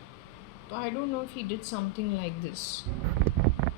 So I don't know if he did something like this.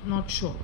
Not sure.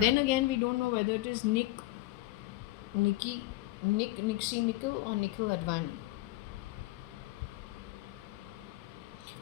Then again, we don't know whether it is Nixie Nikhil or Nikhil Advani.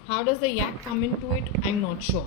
How does the yak come into it? I'm not sure.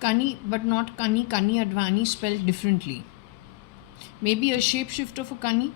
Kani, but not Kani. Kani Advani spelled differently. Maybe a shapeshifter for Kani,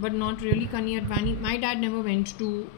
but not really Kani Advani. My dad never went to,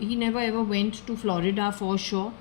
he never ever went to Florida for sure.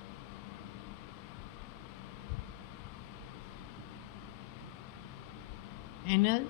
NL.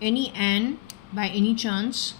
Any Anne by any chance?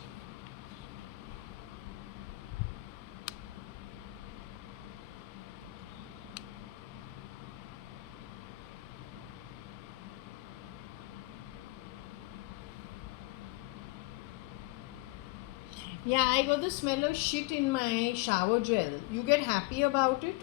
Yeah, I got the smell of shit in my shower gel. You get happy about it?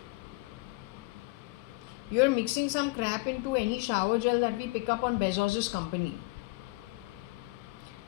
You're mixing some crap into any shower gel that we pick up on Bezos's company.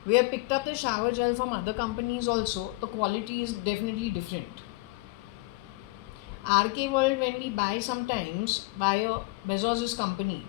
We have picked up the shower gel from other companies also. The quality is definitely different. RK World, when we buy sometimes, buy a Bezos's company,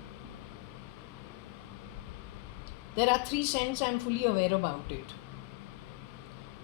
there are 3 scents I'm fully aware about it.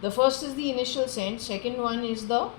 The first is the initial scent, second one is the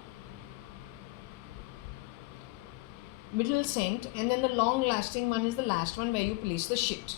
middle scent, and then the long lasting one is the last one where you place the shit.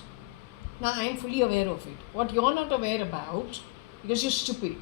Now I am fully aware of it. What you're not aware about, because you're stupid,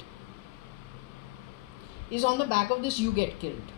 is on the back of this "you get killed",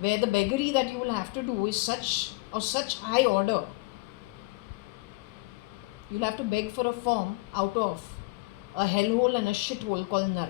where the beggary that you will have to do is such high order. You'll have to beg for a form out of a hellhole and a shithole called Nark.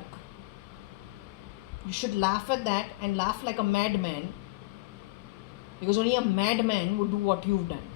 You should laugh at that and laugh like a madman, because only a madman would do what you've done.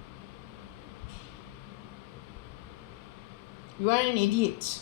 You are an idiot.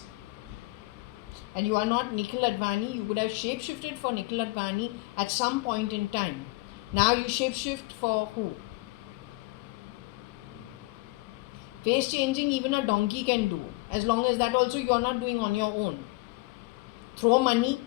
And you are not Nikhil Advani. You would have shapeshifted for Nikhil Advani at some point in time. Now you shapeshift for who? Face changing even a donkey can do, as long as that also you are not doing on your own. Throw money.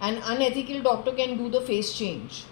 An unethical doctor can do the face change,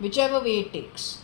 whichever way it takes.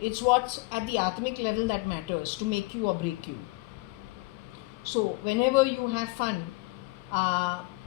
It's what's at the atomic level that matters to make you or break you. So whenever you have fun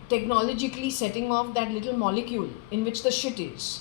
technologically setting off that little molecule in which the shit is,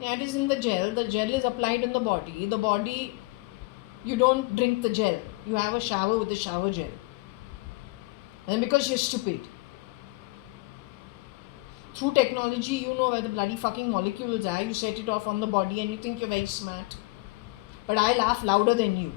it is in the gel is applied in the body, you don't drink the gel, you have a shower with the shower gel. And because you're stupid, through technology you know where the bloody fucking molecules are, you set it off on the body and you think you're very smart. But I laugh louder than you,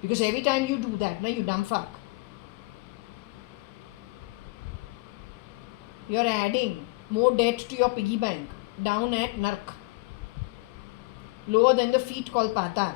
because every time you do that, you dumb fuck, you're adding more debt to your piggy bank down at Nark, lower than the feet called Patal.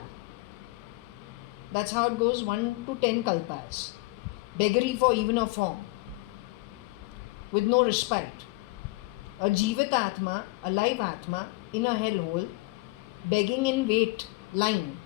That's how it goes, 1 to 10 kalpas. Beggary for even a form, with no respite. A Jeevat Atma, a live Atma, in a hellhole, begging in wait line,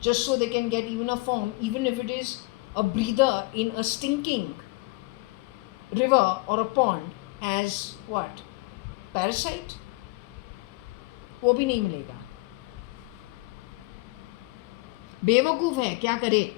just so they can get even a form, even if it is a breather in a stinking river or a pond, as what? Parasite? वो भी नहीं मिलेगा. बेवकूफ है, क्या करे.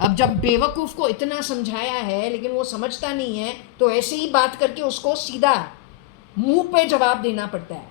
अब जब बेवकूफ को इतना समझाया है लेकिन वो समझता नहीं है, तो ऐसे ही बात करके उसको सीधा मुंह पे जवाब देना पड़ता है.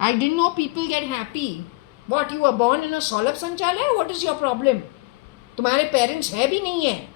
I didn't know people get happy. What, you were born in a Solab Sanchalaya? What is your problem? तुम्हारे पेरेंट्स है भी नहीं है.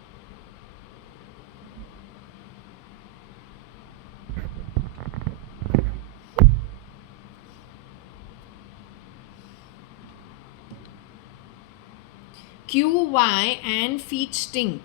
QY and feet stink.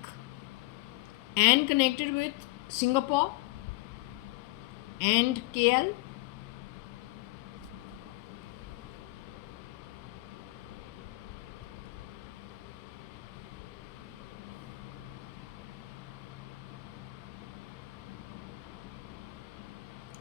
And connected with Singapore and KL.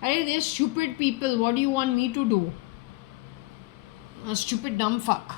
Hey, they're stupid people. What do you want me to do? A stupid dumb fuck.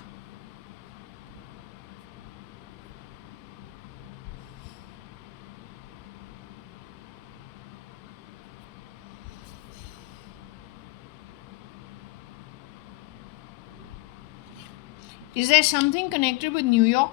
Is there something connected with New York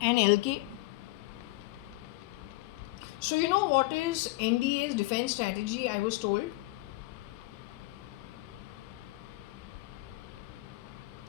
and LK? So you know what is NDA's defense strategy, I was told?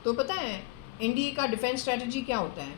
तो पता है NDA का defense strategy क्या होता है?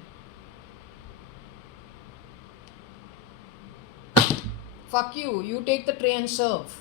Fuck you, you take the tray and serve.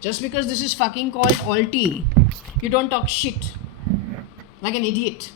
Just because this is fucking called alti, you don't talk shit like an idiot.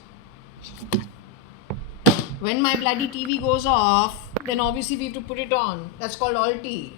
When my bloody TV goes off, then obviously we have to put it on. That's called alti.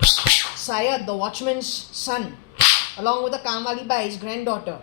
Sayed, the watchman's son, along with the Kamali Bai's granddaughter.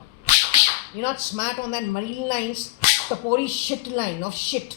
You're not smart on that marine line's tapori shit line of shit.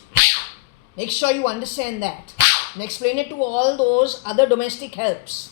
Make sure you understand that. And explain it to all those other domestic helps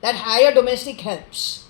that hire domestic helps.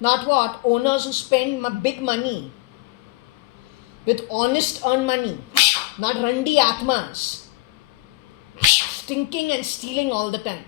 Not what? Owners who spend big money with honest earned money. Not Randi Atmas. Stinking and stealing all the time.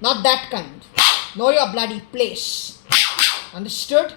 Not that kind. Know your bloody place. Understood?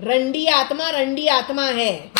Randi Atma hai.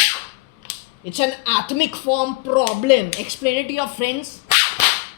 It's an atomic form problem. Explain it to your friends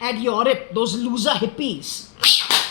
at Europe. Those loser hippies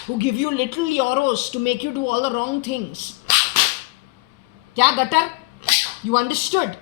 who give you little euros to make you do all the wrong things. Kya gutter? You understood?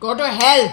Go to hell.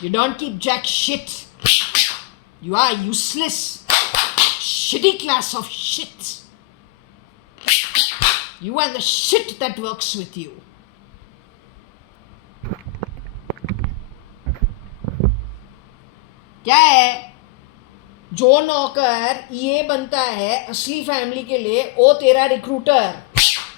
You don't keep jack shit. You are useless. Shitty class of shit. You are the shit that works with you. क्या है? जो नौकर ये बनता है असली family के लिए, वो तेरा रिक्रूटर.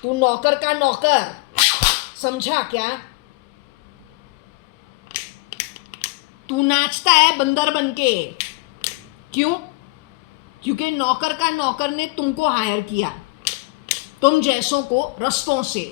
तू नौकर का नौकर. समझा क्या? तू नाचता है बंदर बनके. क्यों? क्योंकि नौकर का नौकर ने तुमको हायर किया, तुम जैसों को रस्तों से.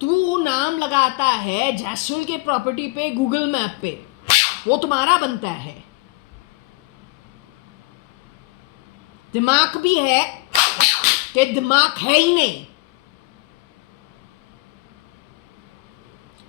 तू नाम लगाता है जैसुल के प्रॉपर्टी पे गूगल मैप पे, वो तुम्हारा बनता है. दिमाग भी है कि दिमाग है ही नहीं.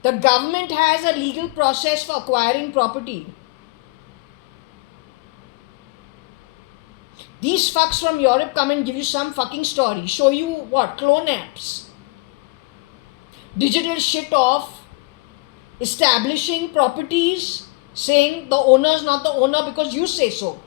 The government has a legal process for acquiring property. These fucks from Europe come and give you some fucking story. Show you what? Clone apps. Digital shit of establishing properties, saying the owner is not the owner because you say so.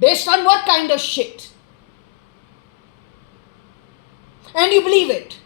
Based on what kind of shit? And you believe it.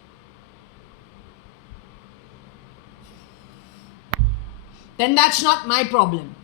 Then that's not my problem.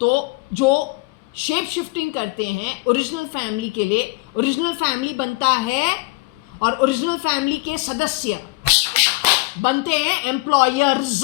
तो जो shape shifting करते हैं original family के लिए, original family बनता है और original family के सदस्य बनते हैं एम्प्लॉयर्स,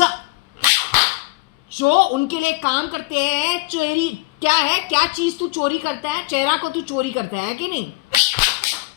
जो उनके लिए काम करते हैं. चोरी क्या है? क्या चीज तू चोरी करता है? चेहरा को तू चोरी करता है कि नहीं?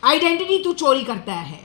आइडेंटिटी तू चोरी करता है,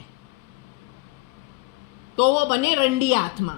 तो वो बने रंडी आत्मा.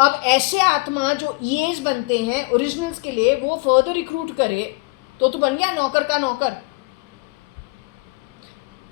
अब ऐसे आत्मा जो ईएस बनते हैं ओरिजिनल्स के लिए, वो फर्दर रिक्रूट करे तो तू बन गया नौकर का नौकर.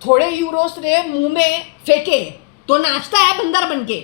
थोड़े यूरोस तेरे मुंह में फेंके तो नाचता है बंदर बनके.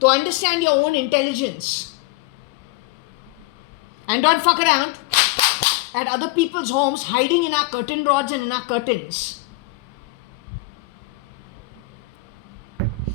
तो understand your own intelligence. And don't fuck around at other people's homes hiding in our curtain rods and in our curtains.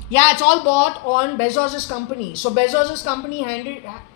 Yeah, it's all bought on Bezos' company. So Bezos' company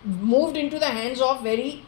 moved into the hands of very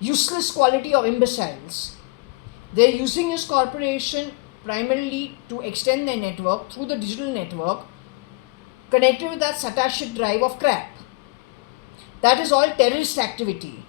useless quality of imbeciles. They're using his corporation primarily to extend their network through the digital network connected with that SATA shit drive of crap. That is all terrorist activity.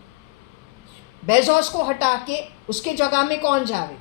Bezos को हटा के उसके जगह में कौन जावे?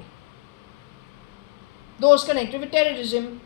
Those connected with terrorism.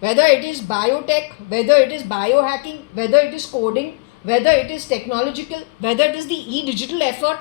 Whether it is biotech, whether it is biohacking, whether it is coding, whether it is technological, whether it is the e-digital effort.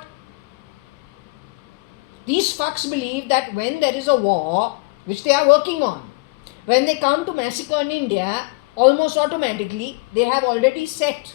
These fucks believe that when there is a war, which they are working on, when they come to massacre in India, almost automatically they have already set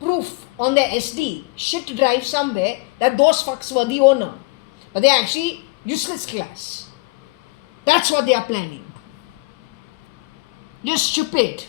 proof on their SD shit drive somewhere that those fucks were the owner. But they are actually useless class. That's what they are planning. You're stupid.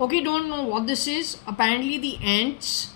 Okay, don't know what this is. Apparently the ants'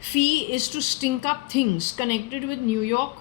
fee is to stink up things connected with New York,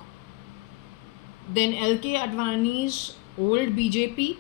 then JAYA.ADVANI's old BJP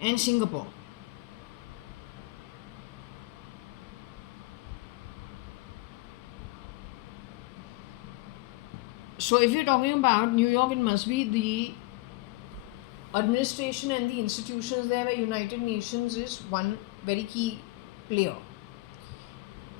and Singapore. So if you're talking about New York, it must be the administration and the institutions there, where United Nations is one very key player.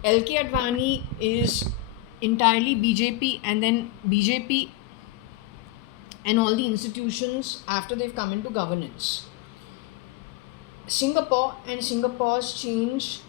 JAYA.ADVANI is entirely BJP, and then BJP and all the institutions after they've come into governance. Singapore and Singapore's change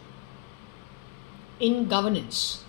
in governance,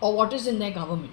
or what is in their government,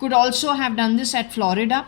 could also have done this at Florida.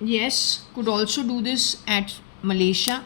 Yes, could also do this at Malaysia.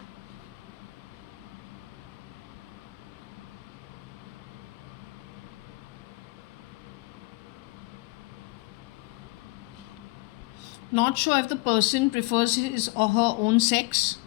Not sure if the person prefers his or her own sex.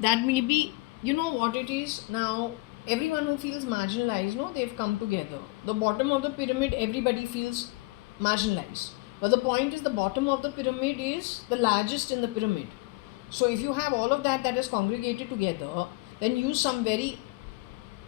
That may be, you know what it is now. Everyone who feels marginalized, no, they've come together. The bottom of the pyramid, everybody feels marginalized. But the point is, the bottom of the pyramid is the largest in the pyramid. So if you have all of that is congregated together, then use some very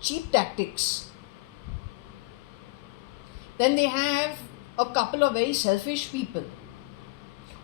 cheap tactics. Then they have a couple of very selfish people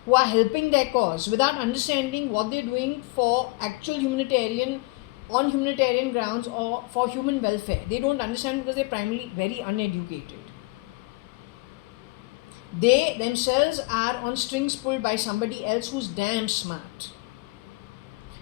who are helping their cause without understanding what they're doing for actual humanitarian, on humanitarian grounds, or for human welfare. They don't understand because they're primarily very uneducated. They themselves are on strings pulled by somebody else who's damn smart.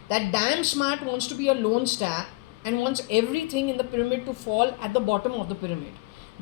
That damn smart wants to be a lone star and wants everything in the pyramid to fall at the bottom of the pyramid.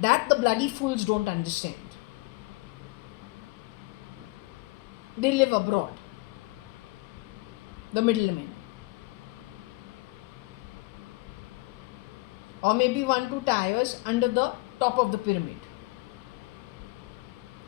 That the bloody fools don't understand. They live abroad, the middlemen. Or maybe 1-2 tiers under the top of the pyramid.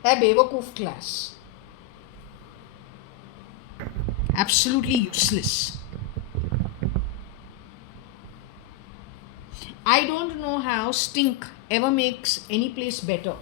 है बेवकूफ class. Absolutely useless. I don't know how stink ever makes any place better.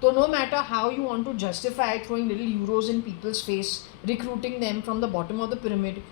So no matter how you want to justify throwing little euros in people's face, recruiting them from the bottom of the pyramid,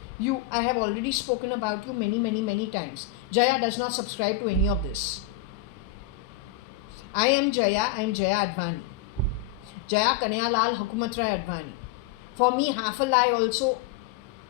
I have already spoken about you many times. Jaya does not subscribe to any of this. I am Jaya, I am JAYA.ADVANI. Jaya Kanayalal Hukumatrai Advani. For me, half a lie also,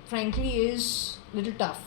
frankly, is little tough.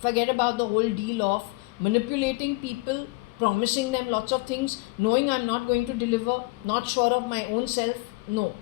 Forget about the whole deal of manipulating people promising them lots of things, knowing I'm not going to deliver, not sure of my own self. No.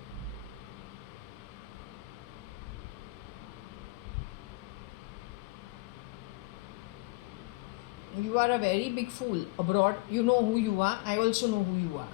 You are a very big fool abroad. You know who you are. I also know who you are.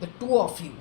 The two of you.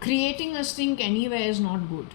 Creating a stink anywhere is not good.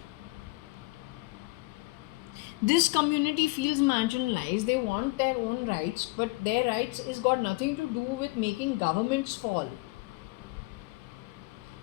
This community feels marginalized. They want their own rights, but their rights is got nothing to do with making governments fall.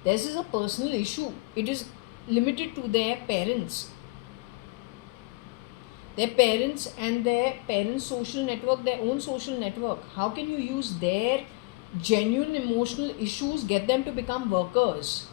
This is a personal issue. It is limited to their parents. Their parents and their parents' social network, their own social network. How can you use their genuine emotional issues, get them to become workers,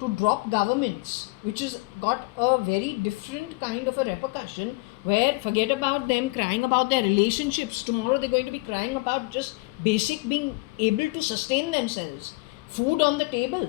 to drop governments, which has got a very different kind of a repercussion, where forget about them crying about their relationships. Tomorrow they're going to be crying about just basic being able to sustain themselves, food on the table,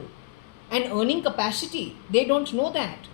and earning capacity. They don't know that.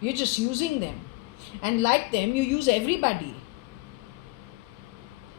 You're just using them. And like them, you use everybody.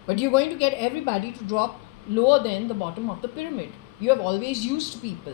But you're going to get everybody to drop lower than the bottom of the pyramid. You have always used people.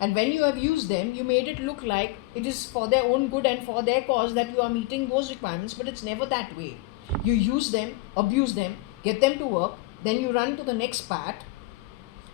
And when you have used them, you made it look like it is for their own good and for their cause that you are meeting those requirements, but it's never that way. You use them, abuse them, get them to work, then you run to the next part.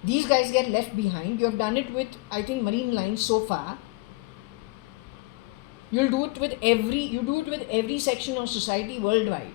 These guys get left behind. You have done it with, I think, Marine Lines so far. You do it with every section of society worldwide.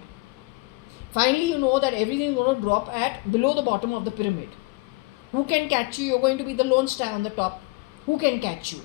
Finally, you know that everything is going to drop at below the bottom of the pyramid. Who can catch you? You're going to be the lone star on the top. Who can catch you?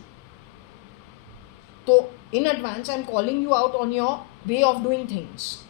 So, in advance, I'm calling you out on your way of doing things.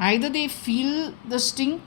Either they feel the stink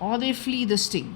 or they flee the stink.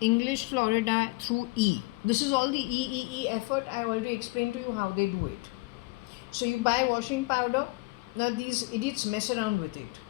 English Florida through E. This is all the EEE effort. I already explained to you how they do it. So you buy washing powder. Now these idiots mess around with it.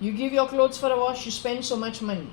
You give your clothes for a wash, you spend so much money.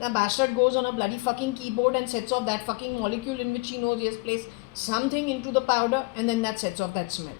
The bastard goes on a bloody fucking keyboard and sets off that fucking molecule in which he knows he has placed something into the powder, and then that sets off that smell.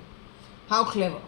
How clever.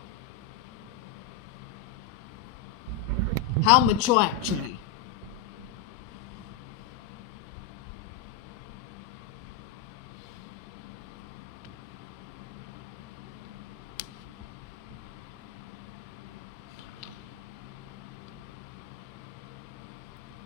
How mature actually.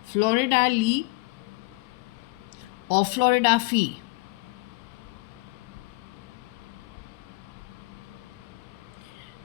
Florida Lee or Florida Fee.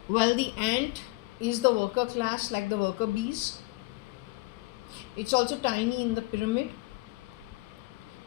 Well, the ant is the worker class, like the worker bees. It's also tiny in the pyramid.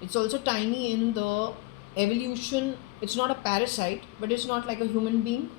It's also tiny in the evolution. It's not a parasite, but it's not like a human being.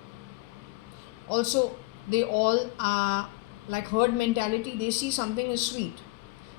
Also, they all are like herd mentality. They see something is sweet.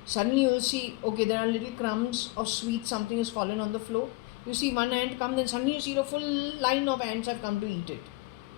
Suddenly you'll see, okay, there are little crumbs of sweet, something has fallen on the floor. You see one ant come, then suddenly you see a full line of ants have come to eat it.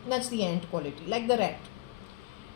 That's the ant quality, like the rat.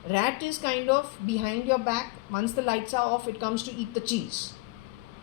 Rat is kind of behind your back. Once the lights are off, it comes to eat the cheese.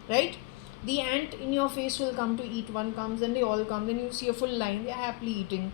Right? The ant in your face will come to eat. One comes, then they all come. Then you see a full line. They are happily eating.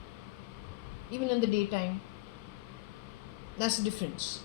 Even in the daytime. That's the difference.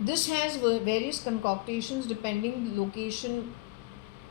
This has various concoctations depending location,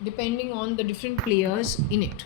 depending on the different players in it.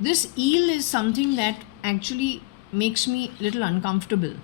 This eel is something that actually makes me a little uncomfortable.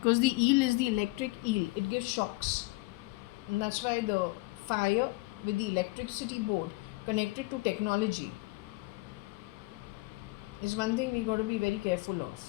Because the eel is the electric eel. It gives shocks. And that's why the fire with the electricity board connected to technology is one thing we got to be very careful of.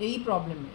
यही problem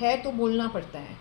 है तो बोलना पड़ता है.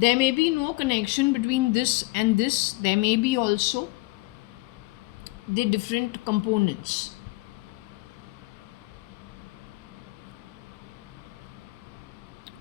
There may be no connection between this and this. There may be also the different components.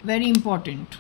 Very important.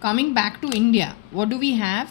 Coming back to India, what do we have?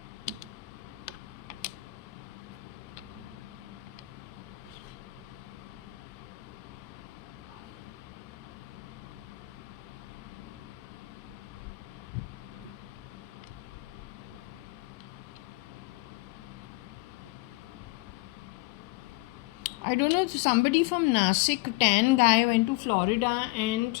I don't know, somebody from Nasik, tan guy, went to Florida and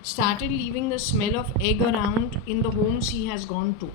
started leaving the smell of egg around in the homes he has gone to,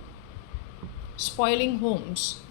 spoiling homes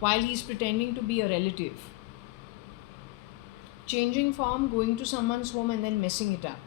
while he's pretending to be a relative. Changing form, going to someone's home and then messing it up.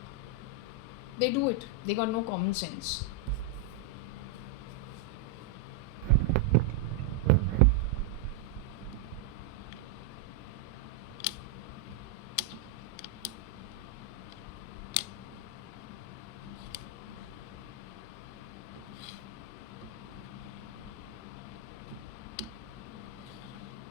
They do it. They got no common sense.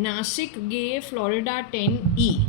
Nasik gave Florida 10E.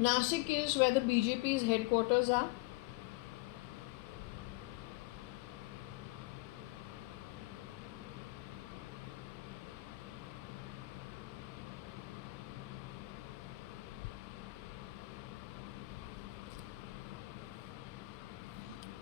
Nasik is where the BJP's headquarters are.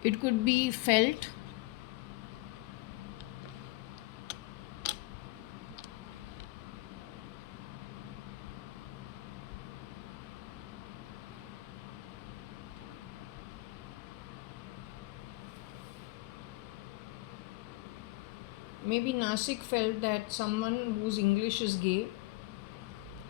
It could be felt. Maybe Nasik felt that someone whose English is gay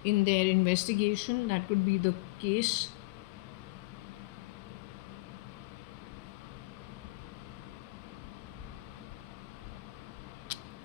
in their investigation. That could be the case.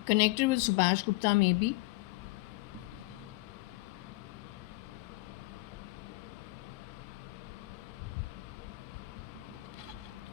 Connected with Subhash Gupta, maybe.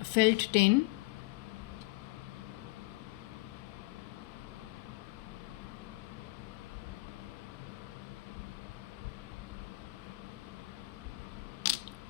Felt 10.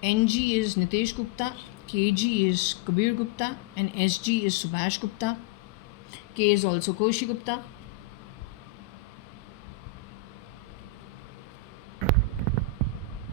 NG is Nitesh Gupta, KG is Kabir Gupta, and SG is Subhash Gupta. K is also Koshi Gupta.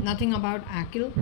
Nothing about Akil.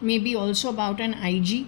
Maybe also about an IG.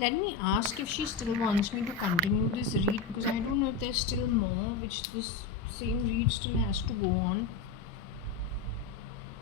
Let me ask if she still wants me to continue this read, because I don't know if there's still more which this same read still has to go on.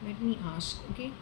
Let me ask, okay?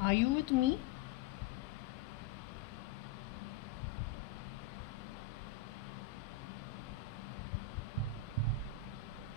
Are you with me?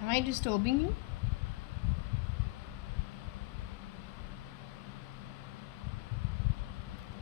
Am I disturbing you?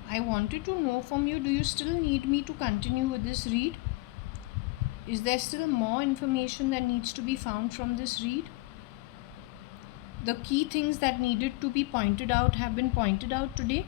I wanted to know from you, do you still need me to continue with this read? Is there still more information that needs to be found from this read? The key things that needed to be pointed out have been pointed out today.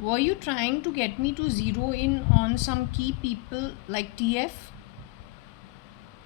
Were you trying to get me to zero in on some key people like TF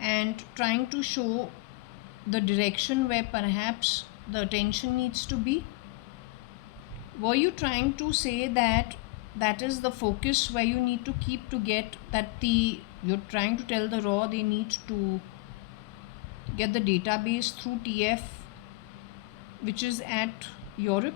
and trying to show the direction where perhaps the attention needs to be? Were you trying to say that that is the focus where you need to keep to get that you're trying to tell the raw they need to get the database through TF, which is at Europe,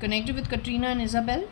connected with Katrina and Isabel?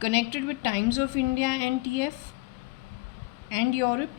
Connected with Times of India and TF and Europe?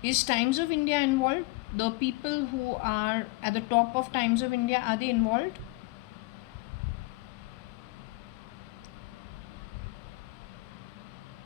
Is Times of India involved? The people who are at the top of Times of India, are they involved?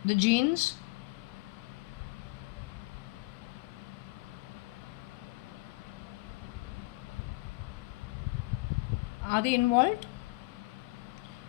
The Jains? Are they involved?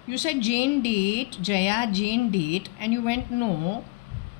You said Jane date, Jaya Jane date, and you went no,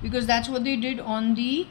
because that's what they did on the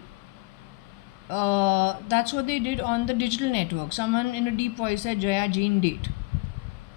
digital network. Someone in a deep voice said Jaya Jane date.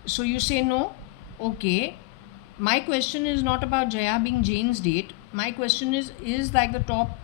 So you say no? Okay. My question is not about Jaya being Jane's date. My question is like the top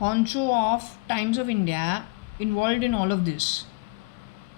honcho of Times of India involved in all of this,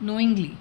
knowingly?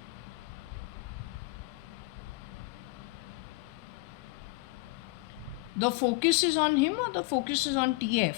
The focus is on him or the focus is on TF?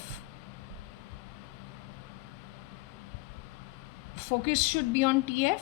Focus should be on TF.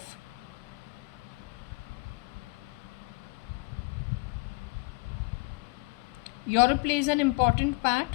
Europe plays an important part.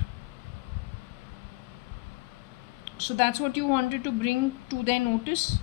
So that's what you wanted to bring to their notice.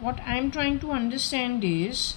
What I'm trying to understand is,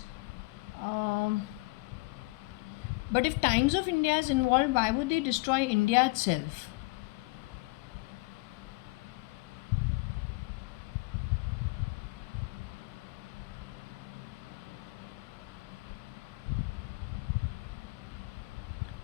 but if Times of India is involved, why would they destroy India itself?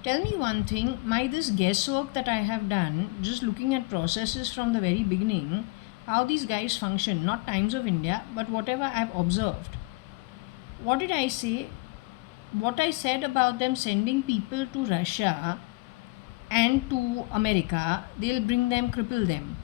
Tell me one thing, this guesswork that I have done, just looking at processes from the very beginning, how these guys function, not Times of India, but whatever I've observed. What did I say? What I said about them sending people to Russia and to America, they'll bring them, cripple them.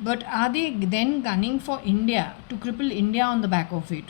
But are they then gunning for India to cripple India on the back of it?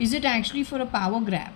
Is it actually for a power grab?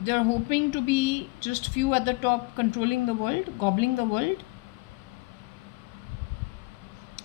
They're hoping to be just few at the top controlling the world, gobbling the world.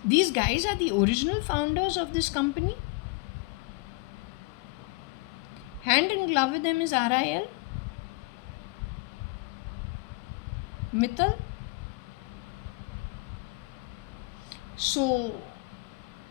These guys are the original founders of this company. Hand in glove with them is RIL, Mittal. So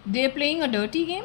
they're playing a dirty game.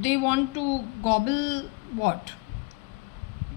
They want to gobble what?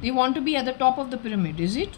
They want to be at the top of the pyramid, is it?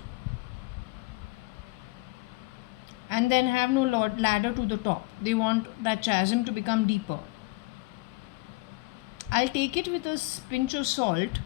And then have no ladder to the top. They want that chasm to become deeper. I'll take it with a pinch of salt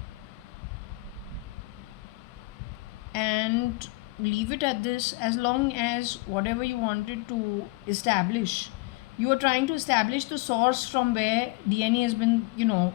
and leave it at this, as long as whatever you wanted to establish, you are trying to establish the source from where DNA has been,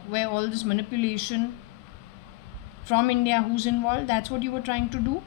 where all this manipulation from India, who's involved, that's what you were trying to do.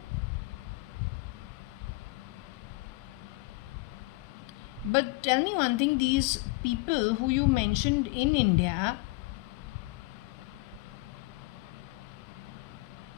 But tell me one thing, these people who you mentioned in India,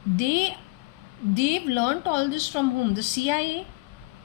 they've learnt all this from whom? The CIA?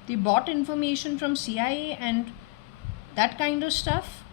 They bought information from CIA and that kind of stuff?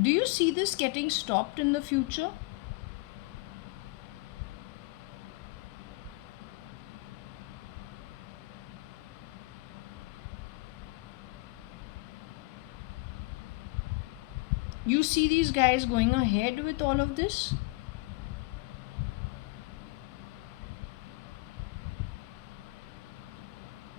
Do you see this getting stopped in the future? You see these guys going ahead with all of this?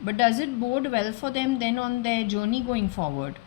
But does it bode well for them then on their journey going forward?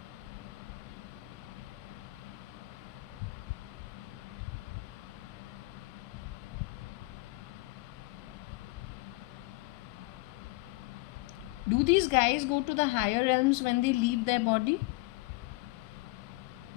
Do these guys go to the higher realms when they leave their body?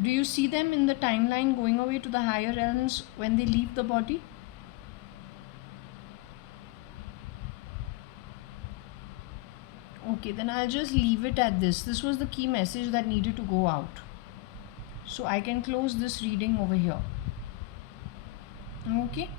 Do you see them in the timeline going away to the higher realms when they leave the body? Okay, then I'll just leave it at this. This was the key message that needed to go out. So I can close this reading over here. Okay.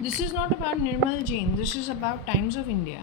This is not about Nirmal Jain. This is about Times of India.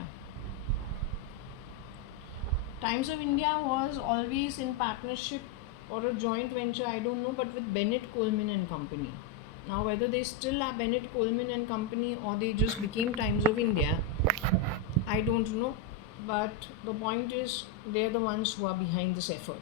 Times of India was always in partnership or a joint venture, I don't know, but with Bennett Coleman and Company. Now, whether they still are Bennett Coleman and Company or they just became Times of India, I don't know. But the point is, they're the ones who are behind this effort.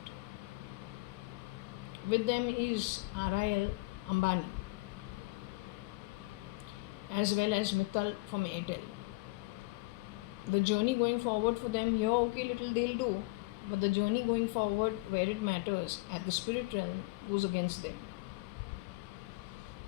With them is R.I.L. as well as Mittal from Airtel. The journey going forward for them here, okay, little they'll do, but the journey going forward where it matters at the spirit realm goes against them.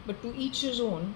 But to each his own.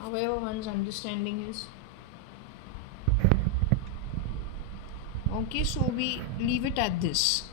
However one's understanding is. Okay, so we leave it at this.